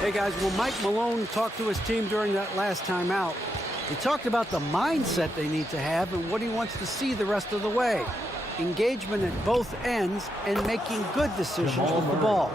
Hey, guys, well, Mike Malone talked to his team during that last timeout. He talked about the mindset they need to have and what he wants to see the rest of the way. Engagement at both ends and making good decisions with the ball.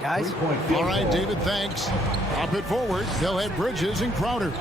Guys? All right, David, thanks. Pop it forward. They'll have Bridges and Crowder.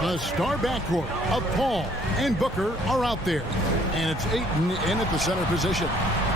The star backcourt of Paul and Booker are out there. And it's Ayton in at the center position.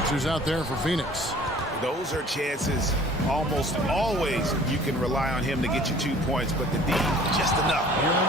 Who's out there for Phoenix. Those are chances almost always you can rely on him to get you 2 points, but the D just enough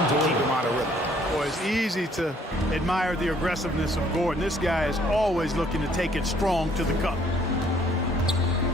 to keep him out of rhythm. Boy, it's easy to admire the aggressiveness of Gordon. This guy is always looking to take it strong to the cup.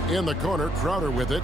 In the corner, Crowder with it.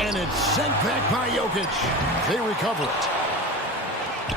And it's sent back by Jokic. They recover it.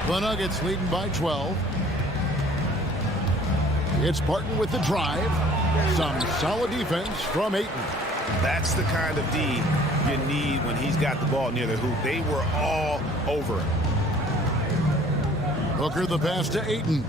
The Nuggets leading by 12. It's Barton with the drive. Some solid defense from Ayton. That's the kind of D you need when he's got the ball near the hoop. They were all over it. Booker the pass to Ayton.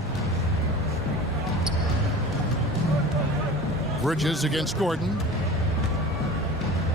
Bridges against Gordon.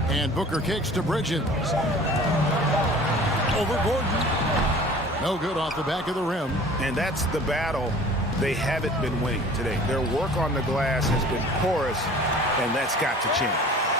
And Booker kicks to Bridges. Over Gordon. No good off the back of the rim. And that's the battle they haven't been winning today. Their work on the glass has been porous, and that's got to change.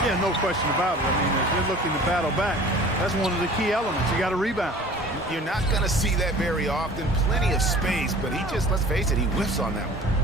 Yeah, no question about it. I mean, if they're looking to battle back, that's one of the key elements. You got to rebound. You're not going to see that very often. Plenty of space, but he just, let's face it, he whiffs on that one.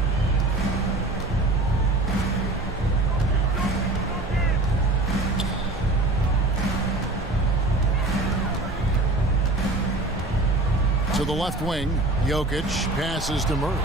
To the left wing, Jokic passes to Murray.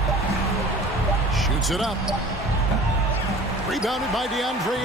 Shoots it up. Rebounded by DeAndre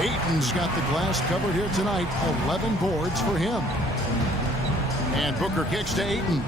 Ayton. Ayton's got the glass covered here tonight. 11 boards for him. And Booker kicks to Ayton.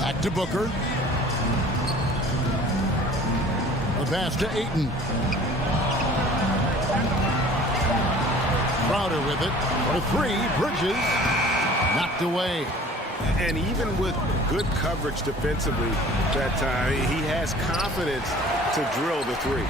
Back to Booker. The pass to Ayton. Crowder with it. For three, Bridges knocked away. And even with good coverage defensively that time, he has confidence to drill the three.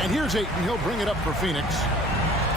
And here's Ayton. He'll bring it up for Phoenix.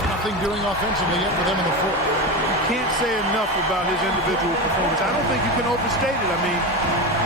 Nothing doing offensively yet for them in the fourth. You can't say enough about his individual performance. I don't think you can overstate it. I mean,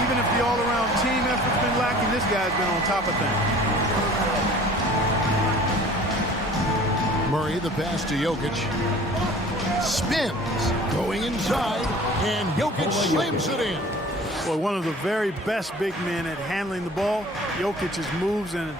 even if the all-around team effort's been lacking, this guy's been on top of things. Murray, the pass to Jokic. Spins, going inside, and Jokic slams it in. Boy, one of the very best big men at handling the ball. Jokic's moves and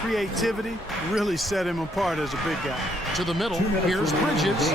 creativity really set him apart as a big guy. To the middle, here's Bridges.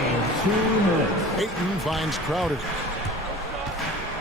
Ayton finds Crowder.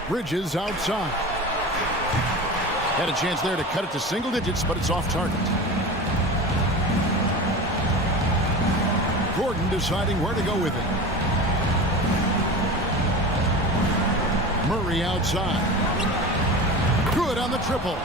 Bridges outside. Had a chance there to cut it to single digits, but it's off target. Gordon deciding where to go with it. Murray outside. Good on the triple.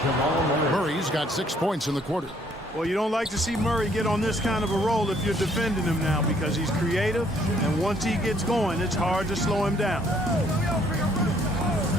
Murray's got 6 points in the quarter. Well, you don't like to see Murray get on this kind of a roll if you're defending him now, because he's creative, and once he gets going, it's hard to slow him down.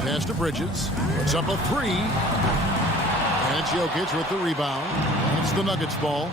Pass to Bridges. Puts up a three. And it's Jokic with the rebound. And it's the Nuggets ball.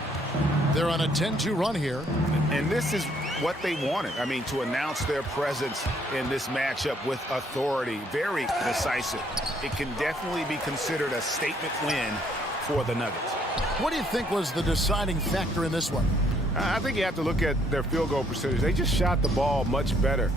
They're on a 10-2 run here. And this is what they wanted. I mean, to announce their presence in this matchup with authority. Very decisive. It can definitely be considered a statement win for the Nuggets. What do you think was the deciding factor in this one? I think you have to look at their field goal percentage. They just shot the ball much better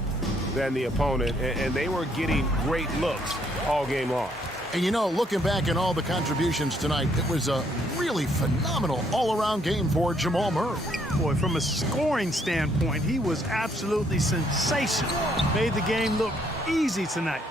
than the opponent, and they were getting great looks all game long. And you know, looking back at all the contributions tonight, it was a really phenomenal all-around game for Jamal Murray. Boy, from a scoring standpoint, he was absolutely sensational. Made the game look easy tonight.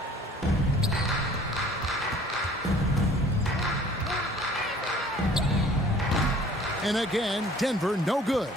And again, Denver no good.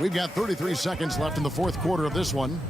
We've got 33 seconds left in the fourth quarter of this one.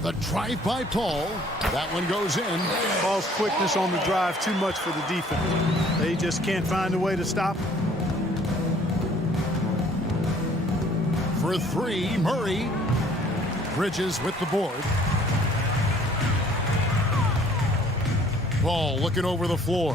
The drive by Paul. That one goes in. Paul's quickness on the drive, too much for the defense. They just can't find a way to stop him. For three, Murray. Bridges with the board. Paul looking over the floor.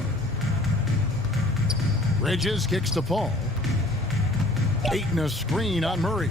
Bridges kicks to Paul. Ayton a screen on Murray.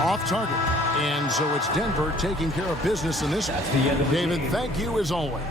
Off target. And so it's Denver taking care of business in this one. David, thank you as always.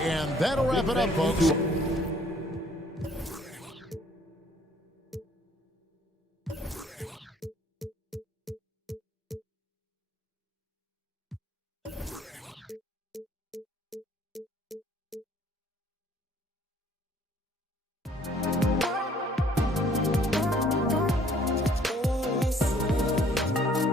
And that'll wrap it up, folks.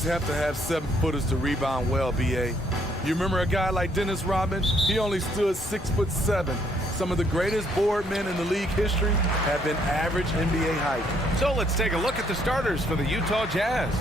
always have to have 7-footers to rebound well, B.A. You remember a guy like Dennis Rodman? He only stood 6'7". Some of the greatest board men in the league history have been average NBA height. So let's take a look at the starters for the Utah Jazz.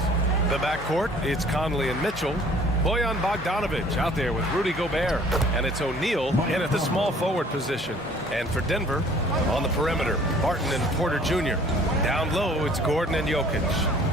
The backcourt, it's Conley and Mitchell. Bojan Bogdanovic out there with Rudy Gobert. And it's O'Neal in at the small forward position. And for Denver, on the perimeter, Barton and Porter Jr. Down low, it's Gordon and Jokic.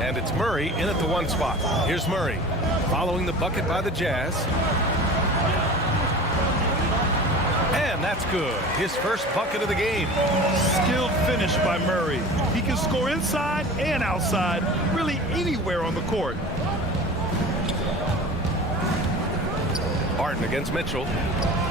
And it's Murray in at the 1 spot. Here's Murray, following the bucket by the Jazz. And that's good. His first bucket of the game. Skilled finish by Murray. He can score inside and outside, really anywhere on the court. Barton against Mitchell.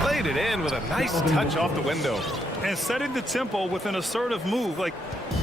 Played it in with a nice touch off the window. And setting the tempo with an assertive move. Like,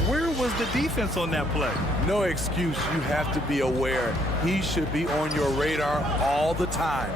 where was the defense on that play? No excuse. You have to be aware. He should be on your radar all the time.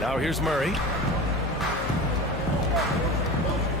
Now here's Murray.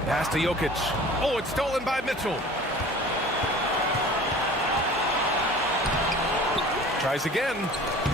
Pass to Jokic. Oh, it's stolen by Mitchell. Tries again.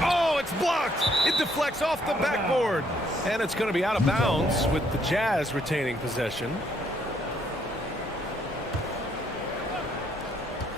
Oh, it's blocked. It deflects off the backboard. And it's going to be out of bounds with the Jazz retaining possession.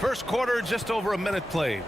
First quarter, just over a minute played.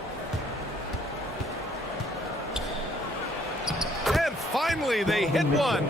And finally, they hit one.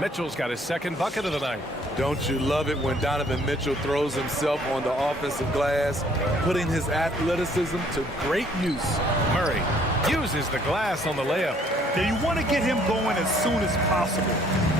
Mitchell's got his second bucket of the night. Don't you love it when Donovan Mitchell throws himself on the offensive glass, putting his athleticism to great use? Murray uses the glass on the layup. Now you want to get him going as soon as possible.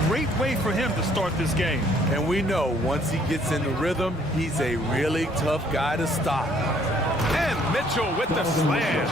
Great way for him to start this game. And we know once he gets in the rhythm, he's a really tough guy to stop. And Mitchell with the slam.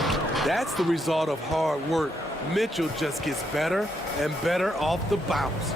That's the result of hard work. Mitchell just gets better and better off the bounce.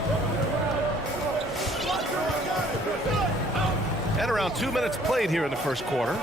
And around 2 minutes played here in the first quarter.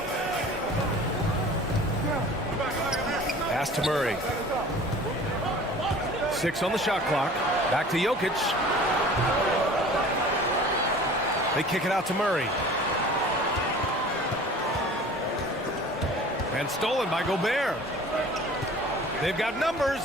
Pass to Murray. 6 on the shot clock. Back to Jokic. They kick it out to Murray. And stolen by Gobert. They've got numbers.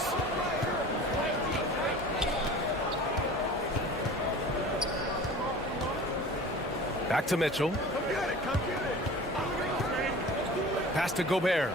Back to Mitchell. Pass to Gobert.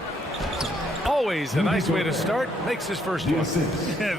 Always a nice way to start. Makes his first one.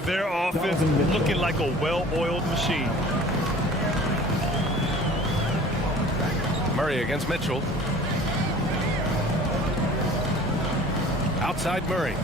Their offense looking like a well-oiled machine. Murray against Mitchell. Outside Murray.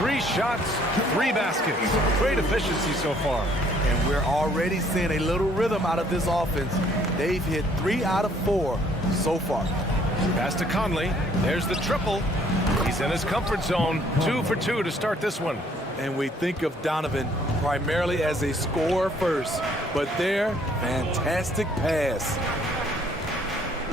3 shots, 3 baskets. Great efficiency so far. And we're already seeing a little rhythm out of this offense. They've hit 3 out of 4 so far. Pass to Conley. There's the triple. He's in his comfort zone. 2 for 2 to start this one. And we think of Donovan primarily as a scorer first, but there, fantastic pass.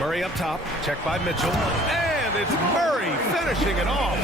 Murray up top, checked by Mitchell, and it's Murray finishing it off.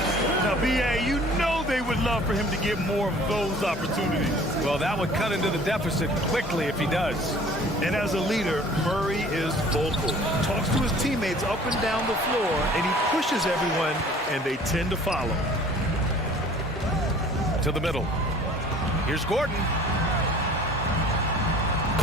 Now, B.A., you know they would love for him to get more of those opportunities. Well, that would cut into the deficit quickly if he does. And as a leader, Murray is vocal. Talks to his teammates up and down the floor, and he pushes everyone, and they tend to follow. To the middle. Here's Gordon.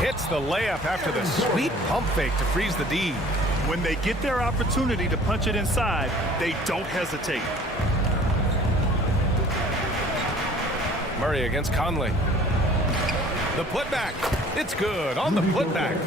Hits the layup after the sweet pump fake to freeze the D. When they get their opportunity to punch it inside, they don't hesitate. Murray against Conley. The putback. It's good on the putback.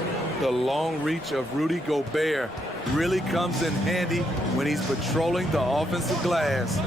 The long reach of Rudy Gobert really comes in handy when he's patrolling the offensive glass.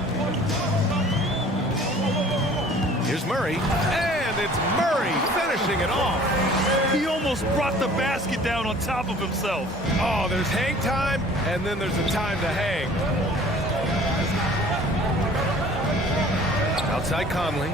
Here's Murray, and it's Murray finishing it off. He almost brought the basket down on top of himself. Oh, there's hang time, and then there's a time to hang. Outside Conley.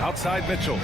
Outside Mitchell.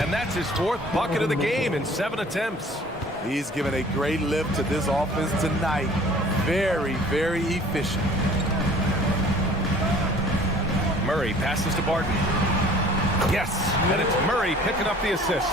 And that's his 4th bucket of the game in 7 attempts. He's given a great lift to this offense tonight. Very, very efficient. Murray passes to Barton. Yes, and it's Murray picking up the assist.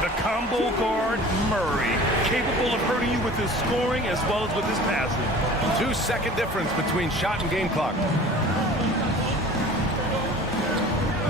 The combo guard, Murray, capable of hurting you with his scoring as well as with his passing. 2-second difference between shot and game clock.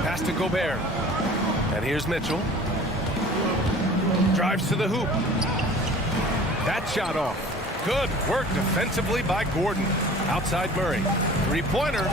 Pass to Gobert. And here's Mitchell. Drives to the hoop. That shot off. Good work defensively by Gordon. Outside Murray. Three-pointer.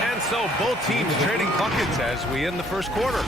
And so both teams trading buckets as we end the first quarter.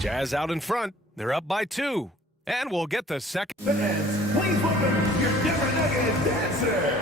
Jazz out in front. They're up by 2. And we'll get the second. Fans, please welcome your Denver Nuggets dancer.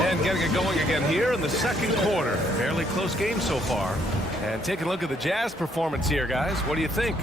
And getting it going again here in the second quarter. Fairly close game so far. And taking a look at the Jazz performance here, guys. What do you think?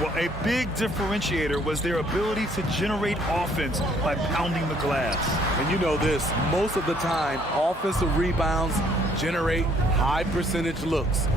Well, a big differentiator was their ability to generate offense by pounding the glass. And you know this, most of the time, offensive rebounds generate high percentage looks.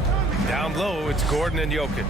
Down low, it's Gordon and Jokic.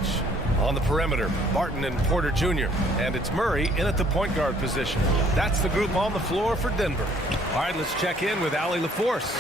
On the perimeter, Barton and Porter Jr. And it's Murray in at the point guard position. That's the group on the floor for Denver. All right, let's check in with Allie LaForce.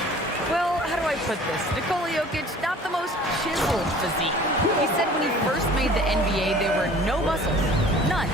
Well, how do I put this? Nikola Jokic, not the most chiseled physique. He said when he first made the NBA, there were no muscles. None.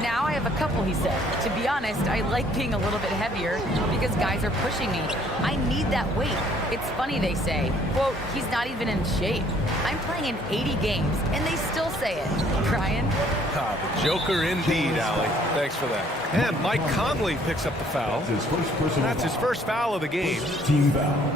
Now I have a couple, he said. To be honest, I like being a little bit heavier because guys are pushing me. I need that weight. It's funny they say, quote, he's not even in shape. I'm playing in 80 games, and they still say it. Brian? Ah, the Joker indeed, Allie. Thanks for that. And Mike Conley picks up the foul. That's his first foul of the game. Team foul.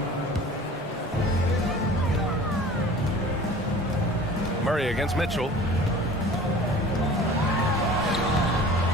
Murray against Mitchell.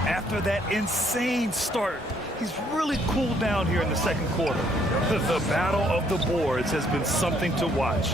After that insane start, he's really cooled down here in the second quarter. The battle of the boards has been something to watch.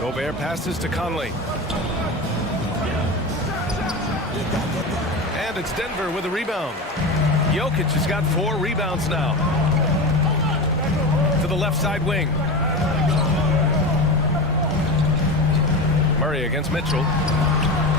Gobert passes to Conley. And it's Denver with a rebound. Jokic has got 4 rebounds now. To the left side wing. Murray against Mitchell.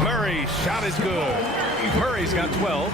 Murray, shot is good. Murray's got 12.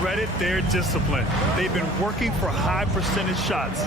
Credit their discipline. They've been working for high percentage shots.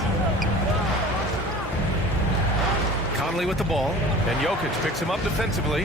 Conley with the ball, and Jokic picks him up defensively.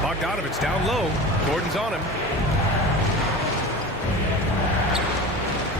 Bogdanovich down low. Gordon's on him.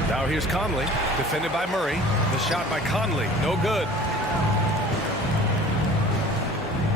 Now here's Conley, defended by Murray. The shot by Conley, no good.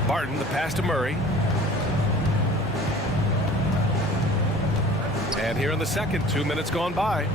Barton, the pass to Murray. And here in the second, 2 minutes gone by.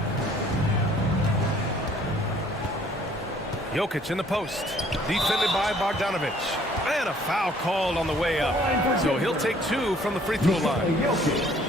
Jokic in the post. Defended by Bogdanovich. And a foul called on the way up. So he'll take 2 from the free throw line.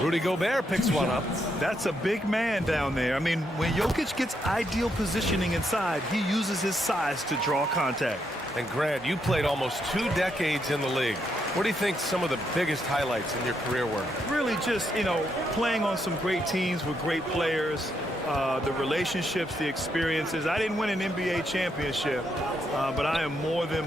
Rudy Gobert picks one up. That's a big man down there. I mean, when Jokic gets ideal positioning inside, he uses his size to draw contact. And Grant, you played almost 2 decades in the league. What do you think some of the biggest highlights in your career were? Really just, you know, playing on some great teams with great players, the relationships, the experiences. I didn't win an NBA championship, but I am more than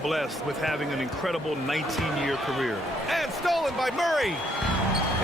blessed with having an incredible 19-year career. And stolen by Murray.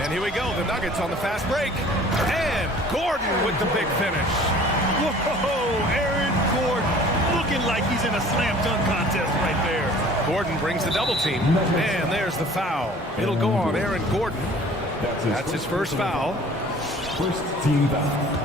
And here we go, the Nuggets on the fast break. And Gordon with the big finish. Whoa, Aaron Gordon. Looking like he's in a slam dunk contest right there. Gordon brings the double team. And there's the foul. It'll go on Aaron Gordon. That's his first foul. First team foul.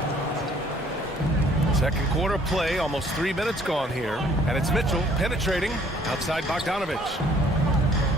Second quarter play, almost 3 minutes gone here. And it's Mitchell penetrating outside Bogdanovich.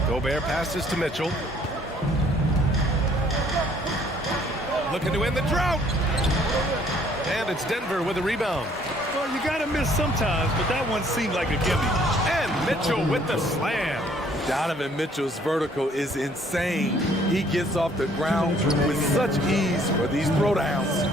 Gobert passes to Mitchell. Looking to end the drought. And it's Denver with a rebound. Well, you got to miss sometimes, but that one seemed like a gimme. And Mitchell with the slam. Donovan Mitchell's vertical is insane. He gets off the ground with such ease for these throwdowns.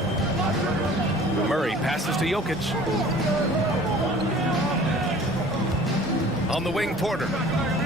Murray passes to Jokic. On the wing, Porter.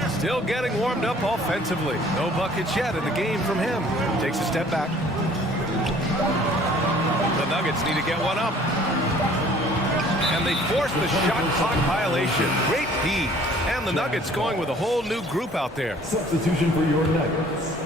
Still getting warmed up offensively. No buckets yet in the game from him. Takes a step back. The Nuggets need to get one up. And they force the shot clock violation. Great D. And the Nuggets going with a whole new group out there. Substitution for your Nuggets.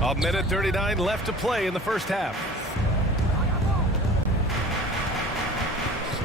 A minute 39 left to play in the first half.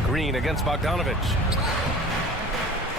Green against Bogdanovic.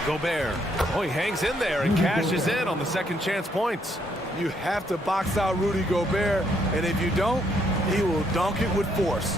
Gobert. Oh, he hangs in there and cashes in on the second chance points. You have to box out Rudy Gobert, and if you don't, he will dunk it with force.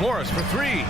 Morris for three.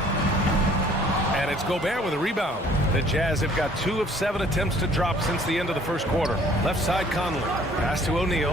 And it's Gobert with a rebound. The Jazz have got 2 of 7 attempts to drop since the end of the first quarter. Left side Conley. Pass to O'Neal.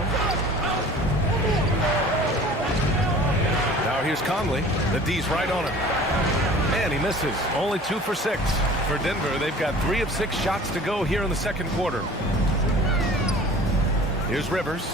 Now here's Conley. The D's right on him. And he misses. Only 2 for 6. For Denver, they've got 3 of 6 shots to go here in the second quarter. Here's Rivers.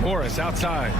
Morris outside.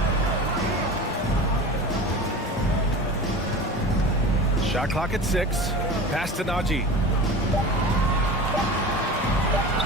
Shot clock at 6. Pass to Najee.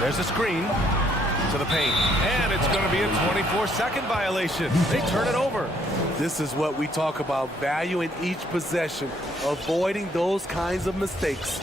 There's a screen to the paint. And it's going to be a 24-second violation. They turn it over. This is what we talk about, valuing each possession, avoiding those kinds of mistakes.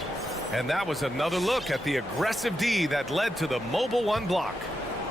And that was another look at the aggressive D that led to the mobile 1 block.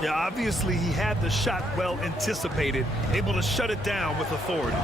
Yeah, obviously he had the shot well anticipated, able to shut it down with authority.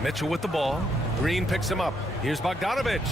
Mitchell with the ball. Green picks him up. Here's Bogdanovic.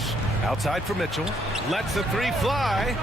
Outside for Mitchell. Lets the 3 fly.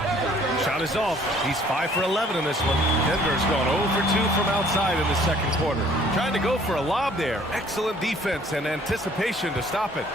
Shot is off. He's 5 for 11 in this one. Denver's gone 0 for 2 from outside in the second quarter. Trying to go for a lob there. Excellent defense and anticipation to stop it.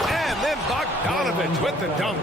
And then Bogdanovic with the dunk.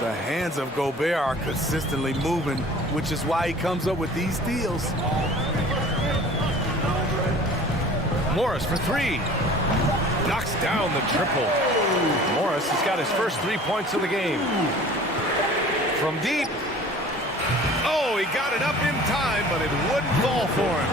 The hands of Gobert are consistently moving, which is why he comes up with these steals. Morris for 3. Knocks down the triple. Morris has got his first 3 points of the game. From deep. Oh, he got it up in time, but it wouldn't fall for him.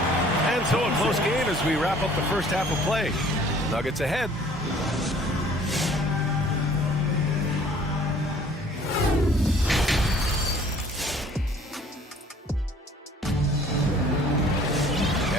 And so a close game as we wrap up the first half of play. Nuggets ahead.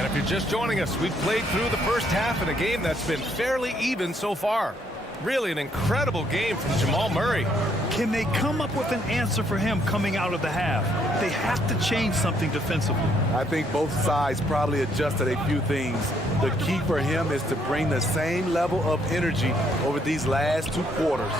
If you're just joining us, we've played through the first half in a game that's been fairly even so far. Really an incredible game from Jamal Murray. Can they come up with an answer for him coming out of the half? They have to change something defensively. I think both sides probably adjusted a few things. The key for him is to bring the same level of energy over these last 2 quarters.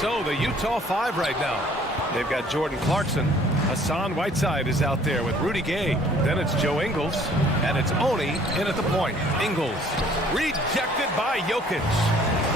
So the Utah 5 right now. They've got Jordan Clarkson. Hassan Whiteside is out there with Rudy Gay. Then it's Joe Ingles. And it's Oni in at the point. Ingles rejected by Jokic.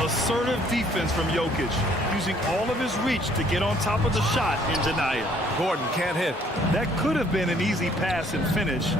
Assertive defense from Jokic, using all of his reach to get on top of the shot and deny it. Gordon can't hit. That could have been an easy pass and finish.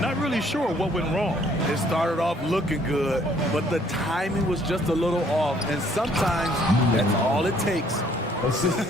Not really sure what went wrong. It started off looking good, but the timing was just a little off, and sometimes that's all it takes.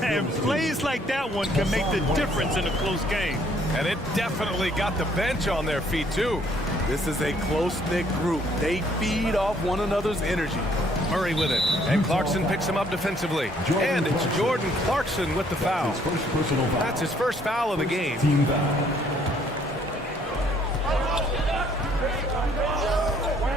And plays like that one can make the difference in a close game. And it definitely got the bench on their feet, too. This is a close-knit group. They feed off one another's energy. Murray with it. And Clarkson picks him up defensively. And it's Jordan Clarkson with the foul. That's his first foul of the game.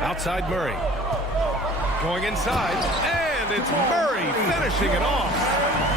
Outside Murray. Going inside. And it's Murray finishing it off.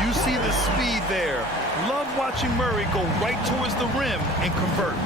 You see the speed there. Love watching Murray go right towards the rim and convert.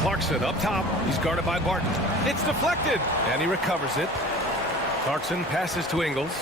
Clarkson up top. He's guarded by Barton. It's deflected. And he recovers it. Clarkson passes to Ingles.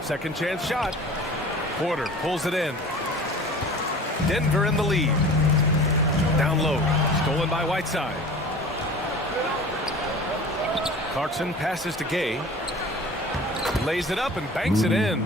Second chance shot. Porter pulls it in. Denver in the lead. Down low. Stolen by Whiteside. Clarkson passes to Gay. Lays it up and banks it in.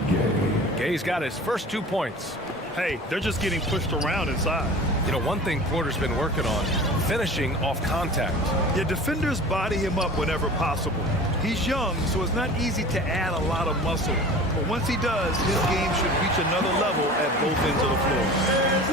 Gay's got his first 2 points. Hey, they're just getting pushed around inside. You know, one thing Porter's been working on, finishing off contact. Yeah, defenders body him up whenever possible. He's young, so it's not easy to add a lot of muscle. But once he does, his game should reach another level at both ends of the floor.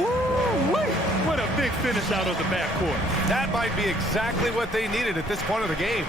Woo-wee! What a big finish out of the backcourt. That might be exactly what they needed at this point of the game.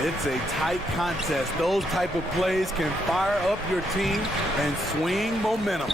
It's a tight contest. Those type of plays can fire up your team and swing momentum.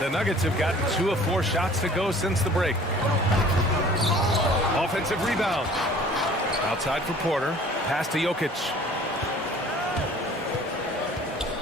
The Nuggets have gotten 2 of 4 shots to go since the break. Offensive rebound. Outside for Porter. Pass to Jokic.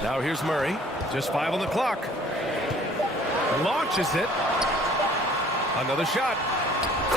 Now here's Murray. Just 5 on the clock. Launches it. Another shot.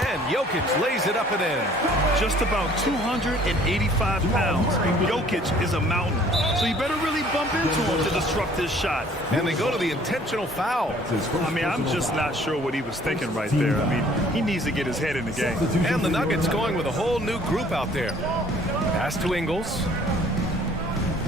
And Jokic lays it up and in. Just about 285 pounds. Jokic is a mountain. So you better really bump into him to disrupt his shot. And they go to the intentional foul. I mean, I'm just not sure what he was thinking right there. I mean, he needs to get his head in the game. And the Nuggets going with a whole new group out there. Pass to Ingles.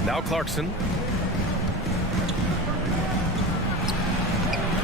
Now Clarkson.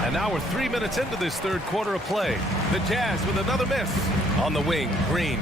And now we're 3 minutes into this third quarter of play. The Jazz with another miss. On the wing, Green.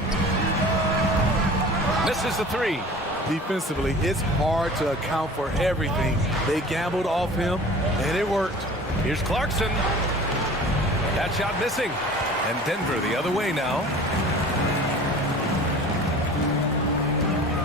Misses the three. Defensively, it's hard to account for everything. They gambled off him, and it worked. Here's Clarkson. That shot missing. And Denver the other way now.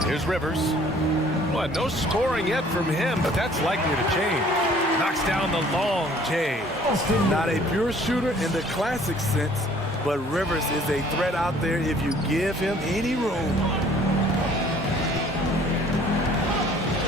Here's Rivers. Well, no scoring yet from him, but that's likely to change. Knocks down the long J. Not a pure shooter in the classic sense, but Rivers is a threat out there if you give him any room.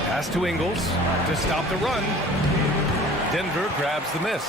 Pass to Ingles to stop the run. Denver grabs the miss.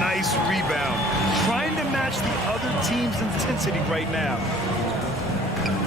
Nice rebound. Trying to match the other team's intensity right now.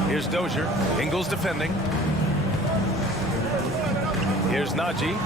Here's Dozier. Ingles defending. Here's Najee.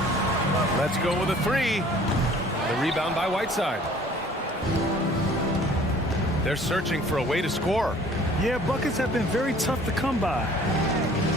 Let's go with a three. The rebound by Whiteside. They're searching for a way to score. Yeah, buckets have been very tough to come by.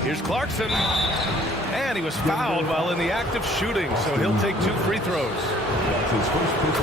Here's Clarkson. And he was fouled while in the act of shooting, so he'll take 2 free throws.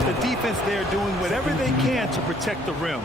The defense there doing whatever they can to protect the rim.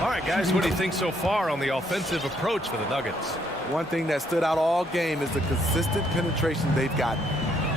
All right, guys, what do you think so far on the offensive approach for the Nuggets? One thing that stood out all game is the consistent penetration they've gotten.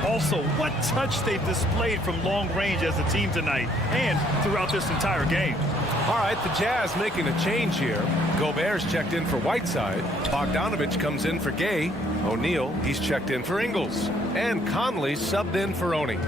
Also, what touch they've displayed from long range as a team tonight and throughout this entire game. All right, the Jazz making a change here. Gobert's checked in for Whiteside. Bogdanovich comes in for Gay. O'Neal, he's checked in for Ingles. And Conley subbed in for Oni.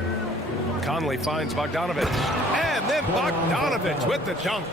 Conley finds Bogdanovich. And then Bogdanovich with the junk.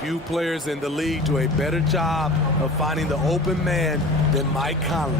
Few players in the league do a better job of finding the open man than Mike Conley.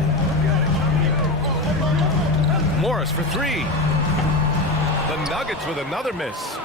Morris for three. The Nuggets with another miss.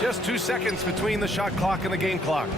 Just 2 seconds between the shot clock and the game clock.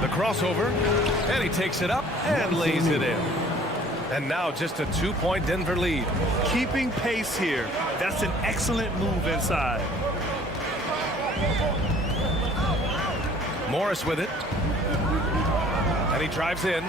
The crossover, and he takes it up and lays it in. And now just a 2-point Denver lead. Keeping pace here. That's an excellent move inside. Morris with it. And he drives in.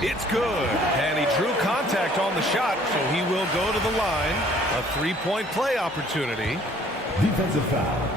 It's good. And he drew contact on the shot, so he will go to the line. A 3-point play opportunity. Defensive foul.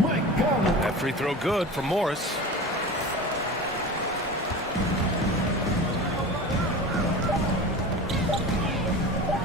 Mike Conley. That free throw good for Morris.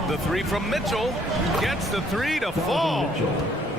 The three from Mitchell. Gets the three to fall.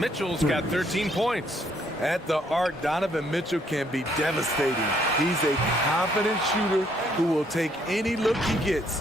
Mitchell's got 13 points. At the arc, Donovan Mitchell can be devastating. He's a confident shooter who will take any look he gets.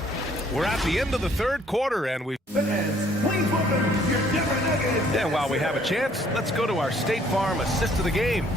We're at the end of the third quarter, and we... Please welcome your Denver Nuggets. And while we have a chance, let's go to our State Farm assist of the game.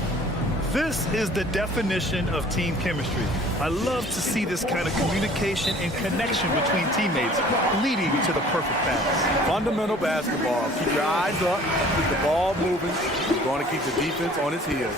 This is the definition of team chemistry. I love to see this kind of communication and connection between teammates leading to the perfect pass. Fundamental basketball. Keep your eyes up, keep the ball moving. You're going to keep the defense on its heels.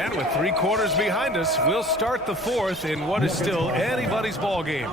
And with 3 quarters behind us, we'll start the fourth in what is still anybody's ball game.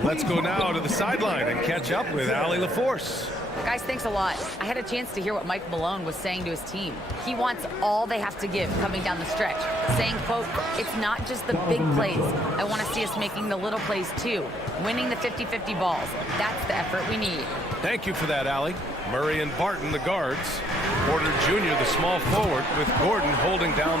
Let's go now to the sideline and catch up with Allie LaForce. Guys, thanks a lot. I had a chance to hear what Mike Malone was saying to his team. He wants all they have to give coming down the stretch, saying, quote, it's not just the big plays. I want to see us making the little plays too, winning the 50-50 balls. That's the effort we need. Thank you for that, Allie. Murray and Barton, the guards. Porter Jr., the small forward, with Gordon holding down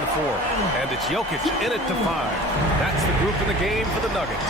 the 4. And it's Jokic in it to 5. That's the group in the game for the Nuggets.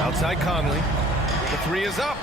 Outside Conley. The 3 is up.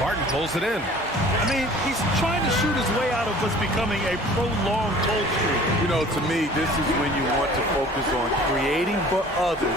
Barton pulls it in. I mean, he's trying to shoot his way out of what's becoming a prolonged cold streak. You know, to me, this is when you want to focus on creating for others.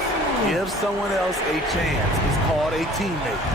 Give someone else a chance. It's called a teammate.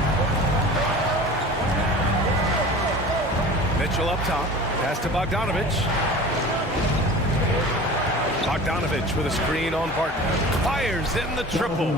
Mitchell up top. Pass to Bogdanovich. Bogdanovich with a screen on Barton. Fires in the triple.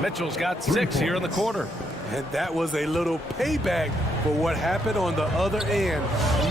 Mitchell's got 6 here in the quarter. And that was a little payback for what happened on the other end.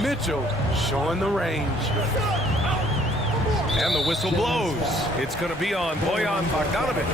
Mitchell showing the range. And the whistle blows. It's going to be on Bojan Bogdanovic.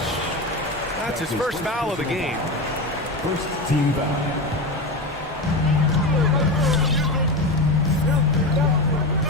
That's his first foul of the game. First team foul.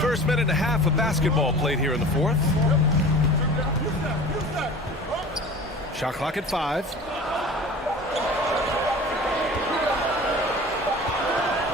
First minute and a half of basketball played here in the fourth. Shot clock at 5.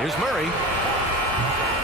Here's Murray.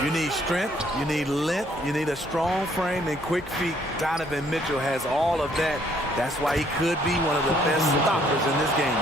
You need strength, you need length, you need a strong frame and quick feet. Donovan Mitchell has all of that. That's why he could be one of the best stoppers in this game.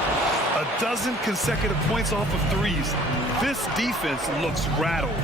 12 consecutive points off of threes. This defense looks rattled.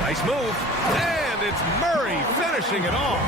Nice move. And it's Murray finishing it off.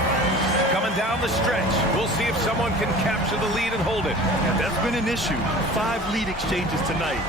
Coming down the stretch. We'll see if someone can capture the lead and hold it. And that's been an issue. 5 lead exchanges tonight.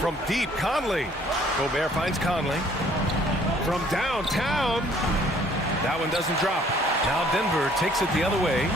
From deep, Conley. Gobert finds Conley. From downtown. That one doesn't drop. Now Denver takes it the other way.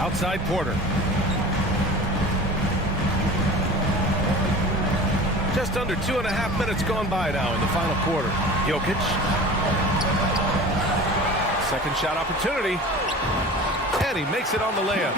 Outside Porter. Just under 2.5 minutes gone by now in the final quarter. Jokic. Second shot opportunity. And he makes it on the layup.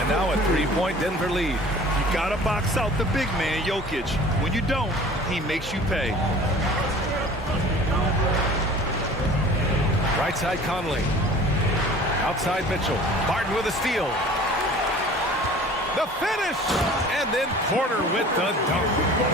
And now a 3-point Denver lead. You got to box out the big man, Jokic. When you don't, he makes you pay. Right side Conley. Outside Mitchell. Barton with a steal. The finish! And then Porter with the dunk.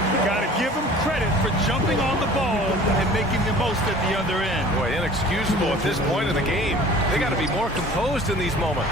You got to give him credit for jumping on the ball and making the most at the other end. Boy, inexcusable at this point of the game. They got to be more composed in these moments.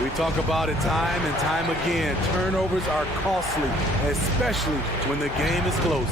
We talk about it time and time again. Turnovers are costly, especially when the game is close.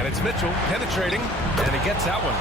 And it's Mitchell penetrating, and he gets that one.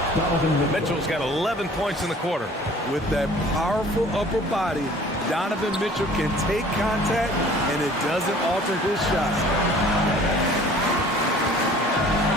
Mitchell's got 11 points in the quarter. With that powerful upper body, Donovan Mitchell can take contact, and it doesn't alter his shot.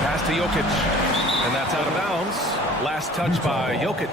Pass to Jokic, and that's out of bounds. Last touch by Jokic.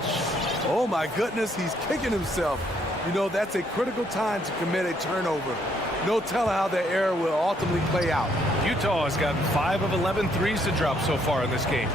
Oh, my goodness, he's kicking himself. You know, that's a critical time to commit a turnover. No telling how the error will ultimately play out. Utah has gotten 5 of 11 threes to drop so far in this game.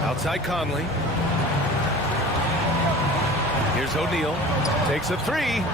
Outside Conley. Here's O'Neal. Takes a 3.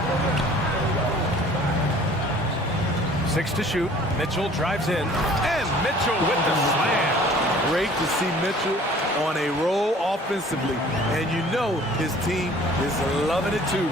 6 to shoot. Mitchell drives in. And Mitchell with the slam. Great to see Mitchell on a roll offensively. And you know his team is loving it too.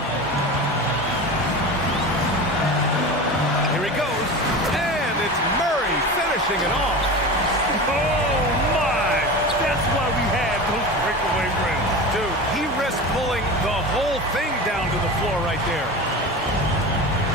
Here he goes. And it's Murray finishing it off. Oh, my. That's why we had those breakaway rims. Dude, he risked pulling the whole thing down to the floor right there.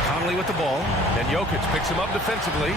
Conley with the ball. And Jokic picks him up defensively.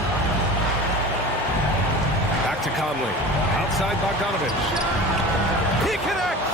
Back to Conley. Outside Bogdanovic. He connects.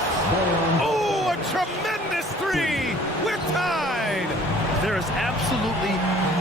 Oh, a tremendous 3. We're tied. There is absolutely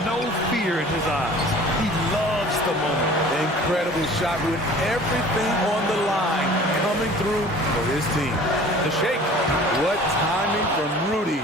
no fear in his eyes. He loves the moment. Incredible shot with everything on the line coming through for his team. The shake. What timing from Rudy.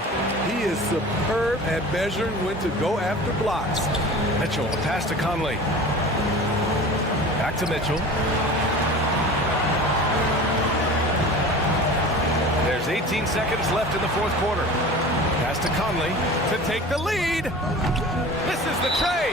He is superb at measuring when to go after blocks. Mitchell, the pass to Conley. Back to Mitchell. There's 18 seconds left in the fourth quarter. Pass to Conley to take the lead. Misses the tray.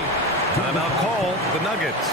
Timeout call, the Nuggets.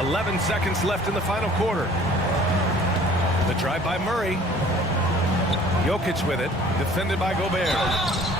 11 seconds left in the final quarter. The drive by Murray. Jokic with it. Defended by Gobert.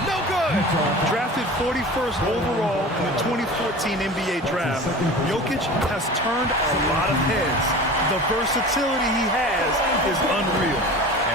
No good! Drafted 41st overall in the 2014 NBA draft, Jokic has turned a lot of heads. The versatility he has is unreal.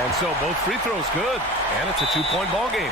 And so both free throws good. And it's a 2-point ball game.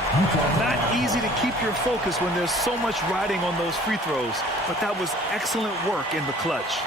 Not easy to keep your focus when there's so much riding on those free throws, but that was excellent work in the clutch.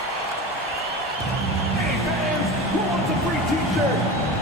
Hey fans, who wants a free t-shirt?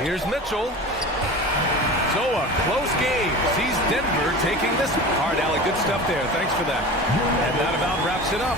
Here's Mitchell. So a close game sees Denver taking this. All right, Alec, good stuff there. Thanks for that. And that about wraps it up.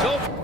So